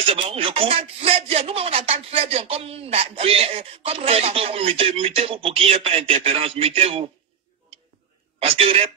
c'est bon, je coupe. On entend très bien, nous on entend très bien, comme Mutez-vous pour qu'il n'y ait pas d'interférence, mutez-vous. Parce que Rêve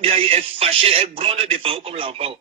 bien est fâché, elle gronde des FAO comme l'enfant.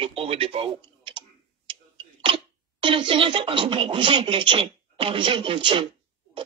Le pauvre des FAO. C'est pas trop bon, vous êtes intellectuel.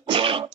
Voilà.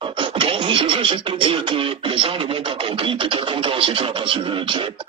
Donc, je veux juste te dire que les gens ne m'ont pas compris, peut-être comme toi aussi tu n'as pas suivi le direct.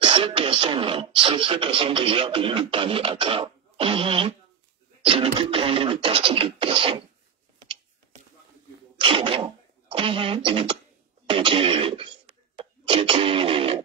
Cette personne-là, cette personne que j'ai appelée le panier à table, je ne peux prendre le parti de personne. Tu comprends?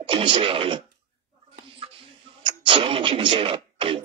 Qui ne sert à rien. C'est un mot qui ne sert à rien.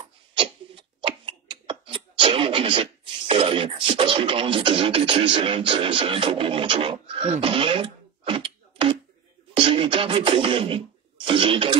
C'est un mot qui ne sert à rien. Parce que quand on dit que j'ai été tué, c'est un truc au mot, tu vois. Mais, le véritable problème, c'est quoi?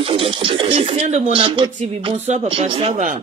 Christian de Monaco TV, bonsoir papa, ça va?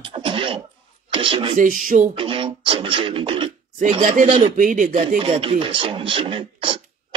C'est chaud. C'est gâté dans le pays des gâtés.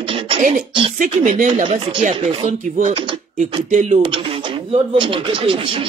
Et ce qui m'énerve là-bas, c'est qu'il n'y a personne qui veut écouter l'autre. L'autre veut montrer que je suis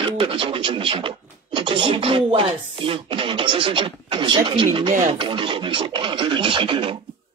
plus ouas. Ça qui m'énerve.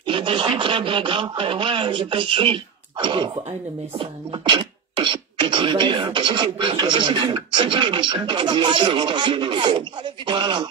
Je te suis très bien, grand frère. Ouais, je te suis. Il faut un message. Voilà.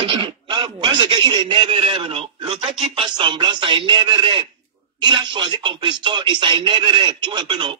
Le problème, c'est qu'il énerve Rêve, non? Le fait qu'il fasse semblant, ça énerve Rêve. Il a choisi Compestor et ça énerve Rêve. Tu vois un peu, non?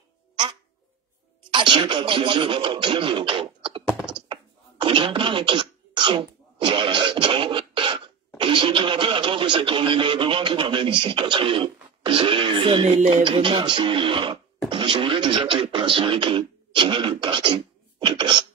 Je ne vais pas bien me répondre. J'entends les questions. Voilà. Donc, et je te rappelle à toi que c'est ton énervement qui m'amène ici. Parce que j'ai... Son énervement. Mais je voulais déjà te rassurer que je n'ai le parti de personne.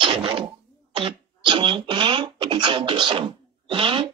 Comment? De 30 personnes. Mais,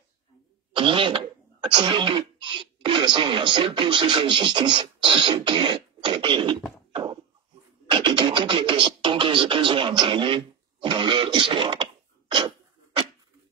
si les personnes-là, si elles peuvent se faire justice, c'est bien. Et pour toutes les personnes qu'elles ont entraînées dans leur histoire.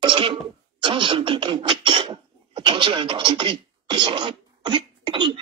Parce que, quand je t'écoute, toi tu as un parti pris, n'est-ce pas?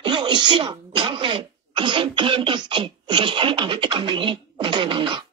Non, ici, là, grand frère, je fais plein de ski. Je suis avec Amélie Delanga.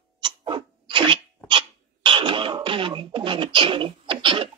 Voilà.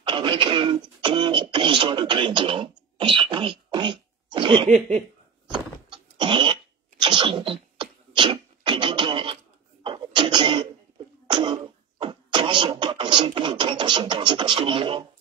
Avec elle pour l'histoire de plainte, non? Oui. Voilà. Moi, je ne peux pas te dire que prends son parti ou ne prends pas son parti, parce que moi,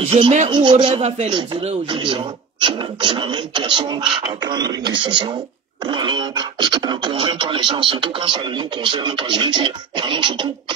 je mets où Aurel va faire le direct aujourd'hui. Je n'amène personne à prendre une décision, ou alors je ne convainc pas les gens, surtout quand ça ne nous concerne pas. Je vais dire, dans notre groupe.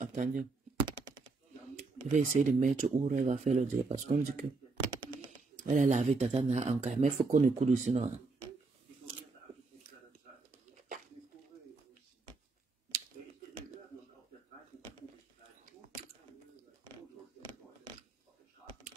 Attendez. Je vais essayer de mettre où Aurel va faire le direct, parce qu'on dit que elle a lavé Tatana en cas, mais il faut qu'on écoute sinon.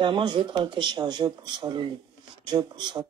Moi, je vais prendre que chargeur pour ça, le chargeur pour ça.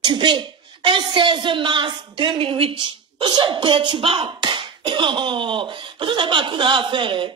Tubé, un 16 mars 2008. Monsieur Bertuba. Parce que ça n'a pas tout à faire.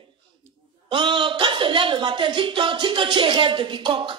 Hein. Quand tu te lèves le matin, dis que tu es Rêve de Bicoque.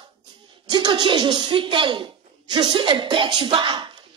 Dis que tu es je suis tel. Je suis un Bertuba.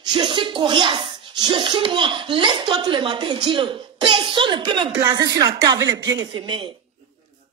Je suis coriace. Je suis moi. Lève-toi tous les matins et dis-le. Personne ne peut me blaser sur la terre avec les biens éphémères.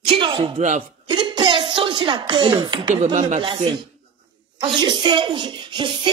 C'est grave. Je dis personne sur la terre. Elle insulte vraiment Maxime. Parce que je sais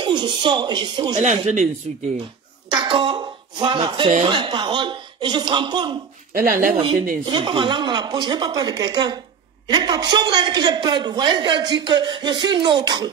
où je sors et je sais où je vais. Elle est en train d'insulter. D'accord. Voilà. Elle prend les paroles et je framponne. Elle enlève en train d'insulter. Je n'ai pas ma langue dans la poche. Je n'ai pas peur de quelqu'un. Je n'ai pas. Si on vous a dit que j'ai peur de vous, elle doit dire que je suis une autre. Que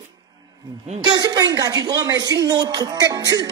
je ne suis pas une gadidora, mais je suis une autre. Tête-tu.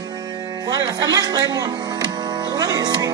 Voilà. Ça marche pas moi. Voilà, je suis.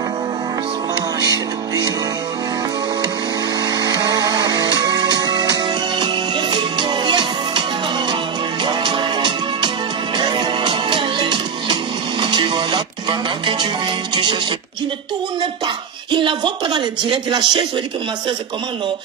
Je ne tourne pas. Il ne la voit pas dans les directs. La chaise, je dis que ma soeur, c'est comment non?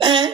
Hein?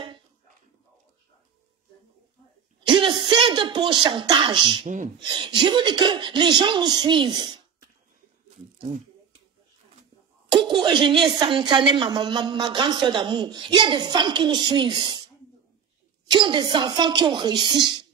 Je ne cède pas au chantage. Je vous dis que les gens nous suivent. Coucou Eugénie et Santané, ma grande soeur d'amour. Il y a des femmes qui nous suivent. Qui ont des enfants qui ont réussi.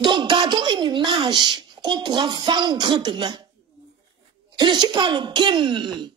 Donc gardons une image qu'on pourra vendre demain. Je ne suis pas le game.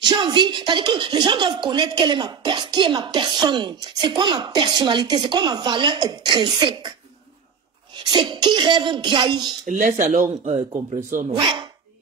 J'ai envie, c'est-à-dire que les gens doivent connaître qui est ma personne. C'est quoi ma personnalité, c'est quoi ma valeur intrinsèque. C'est qui rêve Biaï. Laisse alors compresseur. Ouais,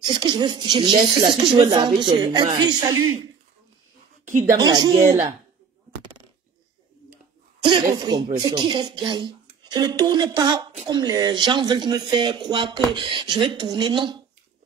c'est ce que je veux. Laisse la tu veux laver ton image. Salut. Qui dans Bonjour. la guerre là? Vous avez compris, c'est qui rêve Biaï. Je ne tourne pas comme les gens veulent me faire croire que je vais tourner. Non.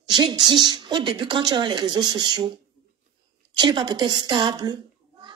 J'ai dit au début, quand tu es dans les réseaux sociaux, tu n'es pas peut-être stable,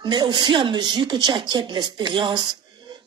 mais au fur et à mesure que tu acquiers de l'expérience,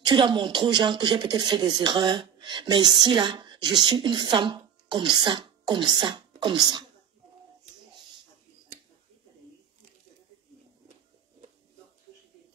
tu dois montrer aux gens que j'ai peut-être fait des erreurs. Mais ici, là, je suis une femme comme ça, comme ça, comme ça.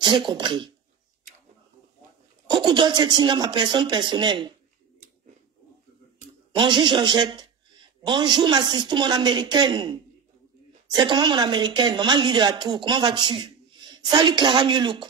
J'ai compris. Coucou d'autres, c'est Tina, ma personne personnelle. Bonjour Georgette. Bonjour ma sister, mon américaine. C'est comment mon américaine? Maman lit de la tour, comment vas-tu? Salut Clara Newlook.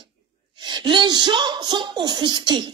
Les gens sont offusqués.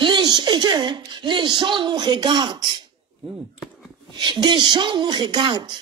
Les gens nous regardent. Des gens nous regardent.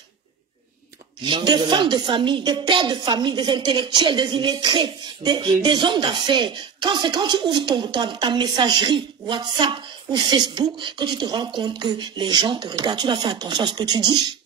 Des femmes de famille, des pères de famille, des intellectuels, des illettrés, des hommes d'affaires. C'est quand tu ouvres ta messagerie WhatsApp ou Facebook que tu te rends compte que les gens te regardent. Tu dois faire attention à ce que tu dis.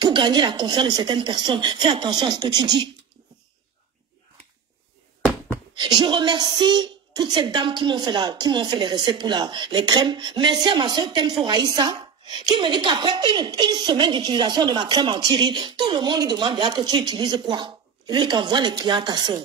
Pour gagner la confiance de certaines personnes, fais attention à ce que tu dis. Je remercie toutes ces dames qui m'ont fait les recettes pour les crèmes. Merci à ma soeur Tenfo Raïssa, qui me dit qu'après une semaine d'utilisation de ma crème anti-rides, tout le monde lui demande déjà que tu utilises quoi. Et lui, qu'envoie les clients à ta soeur.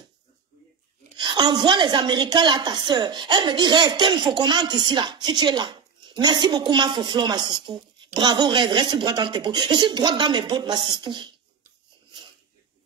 Envoie les Américains là à ta soeur. Elle me dit, rêve, il faut commente ici là, si tu es là. Merci beaucoup ma Foflo, ma sister. Bravo, rêve, reste droit dans tes bottes. Je suis droite dans mes bottes, ma sister.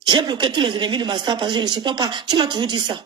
J'ai bloqué tous les ennemis de ma star parce que je ne supporte pas. Tu m'as toujours dit ça.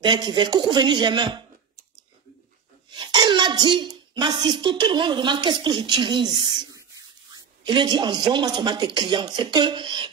Bête Yvette. Coucou, venu, j'aime. Elle m'a dit, ma sister, tout le monde me demande qu'est-ce que j'utilise. Il lui dit, envoie-moi seulement tes clients. C'est que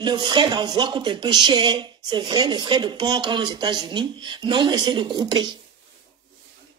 le frais d'envoi coûte un peu cher. C'est vrai, les frais de port quand aux États-Unis. Mais on essaie de grouper.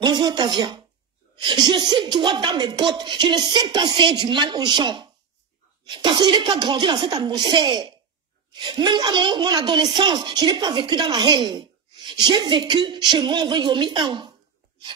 Bonjour, Tavia. Je suis droite dans mes bottes. Je ne sais pas faire du mal aux gens. Parce que je n'ai pas grandi dans cette atmosphère. Même à mon adolescence, je n'ai pas vécu dans la haine. J'ai vécu chez moi, on veut Yomi 1.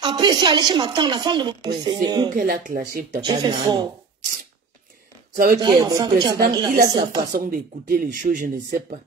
Après, je suis allée chez ma tante, la femme de mon C'est où qu'elle a clashé Tatana. J'ai fait fort. Vous savez que mon président, il a sa façon d'écouter les choses, je ne sais pas.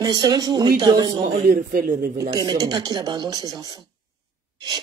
Mais c'est même si vous on lui refait les révélations. Ne permettez pas qu'il abandonne ses enfants.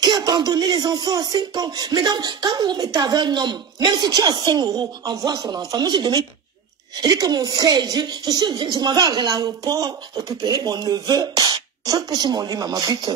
Qui a abandonné les enfants à 5 ans? Mesdames, quand vous mettez avec un homme, même si tu as 5 €, envoie son enfant. Moi, j'ai donné. Il dit que mon frère, je m'en vais à l'aéroport récupérer mon neveu. Je peux sur mon lit, maman, bute.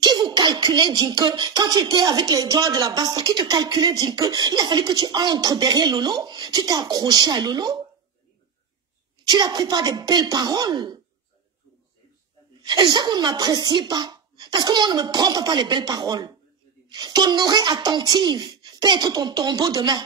Qui vous calculait, Dinke? Quand tu étais avec les doigts de la basse, qui te calculait, Dinke? Il a fallu que tu entres derrière Lolo. Tu t'es accroché à Lolo. Tu l'as pris par des belles paroles. Et ça, vous ne m'appréciez pas. Parce que moi, on ne me prend pas par les belles paroles. Ton oreille attentive peut être ton tombeau demain.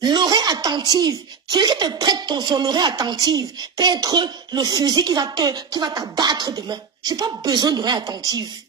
L'oreille attentive, celui qui te prête son oreille attentive peut être le fusil qui va t'abattre demain. Je n'ai pas besoin d'oreille attentive.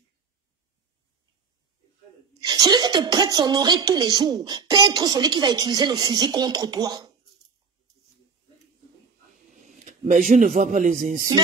Celui qui te prête son oreille tous les jours peut être celui qui va utiliser le fusil contre toi. Mais je ne vois pas les insultes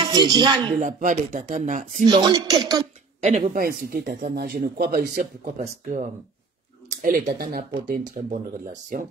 de la part de Tatana. Sinon, elle ne peut pas insulter Tatana. Je ne crois pas. Je sais pourquoi. Parce que elle et Tatana apportent une très bonne relation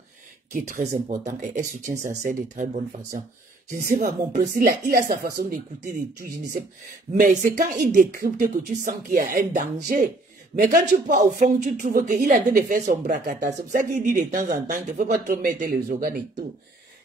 qui est très importante. Et elle soutient sa sœur de très bonne façon. Je ne sais pas, mon président, il a sa façon d'écouter des trucs. Je ne sais pas. Mais c'est quand il décrypte que tu sens qu'il y a un danger. Mais quand tu pars au fond, tu trouves qu'il a de faire son bracata. C'est pour ça qu'il dit de temps en temps qu'il ne faut pas trop mettre les organes et tout.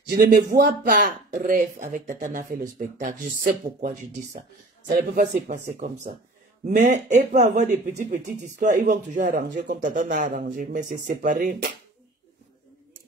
Je ne me vois pas rêve avec Tatana faire le spectacle. Je sais pourquoi je dis ça. Ça ne peut pas se passer comme ça. Mais elle peut avoir des petites histoires. Ils vont toujours arranger comme Tatana a arrangé. Mais c'est séparé.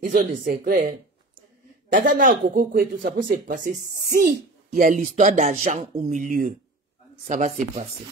Ils ont des secrets. Tatana au Coco et tout ça peut se passer si il y a l'histoire d'argent au milieu. Ça va se passer.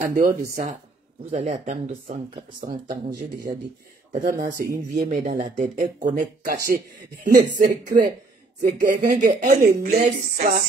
En dehors de ça, vous allez attendre 100 ans. J'ai déjà dit. Tatana, c'est une vieille mère dans la tête. Elle connaît cacher les secrets. C'est quelqu'un qu'elle ne laisse pas.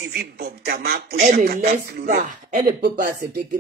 Elle ne laisse pas. Elle ne peut pas accepter que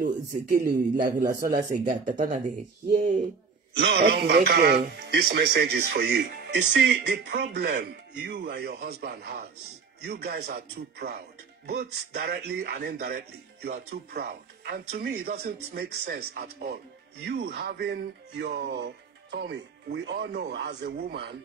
la relation là se gâte. Tatana dit, yeah. No, Bakara, this message is for you. You see, the problem you and your husband has, you guys are too proud. Both directly and indirectly, you are too proud. And to me, it doesn't make sense at all. You having your tummy, we all know as a woman.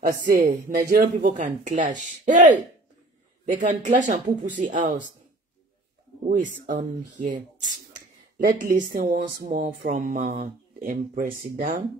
I say, Nigerian people can clash. Hey! They can clash and put pussy out. Who is on here? Let's listen once more from President.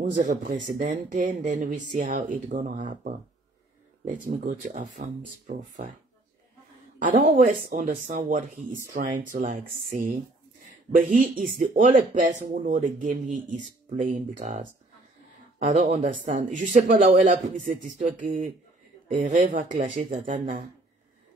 Unsere Presidente, and then we see how it's gonna happen. Let me go to Afam's profile. I don't always understand what he is trying to like say, but he is the only person who knows the game he is playing because I don't understand. Je sais pas là où elle a pris cette histoire que Rêve a clashé Tatana.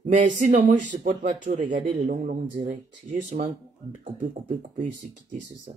Mais sinon, moi, je supporte pas trop regarder les longs directs. J'ai seulement coupé, et se quitter sur ça.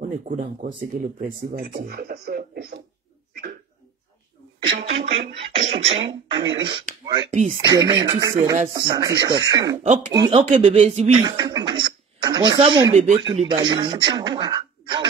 On écoute encore ce que le président va dire. J'entends qu'elle soutient Amélie. Peace, demain tu seras sur TikTok. Ok, bébé, oui. Bon, ça, mon bébé, Koulibaly. Parce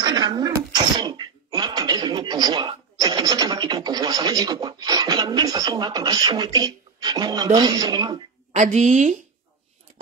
que de la même façon, Matam est venue au pouvoir. C'est comme ça qu'elle va quitter le pouvoir. Ça veut dire que quoi? De la même façon, Matam a souhaité mon emprisonnement. Adi,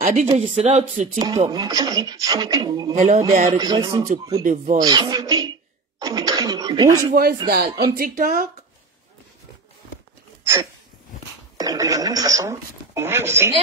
you sit out to TikTok. Hello, they are requesting to put the voice. Which voice that? On TikTok? De la même façon, moi aussi, je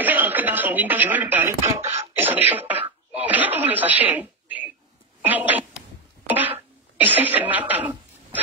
vais entrer dans son ligne, je vais lui parler propre et ça ne chauffe pas. Je veux que vous le sachiez. Mon combat, ici, c'est ma femme.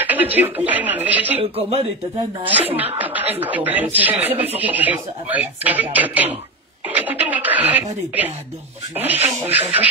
Elle me dit pourquoi il m'a amené. J'ai dit, le combat de Tata Nasi, c'est problème. Je sais pas si c'est ça a fait avec quelqu'un. Écoutez-moi très bien. Il n'y a pas de pardon. Nous sommes aujourd'hui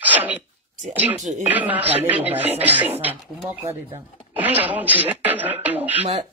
famille. C'est entre eux qui parlaient de Bassin. Comment quoi dedans? Nous avons 19 ans.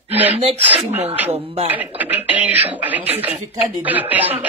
Mon ex, c'est mon combat. Mon certificat de départ.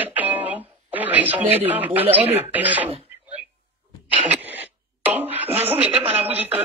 Plein de boule, on est plein. Mais vous n'êtes pas là, vous dites que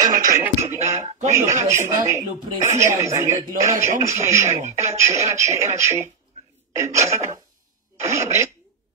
elle m'a tué au tribunal. Comme le président a direct, elle a tué. C'est ça quoi? Vous oubliez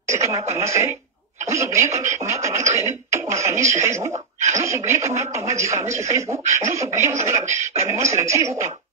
ce que ma femme a fait? Vous oubliez que ma femme a traîné toute ma famille sur Facebook? Vous oubliez que ma femme m'a diffamé sur Facebook? Vous oubliez, vous avez la mémoire sélective ou quoi?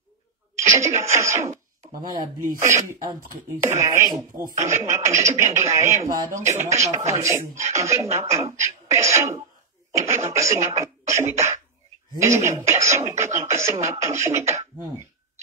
J'ai dit la façon. Maman, la blessure entre eux, c'est profond. En fait, ma femme, je dis bien de la haine. Pardon, ça n'a pas passé. En fait, ma femme, personne ne peut remplacer ma femme sur l'État. Je dis bien, personne ne peut remplacer ma femme sur l'État.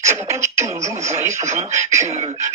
C'est pourquoi tout le jour, vous voyez souvent, je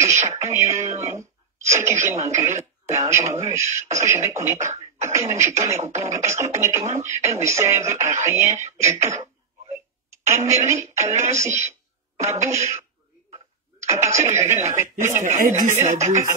chatouille ceux qui viennent m'engueuler. Là, je m'amuse, parce que je ne les connais pas. À peine même je peux les répondre, parce que honnêtement, elles ne servent à rien du tout. Amélie, elle aussi, ma bouche. À partir d'aujourd'hui, elle l'appelle. Elle dit sa bouche.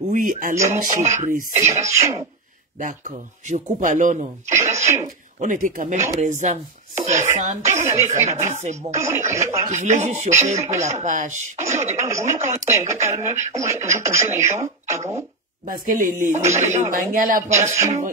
Oui, alors chez précis. Et je l'assume. D'accord. Je coupe alors, non? Je l'assume. On était quand même présents. 60, 70, c'est bon. Je voulais juste chauffer un peu la page. Vous dépend de vous-même quand on est un peu calme, vous voulez toujours pousser les gens à vous. Parce que les mangas là,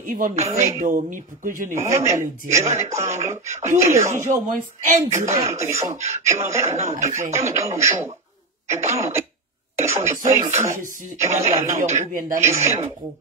ils vont me faire dormir pour que je ne fasse pas le direct. Je vais aller prendre tous les jours au moins un direct. Je prends le téléphone, je m'en vais à Nantes. Quand me donne le jour, je prends mon téléphone, je paye le train. Je suis dans l'avion ou bien dans le métro.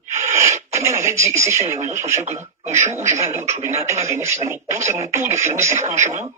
Comme elle avait dit ici sur les réseaux sociaux que le jour où je vais aller au tribunal, elle va venir filmer. Donc c'est mon tour de filmer. Si franchement,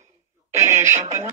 championnat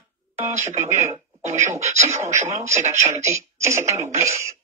supérieur au jour, si franchement c'est l'actualité, si c'est pas le bluff,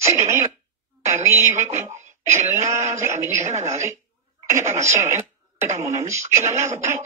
si demain arrive que je lave Amélie, je vais la laver. Elle n'est pas ma soeur, elle n'est pas mon amie. Je la lave propre,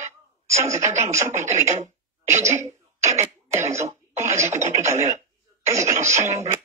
sans état d'âme, sans compter les gants. Je dis qu'elle a raison. Comme a dit Coco tout à l'heure, elles étaient ensemble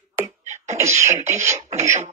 pour insulter les gens.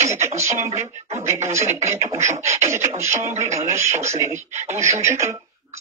Elles étaient ensemble pour déposer les plaintes aux gens. Elles étaient ensemble dans leur sorcellerie. Aujourd'hui,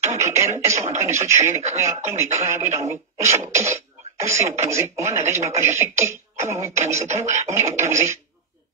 entre elles sont en train de se tuer comme des crabes dans l'eau. Nous sommes qui pour s'y opposer? Moi, Nadège Mapa, je suis qui pour m'y opposer?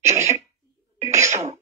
Je ne suis personne.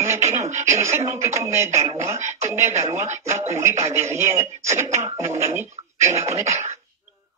Maintenant, je ne fais non plus comme Mère Dalois, que Mère Dalois va courir par derrière. Ce n'est pas mon ami. Je ne la connais pas.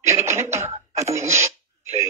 Je ne connais pas Amélie.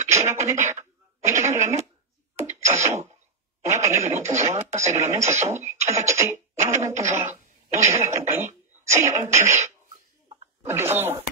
Je ne la connais pas. Maintenant, de la même façon, moi, quand elle est venue au pouvoir, c'est de la même façon, elle va quitter dans le même pouvoir. Donc, je vais l'accompagner. S'il y a un puits devant moi,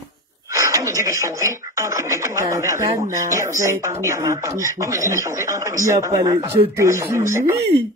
On me dit de sauver entre les deux. Tatana fait tout et tout. Il n'y a pas les... Je te jure, oui.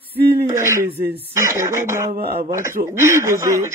S'il y a les insultes, on va avant tout. Oui, bébé.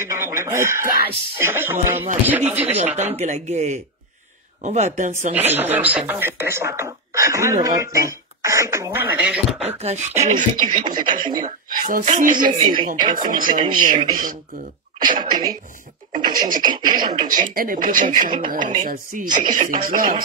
Elle cache. Maman, j'ai dit qu'il faut attendre que la guerre. On va attendre 150 ans. Il n'aura pas. Elle cache tout. Son cible, c'est compréhension. Elle n'est pas comme sa cible, c'est grave.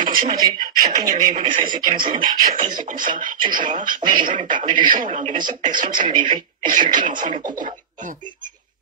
Antochi m'a dit, chacun est libre de faire ce qu'il veut, chacun c'est comme ça, tu vois, mais je vais lui parler du jour au lendemain, cette personne s'est levée et surtout l'enfant de Coco.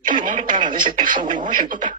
Tout le monde parle avec cette personne, mais moi je ne peux pas.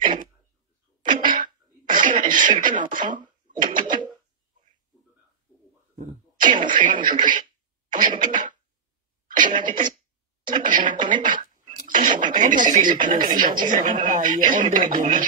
Je ne peux pas. Parce qu'elle a insulté l'enfant de Coco. Qui est mon filleul aujourd'hui. Donc je ne peux pas. Je la déteste parce que je ne la connais pas. On va se déplacer, on doit donner.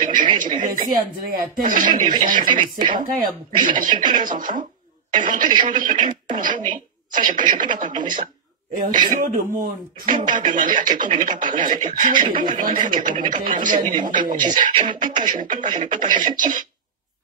Merci André, il y a tellement de gens, c'est pas quand il y a beaucoup de gens. Insulter leurs enfants, inventer des choses sur un nouveau-né, ça je ne peux pas pardonner ça. Il y a trop de monde. Je ne peux pas demander à quelqu'un de ne pas parler avec elle. Je ne peux pas demander à quelqu'un de ne pas prendre ses idées ou qu'elle cotise. Je ne peux pas, je ne peux pas, je ne peux pas, je suis qui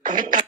pour ne pas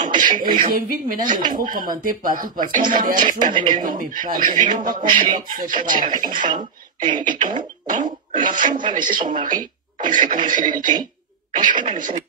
empêcher les gens. Et j'invite maintenant de trop commenter partout parce qu'on a déjà trop bloqué mes pages. Je ne veux pas qu'on bloque cette page. Avec une femme et tout. Donc, la femme va laisser son mari pour lui faire une infidélité. Donc, je ne peux pas laisser mes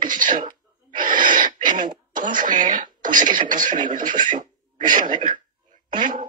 petites sœurs. Et mon grand frère, pour ce qui se passe sur les réseaux sociaux, je suis avec eux. Non.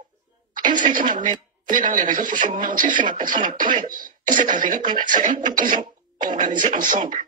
Une fille qui m'a mené dans les réseaux sociaux, mentir sur la personne après, et s'est avéré que c'est un coup qu'ils ont organisé ensemble.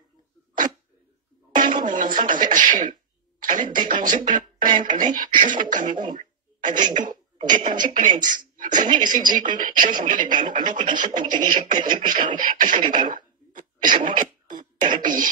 Quand mon enfant avait Achille, allait déposer plainte, aller jusqu'au Cameroun, à Dédou, déposer plainte. Venir ici dire que j'ai volé les ballons, alors que dans ce conteneur, j'ai perdu plus que les ballons. Et c'est moi qui avais payé.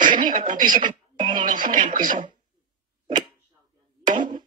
Venir raconter ici que mon enfant est en prison. Donc,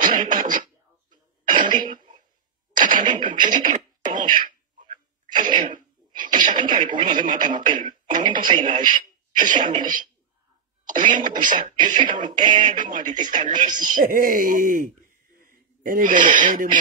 vous n'allez pas. Attendez un peu. J'ai dit que le mange. Et chacun qui a des problèmes avec moi, pas m'appelle. On n'a même pas fait l'âge. Je suis Amélie. Rien que pour ça. Je suis dans le aide-moi à détester à l'heure ici. Elle est dans le aide-moi.